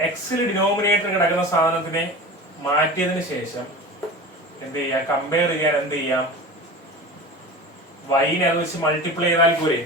എക്സിൽ ഡിനോമിനേറ്റർ കിടക്കുന്ന സാധനത്തിനെ മാറ്റിയതിന് ശേഷം എന്ത് ചെയ്യാം? കമ്പയർ ചെയ്യാൻ എന്ത് ചെയ്യാം? വൈനെ അത് വെച്ച് മൾട്ടിപ്ലൈ ചെയ്താൽ പോരെ.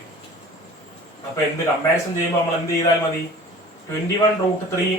അപ്പൊ എന്ത് കമ്പാരിസൺ ചെയ്യുമ്പോൾ നമ്മൾ എന്ത് ചെയ്താൽ മതി? 21√3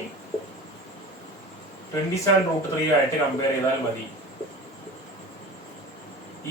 27√3 ആയിട്ട് കമ്പയർ ചെയ്താൽ മതി.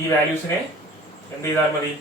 ഈ വാല്യൂസിനെ എന്ത് ചെയ്താൽ മതി?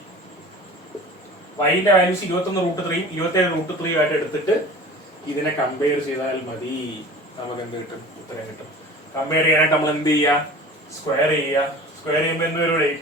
വൈന്റെ വാല്യൂസ് 21√3 27√3 ആയിട്ട് എടുത്തിട്ട് ഇതിനെ കമ്പയർ ചെയ്താൽ മതി. നമുക്ക് എന്ത് കിട്ടും? ഉത്തരം കിട്ടും. കമ്പയർ ചെയ്യാനായിട്ട് നമ്മൾ എന്ത് ചെയ്യുക? സ്ക്വയർ ചെയ്യുക. സ്ക്വയർ ചെയ്യുമ്പോൾ എന്ത് വരും?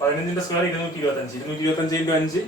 15ന്റെ സ്ക്വയർ 225. 225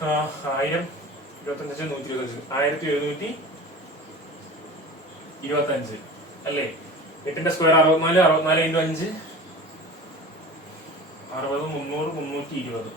× 5 1000 25 125 1725 അല്ലേ? 8ന്റെ സ്ക്വയർ 64 64 × 5 60 300 320.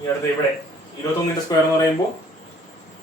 ഈ അടുത്ത് ഇവിടെ 21ന്റെ സ്ക്വയർ എന്ന് പറയുമ്പോൾ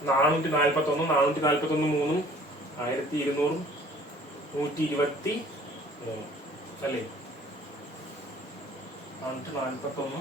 441 441 3 1200 123 അല്ലേ? 441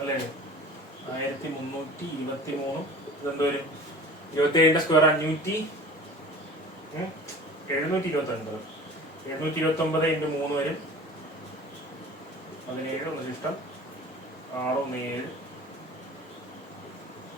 അല്ലേ? 1323. ഇതെന്ത് വരും? 27ന്റെ സ്ക്വയർ 500 729. 729 × 3 വരും 17 1 ശിഷ്ടം 6 1 7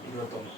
21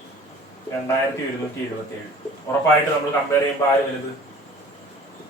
2177. ഉറപ്പായിട്ട് നമ്മൾ കമ്പയർ ചെയ്യുമ്പോൾ ആര് വലുത്?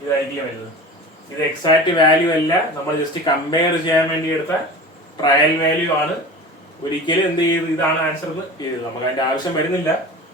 ഇതായിരിക്കും വലുത്. ഇത് എക്സാക്ട് വാല്യൂ അല്ല, നമ്മൾ ജസ്റ്റ് കമ്പയർ ചെയ്യാൻ വേണ്ടി എടുത്ത ട്രയൽ വാല്യൂ ആണ്. ഒരിക്കലും എന്ത് ചെയ്ത് ഇതാണ് ആൻസർ എന്ന് ചെയ്തത്, നമുക്ക് അതിന്റെ ആവശ്യം വരുന്നില്ല,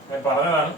ഞാൻ പറഞ്ഞതാണ്.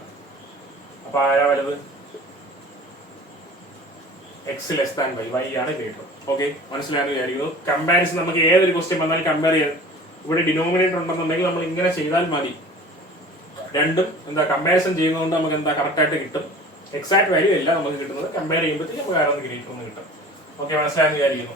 അപ്പൊ ആരാ വലുത്? X less than y, y ആണ് ഗ്രേറ്റർ. ഓക്കെ, മനസ്സിലായെന്ന് വിചാരിക്കുന്നു. കമ്പാരിസൺ നമുക്ക് ഏതൊരു ക്വസ്റ്റ്യൻ വന്നാലും കമ്പയർ ചെയ്യാൻ ഇവിടെ ഡിനോമിനേറ്റർ ഉണ്ടെന്നുണ്ടെങ്കിൽ നമ്മൾ ഇങ്ങനെ ചെയ്താൽ മതി. രണ്ടും എന്താ കമ്പാരിസൺ ചെയ്യുന്നതുകൊണ്ട് നമുക്ക് എന്താ കറക്റ്റ് ആയിട്ട് കിട്ടും. എക്സാക്ട് വാല്യൂ അല്ല നമുക്ക് കിട്ടുന്നത്, കമ്പയർ ചെയ്യുമ്പോഴത്തേക്ക് നമുക്ക് ആരൊന്ന് ഗ്രേറ്റർ ഒന്ന് കിട്ടും. ഓക്കെ, മനസ്സിലായെന്ന് വിചാരിക്കുന്നു.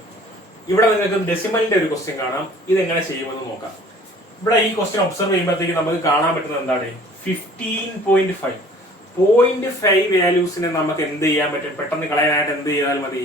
ഇവിടെ നിങ്ങൾക്ക് ഡെസിമലിന്റെ ഒരു ക്വസ്റ്റ്യൻ കാണാം, ഇതെങ്ങനെ ചെയ്യുമെന്ന് നോക്കാം. ഇവിടെ ഈ ക്വസ്റ്റ്യൻ ഒബ്സർവ് ചെയ്യുമ്പോഴത്തേക്ക് നമുക്ക് കാണാൻ പറ്റുന്നത് എന്താണ്? 15.5. 0.5 വാല്യൂസിനെ നമുക്ക് എന്ത് ചെയ്യാൻ പറ്റും? പെട്ടെന്ന് കളയാനായിട്ട് എന്ത് ചെയ്താൽ മതി?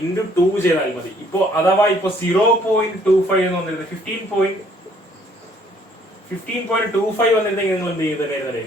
× 2 ചെയ്താൽ മതി. ഇപ്പൊ അഥവാ ഇപ്പൊ 0.25 എന്ന് വന്നിരുന്നത് 15.25 വന്നിരുന്നെങ്കിൽ നിങ്ങൾ എന്ത് ചെയ്തേ?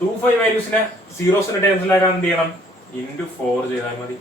25 വാല്യൂസിനെ സീറോസിന്റെ ടേംസിലാക്കാൻ എന്ത് ചെയ്യണം? × 4 ചെയ്താൽ മതി.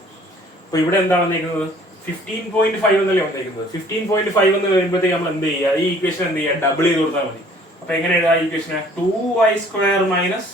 അപ്പൊ ഇവിടെ എന്താ വന്നിരിക്കുന്നത്? 15.5 എന്നല്ലേ വന്നിരിക്കുന്നത്. 15.5 എന്ന് വരുമ്പോഴത്തേക്ക് നമ്മൾ എന്ത് ചെയ്യുക? ഈ ഇക്വേഷൻ എന്ത് ചെയ്യുക? ഡബിൾ ചെയ്ത് കൊടുത്താൽ മതി. അപ്പൊ എങ്ങനെ എഴുതാം ഈ ഇക്വേഷനെ? 2y² മൈനസ്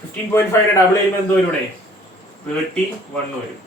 15.5 ഡബിൾ ചെയ്യുമ്പോൾ എന്തോ വരും? ഇവിടെ 31 വരും.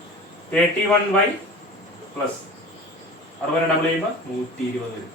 31y പ്ലസ് 60 ഡബിൾ ചെയ്യുമ്പോൾ 120 വരും.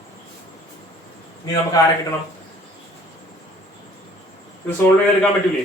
ഇനി നമുക്ക് ആരെ കിട്ടണം? ഇത് സോൾവ് ചെയ്തെടുക്കാൻ പറ്റൂലേ?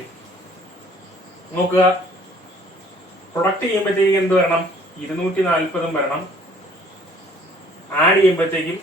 നോക്കുക, പ്രൊഡക്റ്റ് ചെയ്യുമ്പോഴത്തേക്ക് എന്ത് വരണം? 240 വരണം. ആഡ് ചെയ്യുമ്പോഴത്തേക്കും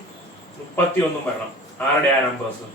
31 വരണം. ആരുടെ ആ നമ്പേഴ്സ്?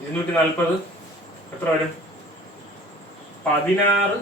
240 എത്ര വരും? 16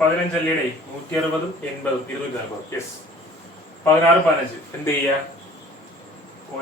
15 അല്ലേ? 160 80 240. യെസ്, 16 15 എന്ത് ചെയ്യുക? y²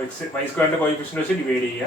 കോയിഫിഷ്യന്റ് വെച്ച് ഡിവൈഡ് ചെയ്യുക.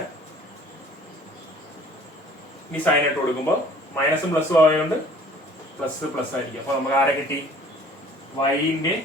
ഇനി സൈൻ ഇട്ട് കൊടുക്കുമ്പോൾ മൈനസും പ്ലസും ആയതുകൊണ്ട് പ്ലസ് പ്ലസ് ആയിരിക്കും. അപ്പൊ നമുക്ക് ആരെ കിട്ടി? വൈന്റെ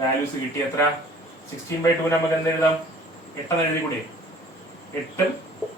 വാല്യൂസ് കിട്ടി. എത്ര? 16/2 നമുക്ക് എന്ത് എഴുതാം? 8 എന്ന് എഴുതി കൂടെ? 8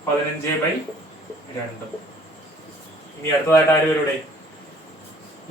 15/2. ഇനി അടുത്തതായിട്ട് ആര് വരും? ഇവിടെ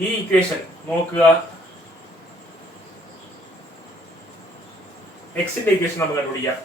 ഈ ഇക്വേഷൻ നോക്കുക. എക്സിന്റെ ഇക്വേഷൻ നമുക്ക് കണ്ടുപിടിക്കാം.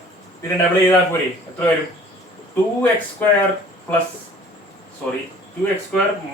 ഇതിനെ ഡബിൾ ചെയ്താൽ പോരെ? എത്ര വരും? 2x²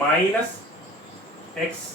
മൈനസ് എക്സ്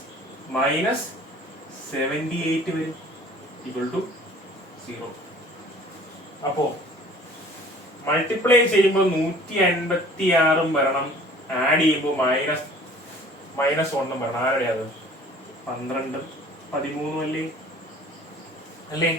മൈനസ് 78 വരും ഈക്വൽ ടു 0. അപ്പോ മൾട്ടിപ്ലൈ ചെയ്യുമ്പോൾ 156 വരണം. ആഡ് ചെയ്യുമ്പോൾ -1 വരണം. ആരുടെ അത്? 12 13 അല്ലേ?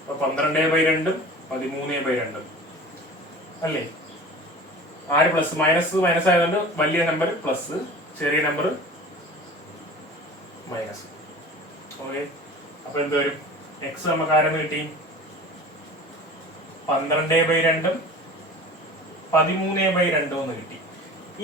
അപ്പൊ 12/2 13/2 അല്ലേ? ആര് പ്ലസ്? മൈനസ് ആയതുകൊണ്ട് വലിയ നമ്പർ പ്ലസ്, ചെറിയ നമ്പർ മൈനസ്. ഓക്കെ, അപ്പൊ എന്ത് വരും? എക്സ് നമുക്ക് ആരെന്ന് കിട്ടി? 12/2 13/2 എന്ന് കിട്ടി.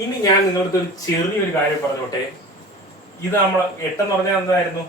ഇനി ഞാൻ നിങ്ങളുടെ ഒരു ചെറിയൊരു കാര്യം പറഞ്ഞോട്ടെ. ഇത് നമ്മൾ 8 എന്ന് പറഞ്ഞാൽ എന്തായിരുന്നു?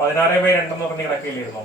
16/2 എന്ന് പറഞ്ഞ കണക്കില്ലായിരുന്നോ?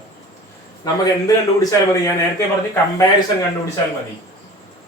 നമുക്ക് എന്ത് കണ്ടുപിടിച്ചാൽ മതി? ഞാൻ നേരത്തെ പറഞ്ഞ് കമ്പാരിസൺ കണ്ടുപിടിച്ചാൽ മതി.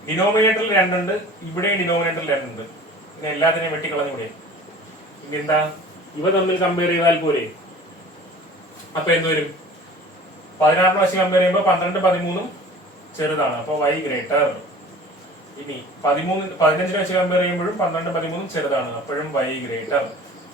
ഡിനോമിനേറ്ററിൽ 2 ഉണ്ട്, ഇവിടെ ഡിനോമിനേറ്ററിൽ 2 ഉണ്ട്. പിന്നെ എല്ലാത്തിനെയും വെട്ടിക്കളഞ്ഞൂടെ? ഇനി എന്താ? ഇവ തമ്മിൽ കമ്പയർ ചെയ്താൽ പോരെ? അപ്പൊ എന്ത് വരും? 16 വെച്ച് കമ്പയർ ചെയ്യുമ്പോൾ 12 13 ചെറുതാണ്, അപ്പൊ y ഗ്രേറ്റർ. ഇനി 15 വെച്ച് കമ്പയർ ചെയ്യുമ്പോഴും 12 13 ചെറുതാണ്, അപ്പോഴും y ഗ്രേറ്റർ.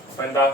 അപ്പൊ എന്താ?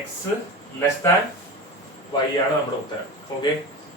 എക്സ് ലെസ് ദാൻ y ആണ് നമ്മുടെ ഉത്തരം. ഓക്കെ,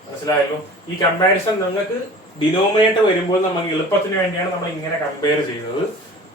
മനസ്സിലായല്ലോ? ഈ കമ്പാരിസൺ നിങ്ങൾക്ക് ഡിനോമിനേറ്റർ വരുമ്പോൾ നമുക്ക് എളുപ്പത്തിന് വേണ്ടിയാണ് നമ്മൾ ഇങ്ങനെ കമ്പയർ ചെയ്തത്.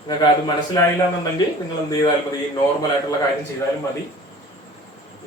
നിങ്ങൾക്ക് അത് മനസ്സിലായില്ല എന്നുണ്ടെങ്കിൽ നിങ്ങൾ എന്ത് ചെയ്താലും മതി, നോർമൽ ആയിട്ടുള്ള കാര്യം ചെയ്താലും മതി.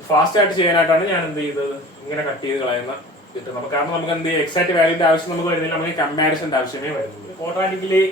ഫാസ്റ്റ് ആയിട്ട് ചെയ്യാനായിട്ടാണ് ഞാൻ എന്ത് ചെയ്തത്, ഇങ്ങനെ കട്ട് ചെയ്ത് കളയുന്ന കിട്ടുന്നത്. കാരണം നമുക്ക് എന്ത് എക്സാക്ട് വാല്യൂന്റെ ആവശ്യം നമുക്ക് വരുന്നില്ല, നമുക്ക് കമ്പാരിസന്റെ ആവശ്യമേ വരുന്നുള്ളൂ. ഓട്ടോമാറ്റിക്കലി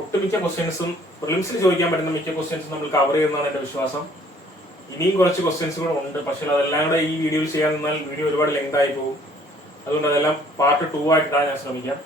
ഒട്ടുമിക്ക ക്വസ്റ്റ്യൻസും പ്രിലിംസിൽ ചോദിക്കാൻ പറ്റുന്ന മിക്ക ക്വസ്റ്റ്യൻസും നമ്മൾ കവർ ചെയ്യുന്നതാണ് എന്റെ വിശ്വാസം. ഇനിയും കുറച്ച് ക്വസ്റ്റ്യൻസ് കൂടെ ഉണ്ട്, പക്ഷെ അതെല്ലാം കൂടെ ഈ വീഡിയോയിൽ ചെയ്യാൻ നിന്നാൽ വീഡിയോ ഒരുപാട് ലെങ്ത് ആയി പോകും. അതുകൊണ്ട് അതെല്ലാം പാർട്ട് 2 ആയിട്ടാണ് ഞാൻ ശ്രമിക്കാം.